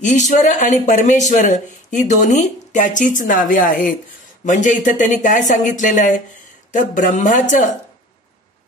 ईश्वर आणि परमेश्वर ही दोन्ही त्याचीच नावे आहेत. म्हणजे इथं त्यांनी काय सांगितलेलं आहे तर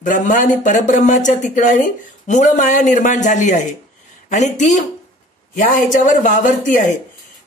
ब्रह्मा आणि परब्रह्माच्या ठिकाणी मूळ माया निर्माण झाली आहे आणि ती ह्याच्यावर वावरती आहे.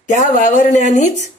त्या वावरण्यानेच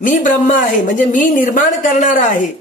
मी ब्रह्म आहे म्हणजे मी निर्माण करणारा आहे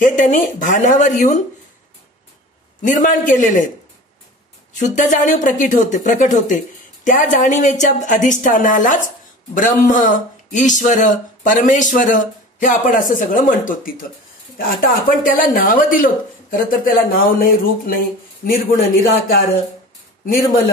हे त्यांनी भानावर येऊन निर्माण केलेले आहेत. शुद्ध जाणीव प्रकट होते. त्या जाणीवेच्या अधिष्ठानालाच ब्रह्म, ईश्वर, परमेश्वर हे आपण असं सगळं म्हणतो तिथं. आता आपण त्याला नाव दिलो, खरं तर त्याला नाव नाही, रूप नाही, निर्गुण, निराकार, निर्मल,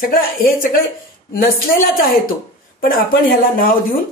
सगळं हे सगळे नसलेलाच आहे तो. पण आपण ह्याला नाव देऊन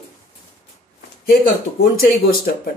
हे करतो. कोणत्याही गोष्ट आपण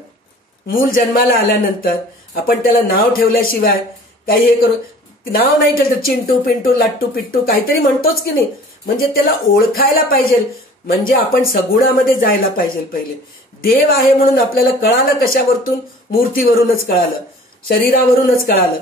मूल जन्माला आल्यानंतर आपण त्याला नाव ठेवल्याशिवाय काही हे करू, नाव नाही ठेवलं तर चिंटू, पिंटू, लट्टू, पिट्टू काहीतरी म्हणतोच की नाही. म्हणजे त्याला ओळखायला पाहिजे, म्हणजे आपण सगुणामध्ये जायला पाहिजे. पहिले देव आहे म्हणून आपल्याला कळालं कशावरतून, मूर्तीवरूनच कळालं, शरीरावरूनच कळालं.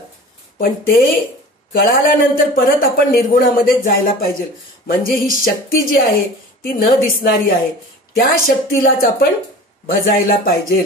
पण ते कळाल्यानंतर परत आपण निर्गुणामध्ये जायला पाहिजे. म्हणजे ही शक्ती जी आहे ती न दिसणारी आहे, त्या शक्तीलाच आपण भजायला पाहिजे,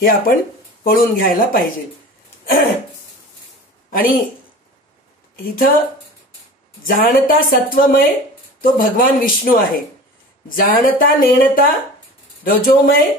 हे आपण कळून घ्यायला पाहिजे. आणि इथं जाणता सत्वमय तो भगवान विष्णू आहे. जाणता नेणता रजोमय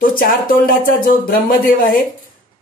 तो 4 तोंडाचा जो ब्रह्मदेव आहे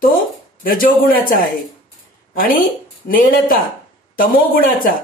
तो रजोगुणाचा आहे आणि नेणता तमोगुणाचा,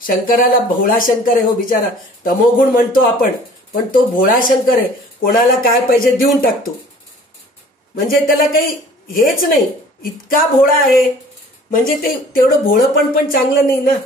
शंकराला भोळा शंकर आहे हो बिचारा, तमोगुण म्हणतो आपण, पण तो भोळा शंकर आहे, कोणाला काय पाहिजे देऊन टाकतो, म्हणजे त्याला काही हेच नाही, इतका भोळा आहे, म्हणजे ते तेवढं भोळं पण चांगलं नाही ना.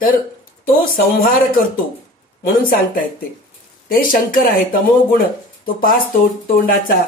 तर तो संहार करतो म्हणून सांगतायत ते शंकर आहे. तमोगुण तो 5 तोंडाचा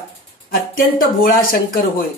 अत्यंत भोळा शंकर होय.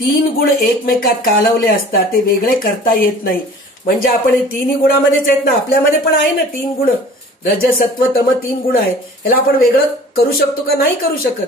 3 गुण एकमेकात कालवले असतात, ते वेगळे करता येत नाही. म्हणजे आपण हे 3 गुणामध्येच आहेत ना, आपल्यामध्ये पण आहे ना 3 गुण, रज सत्व तम 3 गुण आहे. याला आपण वेगळं करू शकतो का? नाही करू शकत.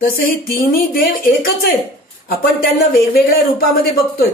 तसं ही 3ही देव एकच आहेत, आपण त्यांना वेगवेगळ्या रूपामध्ये बघतोय,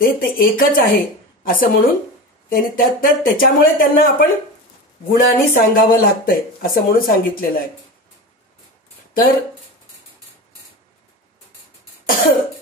ते एकच आहे असं म्हणून त्याच्यामुळे त्यांना आपण गुणांनी सांगावं लागतंय असं म्हणून सांगितलेलं आहे. तर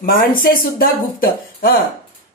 माणसे सुद्धा गुप्त.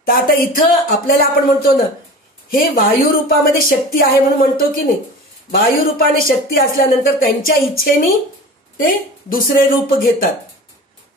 तर आता इथं आपल्याला आपण म्हणतो ना, हे वायू रूपामध्ये शक्ती आहे म्हणून म्हणतो की नाही, वायू रूपाने शक्ती असल्यानंतर त्यांच्या इच्छेने ते दुसरे रूप घेतात,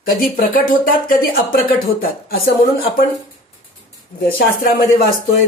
कधी प्रकट होतात कधी अप्रकट होतात असं म्हणून आपण शास्त्रामध्ये वाचतोय,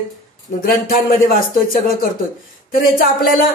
ग्रंथांमध्ये वाचतोय, सगळं करतोय. तर याचा आपल्याला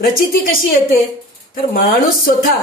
प्रचिती कशी येते? तर माणूस स्वतः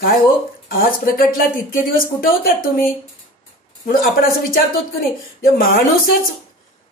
काय हो, आज प्रकटलात, इतके दिवस कुठं होतात तुम्ही, म्हणून आपण असं विचारतो की नाही. माणूसच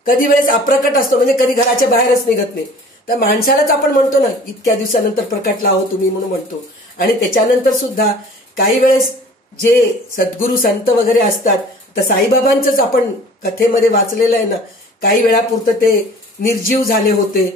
कधी वेळेस अप्रकट असतो, म्हणजे कधी घराच्या बाहेरच निघत नाही. तर माणसालाच आपण म्हणतो ना, इतक्या दिवसानंतर प्रकटला हो तुम्ही म्हणून म्हणतो. आणि त्याच्यानंतर सुद्धा काही वेळेस जे सद्गुरू संत वगैरे असतात, तर साईबाबांचंच आपण कथेमध्ये वाचलेलं आहे ना, काही वेळापुरतं ते निर्जीव झाले होते,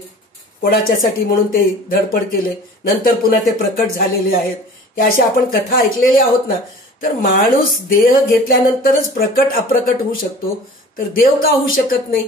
कोणाच्यासाठी म्हणून ते धडपड केले, नंतर पुन्हा ते प्रकट झालेले आहेत. हे अशा आपण कथा ऐकलेल्या आहोत ना. तर माणूस देह घेतल्यानंतरच प्रकट अप्रकट होऊ शकतो, तर देव का होऊ शकत नाही,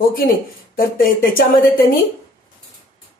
हो की नाही. तर त्याच्यामध्ये त्यांनी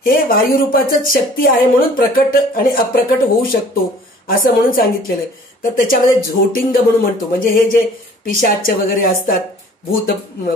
हे वायुरूपाचंच शक्ती आहे म्हणून प्रकट आणि अप्रकट होऊ शकतो असं म्हणून सांगितलेलं आहे. तर त्याच्यामध्ये झोटिंग म्हणून म्हणतो, म्हणजे हे जे पिशाच वगैरे असतात, भूत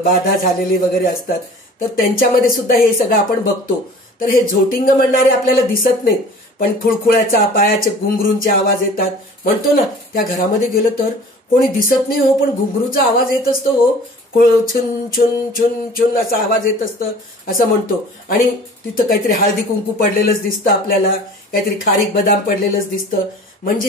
बाधा झालेले वगैरे असतात, तर त्यांच्यामध्ये सुद्धा हे सगळं आपण बघतो. तर हे झोटिंग म्हणणारे आपल्याला दिसत नाहीत, पण खुळखुळ्याचा, पायाचे घुंगरूंचे आवाज येतात. म्हणतो ना, त्या घरामध्ये गेलो तर कोणी दिसत नाही हो, पण घुंगरूचा आवाज येत असतो हो, छुन छुन छुन छुन असा आवाज येत असतं असं म्हणतो. आणि तिथं काहीतरी हळदी कुंकू पडलेलंच दिसतं आपल्याला, काहीतरी खारीक बदाम पडलेलंच दिसतं. म्हणजे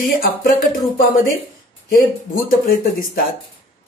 हे अप्रकट रूपामध्ये हे भूत प्रेत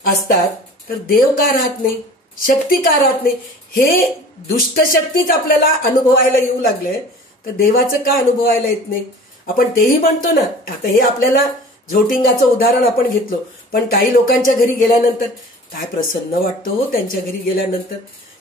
असतात. तर देव का राहत नाही, शक्ती का राहत नाही? हे दुष्ट शक्तीच आपल्याला अनुभवायला येऊ लागले, तर देवाचं का अनुभवायला येत नाही? आपण तेही म्हणतो ना. आता हे आपल्याला झोटिंगाचं उदाहरण आपण घेतलं, पण काही लोकांच्या घरी गेल्यानंतर काय प्रसन्न वाटतं हो. त्यांच्या घरी गेल्यानंतर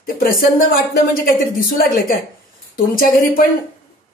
ते प्रसन्न वाटणं म्हणजे काहीतरी दिसू लागलं काय? तुमच्या घरी पण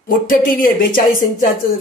मोठं टीव्ही आहे, 42 इंचाचं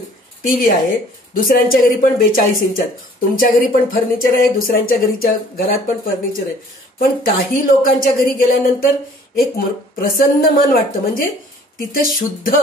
टीव्ही आहे, दुसऱ्यांच्या घरी पण 42 इंचात, तुमच्या घरी पण फर्निचर आहे, दुसऱ्यांच्या घरात पण फर्निचर आहे. पण काही लोकांच्या घरी गेल्यानंतर एक प्रसन्न मन वाटतं, म्हणजे तिथं शुद्ध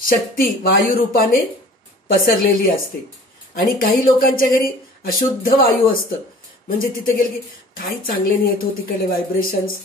शक्ती वायू रूपाने पसरलेली असते. आणि काही लोकांच्या घरी अशुद्ध वायू असतं, म्हणजे तिथे गेले की काही चांगले नाही येत हो, तिकडे व्हायब्रेशन्स,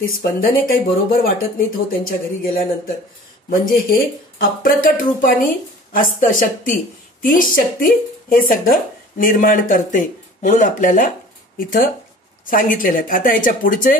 ते स्पंदने काही बरोबर वाटत नाहीत हो त्यांच्या घरी गेल्यानंतर. म्हणजे हे अप्रकट रूपाने असतं शक्ती, ती शक्ती हे सगळं निर्माण करते म्हणून आपल्याला इथं सांगितलेलं आहे. आता याच्या पुढचे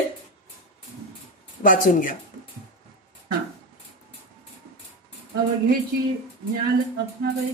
वाचून घ्या. अवघेची ज्ञान अभावे,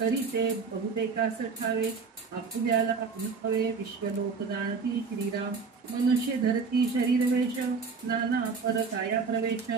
तरी ते बहुतेकास ठावे. आपुल्याला अनुभवे विश्वलोक जाणती श्रीराम. मनुष्य धरती शरीर वेश, नाना पर काया प्रवेश.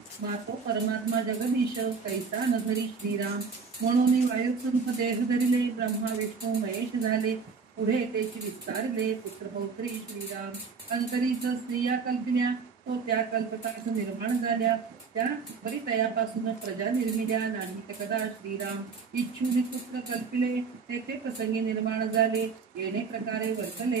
मातो परमात्मा जगदीश, कैसा न धरी श्रीराम. म्हणून वायुसंप देह धरिले, ब्रह्मा विष्णू महेश झाले. पुढे तेची विस्तारले, पुत्र पौत्री श्रीराम. अंतरीच स्त्रिया कल्पल्या, तो त्या कल्पकास निर्माण झाल्या. त्या परितयापासून प्रजा निर्मिल्या, नाही कदा श्रीराम. इच्छुनी पुत्र कल्पिले, तेथे प्रसंगी निर्माण झाले. येणे प्रकारे वर्तले,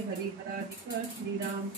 हरिहराधिक श्रीराम.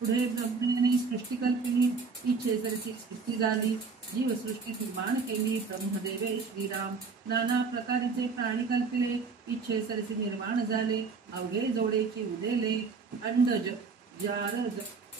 पुढे ब्रह्मने सृष्टी कल्पिली, इच्छेसरची सृष्टी झाली. जीवसृष्टी निर्माण केली, ब्रह्मदेवे श्रीराम. नाना प्रकारेचे प्राणी कल्पिले, इच्छेसरची निर्माण झाले. अवघे जोडेची उदेले, अंडज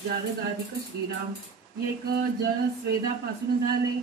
जारदाधिक श्रीराम. एक जळ स्वेदापासून झाले,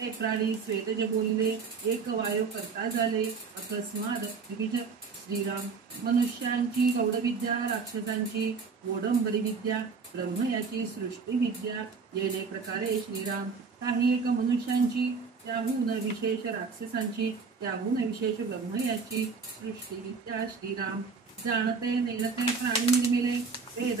ते प्राणी श्वेतज बोलले, एक वायू करता झाले अकस्मात द्विज श्रीराम. मनुष्यांची गौडविद्या, राक्षसांची गोडंबरी विद्या, ब्रह्म याची सृष्टी विद्या, येणे प्रकारे श्रीराम. काही एक मनुष्यांची, त्याहून विशेष राक्षसांची, त्याहून विशेष ब्रह्म याची सृष्टी विद्या श्रीराम. जाणते नेणते प्राणी निर्मिले, वेद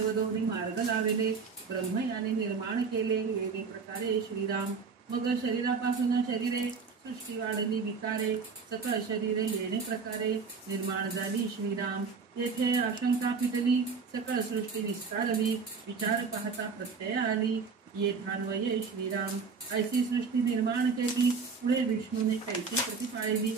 वदोनी मार्ग लावेले, ब्रह्म याने निर्माण केले वेगळे प्रकारे श्रीराम. मग शरीरापासून शरीरे सृष्टी वाढली विकारे, सकळ शरीरे येणे प्रकारे निर्माण झाली श्रीराम. येथे आशंका पिटली, सकळ सृष्टी विस्तारली, विचार पाहता प्रत्यय आली, येथान्वये श्रीराम. ऐसी सृष्टी निर्माण केली, पुढे विष्णूने कैसी प्रतिपाळली,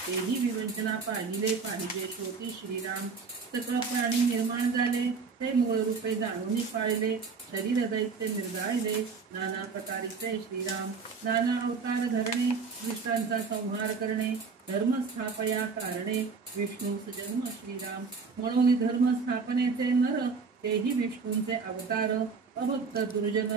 तेही विवंचना पाहिले पाहिजे श्रोती श्रीराम. सकळ प्राणी निर्माण झाले, ते मूळ रूपे जाणून पाळले, शरीर दैत्य निर्जाळले, नाना प्रकारीचे श्रीराम. नाना अवतार धरणे, दुष्टांचा संहार करणे, धर्म स्थापया कारणे, विष्णूस जन्म श्रीराम. म्हणून धर्म स्थापनेचे नर, तेही विष्णूंचे अवतार, अभक्त दुर्जन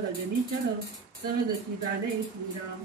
रजनीचर, सहजची झाले श्रीराम.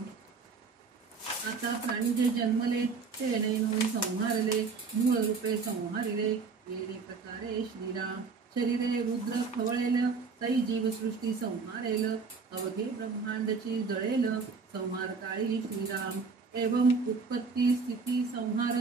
आता प्राणी जे जन्मले, ते नैनोनी संहारले, मूळ रूपे संहारिले, येणे प्रकारे श्रीराम. शरीरे रुद्र खवळेल, तै जीवसृष्टी संहारेल, अवघे ब्रह्मांडची जळेल, संहार काळी श्रीराम. एवं उत्पत्ती स्थिती संहार,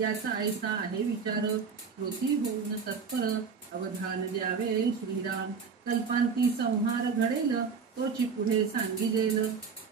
याचा ऐसा आहे विचार, श्रोती होऊन तत्पर, अवधान द्यावे श्रीराम. कल्पांती संहार घडेल, तोची पुढे सांगिजेल,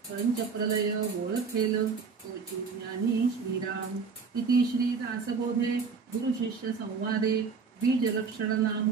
पंचप्रलय ओळखेल, तोची ज्ञानी श्रीराम. इति श्री दासबोधे गुरु शिष्य संवादे बीज लक्षण नाम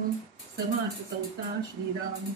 समास चौथा श्रीराम.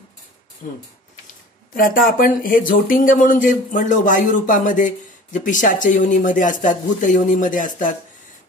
तर आता आपण हे झोटिंग म्हणून जे म्हणलो, वायू रूपामध्ये जे पिशाच योनीमध्ये असतात, भूत योनीमध्ये असतात,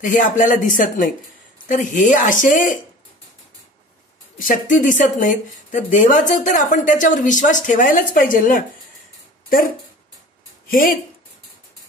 तर हे आपल्याला दिसत नाही. तर हे असे शक्ती दिसत नाहीत, तर देवाचं तर आपण त्याच्यावर विश्वास ठेवायलाच पाहिजे ना. तर हे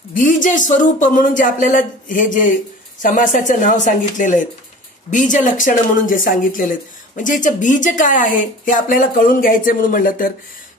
बीज स्वरूप म्हणून जे आपल्याला हे जे समासाचं नाव सांगितलेलं आहे, बीज लक्षण म्हणून जे सांगितलेलं आहे, म्हणजे याचं बीज काय आहे हे आपल्याला कळून घ्यायचं म्हणून म्हणलं तर,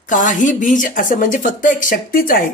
काही बीज असं म्हणजे फक्त एक शक्तीच आहे.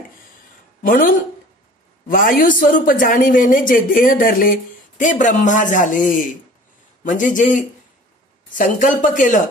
म्हणून वायू स्वरूप जाणीवेने जे देह धरले, ते ब्रह्मा झाले. म्हणजे जे संकल्प केलं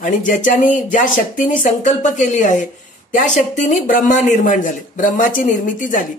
आणि ज्याच्यानी ज्या शक्तीने संकल्प केली आहे, त्या शक्तीने ब्रह्मा निर्माण झाले, ब्रह्माची निर्मिती झाली.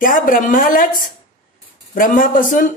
त्या ब्रह्मालाच, ब्रह्मापासून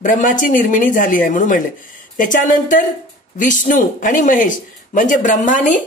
ब्रह्माची निर्मिती झाली आहे म्हणून म्हणले. त्याच्यानंतर विष्णू आणि महेश, म्हणजे ब्रह्माने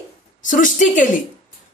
सृष्टी केली.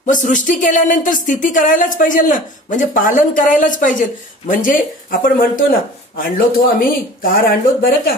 मग सृष्टी केल्यानंतर स्थिती करायलाच पाहिजे ना, म्हणजे पालन करायलाच पाहिजे. म्हणजे आपण म्हणतो ना, आणलो तो आम्ही कार आणलोत बरं का.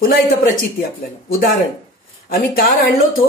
पुन्हा इथं प्रचिती आपल्याला उदाहरण, आम्ही कार आणलो तो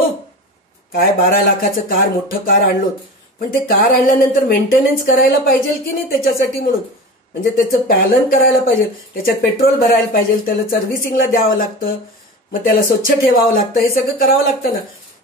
काय 12 लाखाचं कार, मोठं कार आणलोत, पण ते कार आणल्यानंतर मेंटेनन्स करायला पाहिजे की नाही त्याच्यासाठी, म्हणून म्हणजे त्याचं पालन करायला पाहिजे, त्याच्यात पेट्रोल भरायला पाहिजे, त्याला सर्व्हिसिंगला द्यावं लागतं, मग त्याला स्वच्छ ठेवावं लागतं, हे सगळं करावं लागतं ना.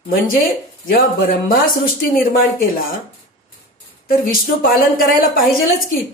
म्हणजे जेव्हा ब्रह्मा सृष्टी निर्माण केला, तर विष्णू पालन करायला पाहिजेलच की.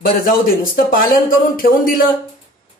बरं जाऊ दे, नुसतं पालन करून ठेवून दिलं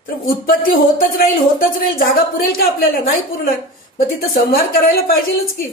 तर उत्पत्ती होतच राहील, जागा पुरेल का आपल्याला, नाही पुरणार. मग तिथं संहार करायला पाहिजेलच की.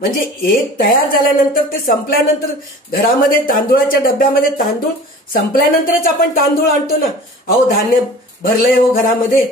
म्हणजे एक तयार झाल्यानंतर ते संपल्यानंतर, घरामध्ये तांदूळाच्या डब्यामध्ये तांदूळ संपल्यानंतरच आपण तांदूळ आणतो ना. अहो धान्य भरलंय हो घरामध्ये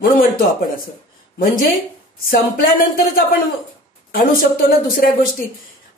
म्हणून म्हणतो आपण असं. म्हणजे संपल्यानंतरच आपण आणू शकतो ना दुसऱ्या गोष्टी.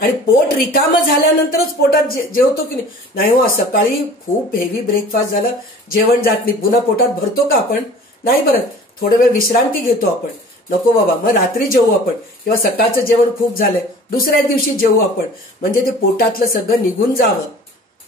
आणि पोट रिकामं झाल्यानंतरच पोटात जेवतो की नाही. हो सकाळी खूप हेवी ब्रेकफास्ट झाला, जेवण जात नाही, पुन्हा पोटात भरतो का आपण, नाही भरत. थोडा वेळ विश्रांती घेतो आपण, नको बाबा मग रात्री जेवू आपण, किंवा सकाळचं जेवण खूप झालंय दुसऱ्या दिवशी जेवू आपण. म्हणजे ते पोटातलं सगळं निघून जावं,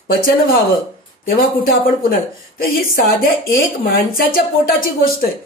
पचन व्हावं, तेव्हा कुठं आपण पुन्हा. तर ही साध्या एक माणसाच्या पोटाची गोष्ट आहे.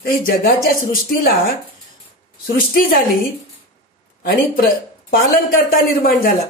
तर ही जगाच्या सृष्टीला सृष्टी झाली आणि पालन करता निर्माण झाला,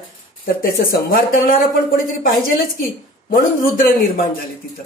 तर त्याचं संहार करणारा पण कोणीतरी पाहिजेलच की. म्हणून रुद्र निर्माण झाले तिथं.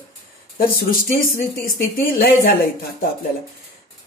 तर सृष्टी स्थिती लय झालं इथं आता आपल्याला.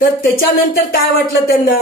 तर त्याच्यानंतर काय वाटलं त्यांना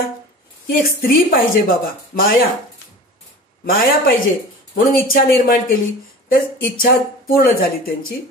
की एक स्त्री पाहिजे बाबा, माया पाहिजे, म्हणून इच्छा निर्माण केली. तर इच्छा पूर्ण झाली त्यांची,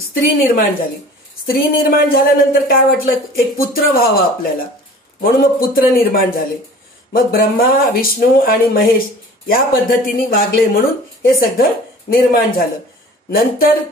स्त्री निर्माण झाली. स्त्री निर्माण झाल्यानंतर काय वाटलं, एक पुत्र व्हावा आपल्याला, म्हणून मग पुत्र निर्माण झाले. मग ब्रह्मा, विष्णू आणि महेश या पद्धतीने वागले म्हणून हे सगळं निर्माण झालं. नंतर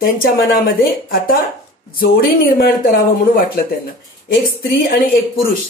त्यांच्या मनामध्ये आता जोडी निर्माण करावं म्हणून वाटलं त्यांना. एक स्त्री आणि एक पुरुष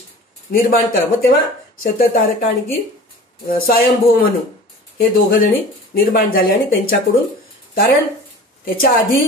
निर्माण करावं. तेव्हा शततारका आणि स्वयंभू म्हणून हे दोघ जणी निर्माण झाले. आणि त्यांच्याकडून, कारण त्याच्या आधी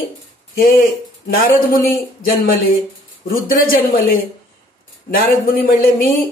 हे नारद मुनी जन्मले, रुद्र जन्मले. नारद मुनी म्हणले मी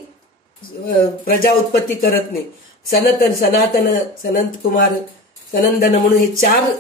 प्रजा उत्पत्ती करत नाही. सनातन सनंत कुमार सनंदन म्हणून हे 4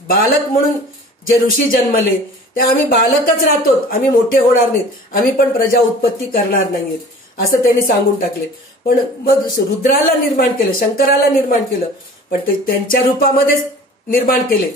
बालक म्हणून जे ऋषी जन्मले ते आम्ही बालकच राहतो, आम्ही मोठे होणार नाहीत, आम्ही पण प्रजा उत्पत्ती करणार नाहीत असं त्यांनी सांगून टाकले. पण मग रुद्राला निर्माण केलं, शंकराला निर्माण केलं, पण ते त्यांच्या रूपामध्येच निर्माण केले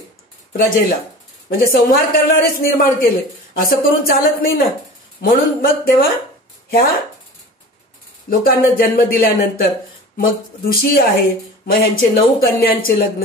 प्रजेला, म्हणजे संहार करणारेच निर्माण केले. असं करून चालत नाही ना. म्हणून मग तेव्हा ह्या लोकांना जन्म दिल्यानंतर मग ऋषी आहे, मग ह्यांचे 9 कन्यांचे लग्न,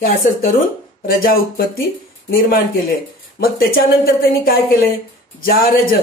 हे असं करून प्रजा उत्पत्ती निर्माण केले. मग त्याच्यानंतर त्यांनी काय केलंय, जारज,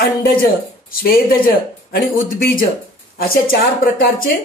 अंडज, श्वेदज आणि उद्बीज अशा 4 प्रकारचे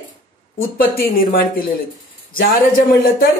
उत्पत्ती निर्माण केलेले आहेत. जारज म्हणलं तर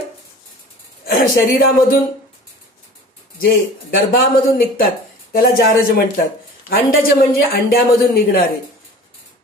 शरीरामधून जे गर्भामधून निघतात त्याला जारज म्हणतात. अंडज म्हणजे अंड्यामधून निघणारे.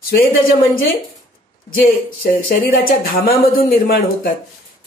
श्वेदज म्हणजे जे शरीराच्या घामामधून निर्माण होतात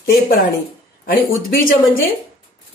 ते प्राणी. आणि उद्बीज म्हणजे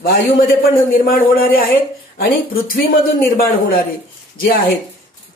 वायूमध्ये पण निर्माण होणारे आहेत आणि पृथ्वीमधून निर्माण होणारे जे आहेत.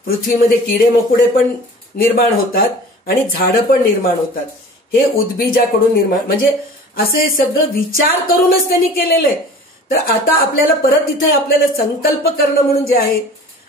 पृथ्वीमध्ये किडे मकोडे पण निर्माण होतात आणि झाडं पण निर्माण होतात. हे उद्बीजाकडून निर्माण, म्हणजे असे सगळं विचार करूनच त्यांनी केलेलं आहे. तर आता आपल्याला परत इथे आपल्याला संकल्प करणं म्हणून जे आहे,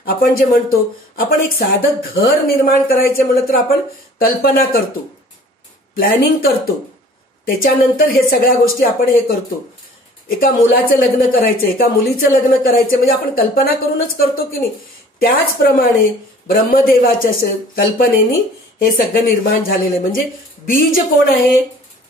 आपण जे म्हणतो, आपण एक साधं घर निर्माण करायचं म्हणलं तर आपण कल्पना करतो, प्लॅनिंग करतो, त्याच्यानंतर हे सगळ्या गोष्टी आपण हे करतो. एका मुलाचं लग्न करायचं, एका मुलीचं लग्न करायचं, म्हणजे आपण कल्पना करूनच करतो की नाही. त्याचप्रमाणे ब्रह्मदेवाच्या कल्पनेनी हे सगळं निर्माण झालेलं आहे. म्हणजे बीज कोण आहे,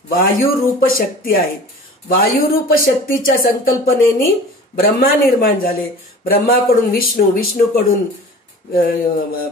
वायुरूप शक्ती आहे. वायुरूप शक्तीच्या संकल्पनेनी ब्रह्मा निर्माण झाले. ब्रह्माकडून विष्णू, विष्णूकडून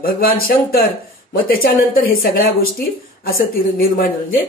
भगवान शंकर, मग त्याच्यानंतर हे सगळ्या गोष्टी असं निर्माण, म्हणजे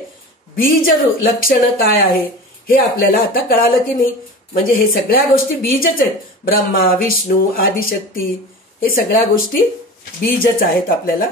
बीज लक्षण काय आहे हे आपल्याला आता कळालं की नाही. म्हणजे हे सगळ्या गोष्टी बीजच आहेत. ब्रह्मा, विष्णू, आदिशक्ती हे सगळ्या गोष्टी बीजच आहेत. आपल्याला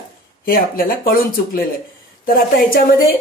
हे आपल्याला कळून चुकलेलं आहे. तर आता ह्याच्यामध्ये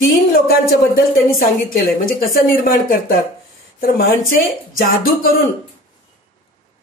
3 लोकांच्या बद्दल त्यांनी सांगितलेलं आहे. म्हणजे कसं निर्माण करतात, तर माणसे जादू करून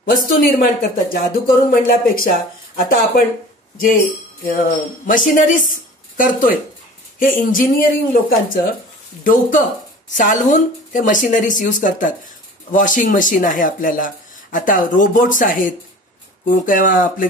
वस्तू निर्माण करतात. जादू करून म्हणल्यापेक्षा आता आपण जे मशिनरीज करतोय, हे इंजिनिअरिंग लोकांचं डोकं चालवून ते मशिनरीज यूज करतात. वॉशिंग मशीन आहे आपल्याला, आता रोबोट्स आहेत, किंवा आपले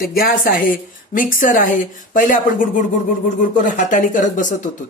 ते गॅस आहे, मिक्सर आहे. पहिले आपण गुडगुड गुडगुड गुडगुड करून हाताने करत बसत होतो,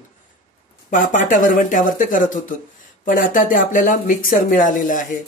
पाटावर वंट्यावर ते करत होतो. पण आता ते आपल्याला मिक्सर मिळालेलं आहे.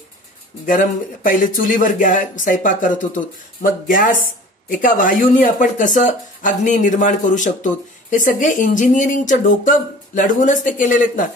गरम, पहिले चुलीवर स्वयंपाक करत होतो, मग गॅस, एका वायूनी आपण कसं अग्नी निर्माण करू शकतो, हे सगळे इंजिनिअरिंगचं डोकं लढवूनच ते केलेले आहेत ना.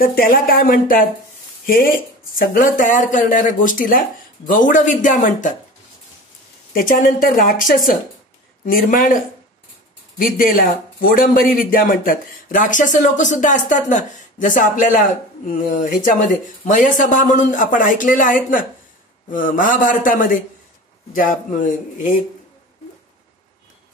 तर त्याला काय म्हणतात, हे सगळं तयार करणाऱ्या गोष्टीला गौड विद्या म्हणतात. त्याच्यानंतर राक्षस निर्माण विद्येला वोडंबरी विद्या म्हणतात. राक्षस लोक सुद्धा असतात ना, जसं आपल्याला ह्याच्यामध्ये मयसभा म्हणून आपण ऐकलेलं आहेत ना महाभारतामध्ये, ज्या हे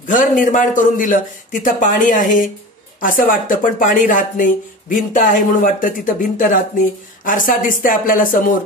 घर निर्माण करून दिलं, तिथं पाणी आहे असं वाटतं पण पाणी राहत नाही, भिंत आहे म्हणून वाटतं तिथं भिंत राहत नाही, आरसा दिसतंय आपल्याला समोर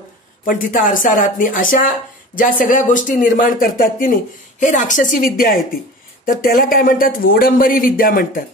पण तिथं आरसा राहत नाही. अशा ज्या सगळ्या गोष्टी निर्माण करतात की नाही, हे राक्षसी विद्या आहे ती. तर त्याला काय म्हणतात, वोडंबरी विद्या म्हणतात.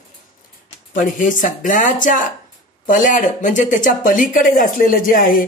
पण हे सगळ्याच्या पल्याड, म्हणजे त्याच्या पलीकडे असलेलं जे आहे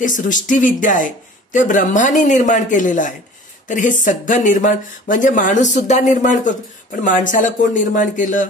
ते सृष्टी विद्या आहे, ते ब्रह्माने निर्माण केलेलं आहे. तर हे सगळं निर्माण, म्हणजे माणूस सुद्धा निर्माण करतो, पण माणसाला कोण निर्माण केलं,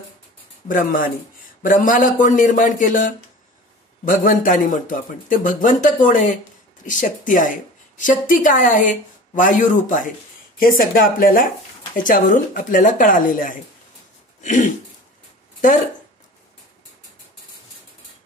ब्रह्माने. ब्रह्माला कोण निर्माण केलं, भगवंतानी म्हणतो आपण. ते भगवंत कोण आहे, शक्ती आहे. शक्ती काय आहे, वायुरूप आहे. हे सगळं आपल्याला ह्याच्यावरून आपल्याला कळालेलं आहे. तर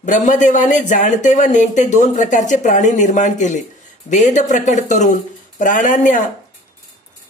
ब्रह्मदेवाने जाणते व नेणते 2 प्रकारचे प्राणी निर्माण केले. वेद प्रकट करून प्राण्यांना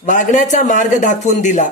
वागण्याचा मार्ग दाखवून दिला.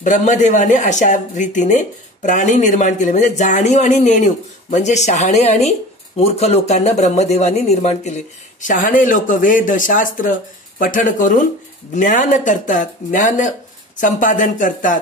ब्रह्मदेवाने अशा रीतीने प्राणी निर्माण केले. म्हणजे जाणीव आणि नेणीव म्हणजे शहाणे आणि मूर्ख लोकांना ब्रह्मदेवानी निर्माण केले. शहाणे लोक वेद शास्त्र पठण करून ज्ञान करतात, ज्ञान संपादन करतात,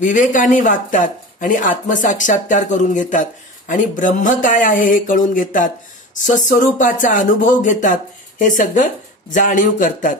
विवेकाने वागतात आणि आत्मसाक्षात्कार करून घेतात आणि ब्रह्म काय आहे हे कळून घेतात, स्वस्वरूपाचा अनुभव घेतात, हे सगळं जाणीव करतात.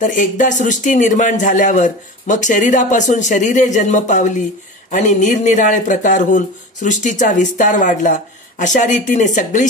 तर एकदा सृष्टी निर्माण झाल्यावर मग शरीरापासून शरीरे जन्म पावली आणि निरनिराळे प्रकार होऊन सृष्टीचा विस्तार वाढला. अशा रीतीने सगळी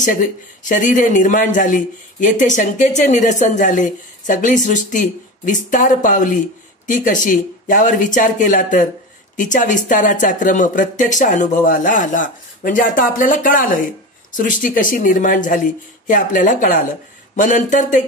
शरीरे निर्माण झाली. येथे शंकेचे निरसन झाले. सगळी सृष्टी विस्तार पावली. ती कशी यावर विचार केला तर तिच्या विस्ताराचा क्रम प्रत्यक्ष अनुभवाला आला. म्हणजे आता आपल्याला कळालं हे सृष्टी कशी निर्माण झाली हे आपल्याला कळालं. मग नंतर ते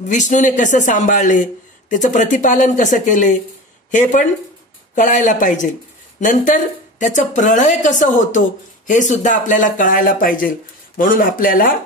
विष्णूने कसं सांभाळले, त्याचं प्रतिपालन कसं केले हे पण कळायला पाहिजे. नंतर त्याचं प्रलय कसं होतो हे सुद्धा आपल्याला कळायला पाहिजे. म्हणून आपल्याला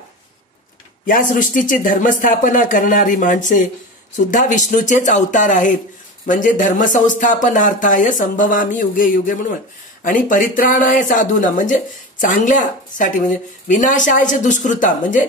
या सृष्टीची धर्मस्थापना करणारी माणसे सुद्धा विष्णूचेच अवतार आहेत. म्हणजे धर्मसंस्थापनार्थाय संभवामी युगे युगे म्हणून आणि परित्राणाय साधूना म्हणजे चांगल्यासाठी, म्हणजे विनाशायच दुष्कृता म्हणजे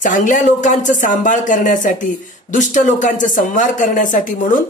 चांगल्या लोकांचं सांभाळ करण्यासाठी, दुष्ट लोकांचा संहार करण्यासाठी म्हणून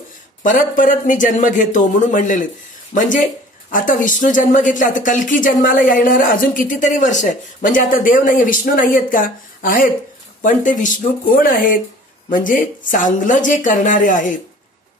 परत परत मी जन्म घेतो म्हणून म्हणलेले. म्हणजे आता विष्णू जन्म घेतला, आता कल्की जन्माला येणार अजून कितीतरी वर्ष आहे. म्हणजे आता देव नाहीये, विष्णू नाहीयेत का? आहेत. पण ते विष्णू कोण आहेत? म्हणजे चांगलं जे करणारे आहेत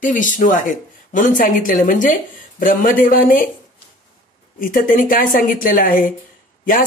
ते विष्णू आहेत म्हणून सांगितलेलं. म्हणजे ब्रह्मदेवाने इथं त्यांनी काय सांगितलेलं आहे, या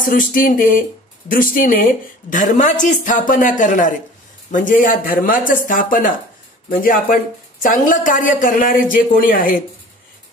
दृष्टीने धर्माची स्थापना करणारे, म्हणजे या धर्माचं स्थापना म्हणजे आपण चांगलं कार्य करणारे जे कोणी आहेत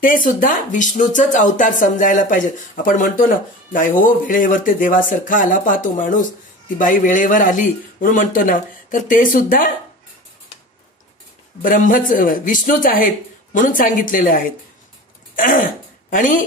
ते सुद्धा विष्णूचंच अवतार समजायला पाहिजे. आपण म्हणतो ना, नाही हो वेळेवर ते देवासारखा आला पाहतो माणूस, ती बाई वेळेवर आली म्हणून म्हणतो ना, तर ते सुद्धा विष्णूच आहेत म्हणून सांगितलेले आहेत. आणि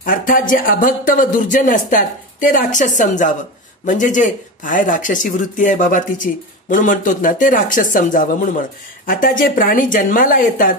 अर्थात जे अभक्त व दुर्जन असतात ते राक्षस समजावं. म्हणजे जे काय राक्षसी वृत्ती आहे बाबा तिची म्हणून म्हणतो ना, ते राक्षस समजावं म्हणून म्हणा. आता जे प्राणी जन्माला येतात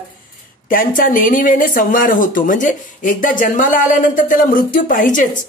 त्यांचा नेणिवेने संहार होतो. म्हणजे एकदा जन्माला आल्यानंतर त्याला मृत्यू पाहिजेच.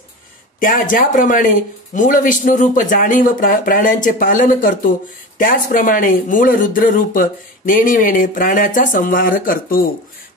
ज्याप्रमाणे मूळ विष्णू रूप जाणीव प्राण्यांचे पालन करतो, त्याचप्रमाणे मूळ रुद्र रूप नेणिवेने प्राण्याचा संहार करतो.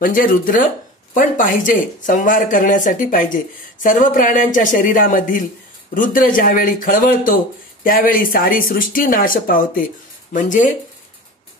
म्हणजे रुद्र पण पाहिजे, संहार करण्यासाठी पाहिजे. सर्व प्राण्यांच्या शरीरामधील रुद्र ज्यावेळी खळवळतो त्यावेळी सारी सृष्टी नाश पावते. म्हणजे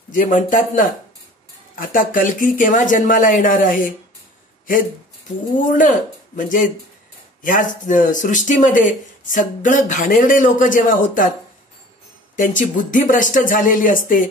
जे म्हणतात ना, आता कल्की केव्हा जन्माला येणार आहे हे पूर्ण, म्हणजे ह्या सृष्टीमध्ये सगळं घाणेरडे लोक जेव्हा होतात, त्यांची बुद्धी भ्रष्ट झालेली असते,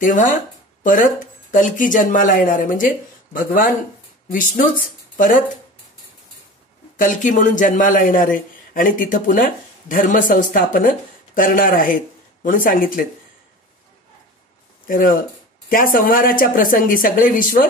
तेव्हा परत कल्की जन्माला येणार आहे. म्हणजे भगवान विष्णूच परत कल्की म्हणून जन्माला येणार आहे आणि तिथं पुन्हा धर्मसंस्थापन करणार आहेत म्हणून सांगितलेत. तर त्या संहाराच्या प्रसंगी सगळे विश्व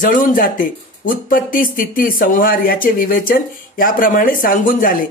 जळून जाते. उत्पत्ती स्थिती संहार याचे विवेचन याप्रमाणे सांगून झाले.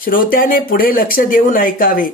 श्रोत्याने पुढे लक्ष देऊन ऐकावे.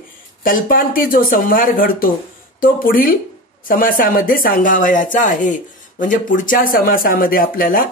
कल्पांती जो संहार घडतो तो पुढील समासामध्ये सांगावयाचा आहे. म्हणजे पुढच्या समासामध्ये आपल्याला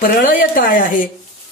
प्रळय काय आहे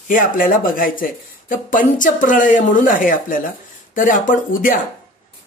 हे आपल्याला बघायचंय. तर पंचप्रळय म्हणून आहे आपल्याला. तर आपण उद्या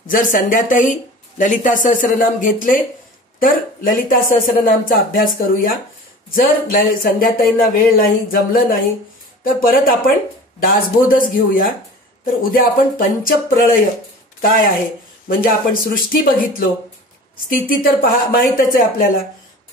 जर संध्याताई ललिता सहस्रनाम घेतले तर ललिता सहस्रनामचा अभ्यास करूया. जर संध्याताईंना वेळ नाही, जमलं नाही, तर परत आपण दासबोधच घेऊया. तर उद्या आपण पंचप्रळय काय आहे, म्हणजे आपण सृष्टी बघितलो, स्थिती तर माहीतच आहे आपल्याला,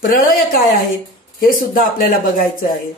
प्रळय काय आहे हे सुद्धा आपल्याला बघायचं आहे.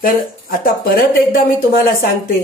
तर आता परत एकदा मी तुम्हाला सांगते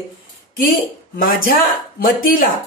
की माझ्या मतीला,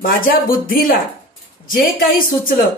माझ्या बुद्धीला जे काही सुचलं,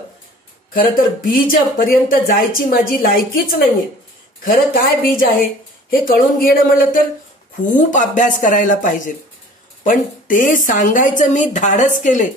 खरं तर बीज पर्यंत जायची माझी लायकीच नाहीये. खरं काय बीज आहे हे कळून घेणं म्हणलं तर खूप अभ्यास करायला पाहिजे. पण ते सांगायचं मी धाडस केले.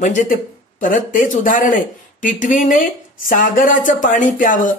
म्हणजे ते परत तेच उदाहरण आहे, टिटवीने सागराचं पाणी प्यावं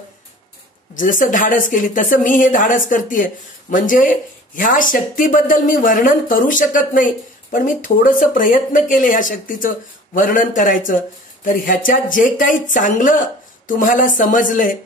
जसं धाडस केली तसं मी हे धाडस करतेय. म्हणजे ह्या शक्तीबद्दल मी वर्णन करू शकत नाही, पण मी थोडंसं प्रयत्न केले ह्या शक्तीचं वर्णन करायचं. तर ह्याच्यात जे काही चांगलं तुम्हाला समजलंय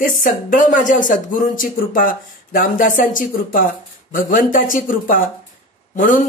ते सगळं माझ्या सद्गुरूंची कृपा, रामदासांची कृपा, भगवंताची कृपा म्हणून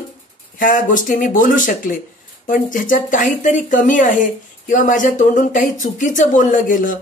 ह्या गोष्टी मी बोलू शकले, पण ह्याच्यात काहीतरी कमी आहे किंवा माझ्या तोंडून काही चुकीचं बोललं गेलं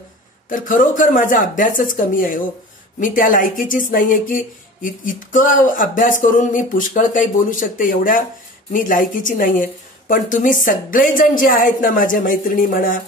तर खरोखर माझा अभ्यासच कमी आहे हो. मी त्या लायकीचीच नाहीये की इतकं अभ्यास करून मी पुष्कळ काही बोलू शकते, एवढ्या मी लायकीची नाहीये. पण तुम्ही सगळेजण जे आहेत ना, माझ्या मैत्रिणी म्हणा,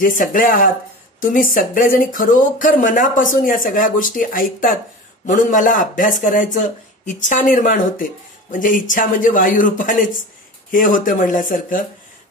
जे सगळे आहात, तुम्ही सगळेजणी खरोखर मनापासून या सगळ्या गोष्टी ऐकतात, म्हणून मला अभ्यास करायचं इच्छा निर्माण होते. म्हणजे इच्छा म्हणजे वायुरूपानेच हे होतं म्हणल्यासारखं.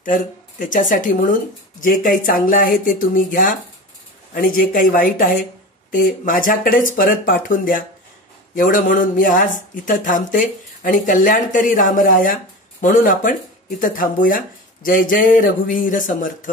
तर त्याच्यासाठी म्हणून जे काही चांगलं आहे ते तुम्ही घ्या आणि जे काही वाईट आहे ते माझ्याकडेच परत पाठवून द्या. एवढं म्हणून मी आज इथं थांबते आणि कल्याणकरी रामराया म्हणून आपण इथं थांबूया. जय जय रघुवीर समर्थ.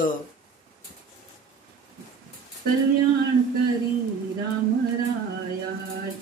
कल्याणकरी रामराया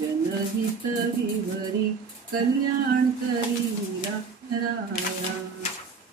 जनहित विवरी, कल्याणकरी रामराया.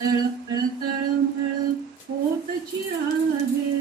तळमळ तळमळ होतची आहे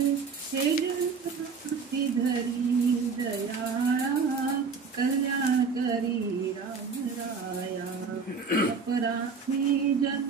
हे जन्माची धरी दयाळा, कल्याणकरी रामराया. अपराधी जन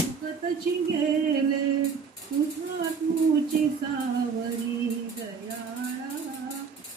सुखतची गेले तुझा तुझी सावरी दयाळा,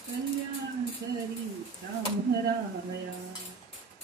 कल्याणकरी रामराया.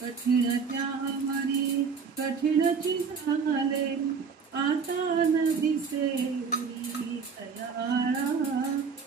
कठीण त्यावरी कठीणची झाले आता न दिसे दयाळा,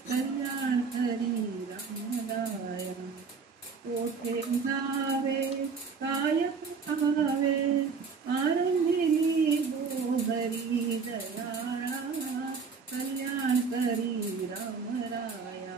कल्याणकरी रामराया. कोठे जावे काय पाहावे आरंभिली बोहरी दयाळा, कल्याणकरी रामराया.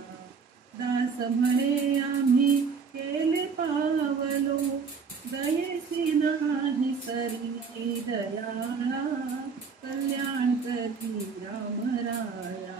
दास म्हणे आम्ही केले पावलो दयेसी नाही सरी दयाळा, कल्याणकरी रामराया.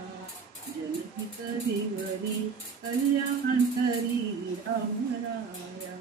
जनहित विवरी कल्याणकरी रामराया.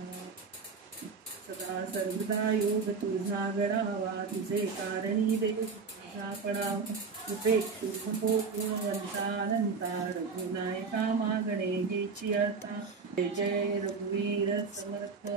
सदा सर्वदा योग तुझा गडावा, तुझे कारणी देव तुझा पडावा. उपेक्षु गुणवंतानंता रघुनायका मागणे हेची आता. जय जय रघुवीर समर्थ.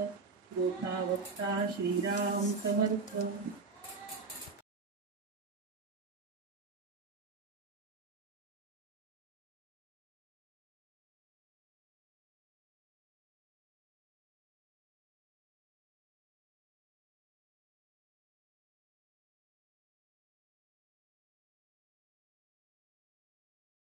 गोता वक्ता श्रीराम समर्थ.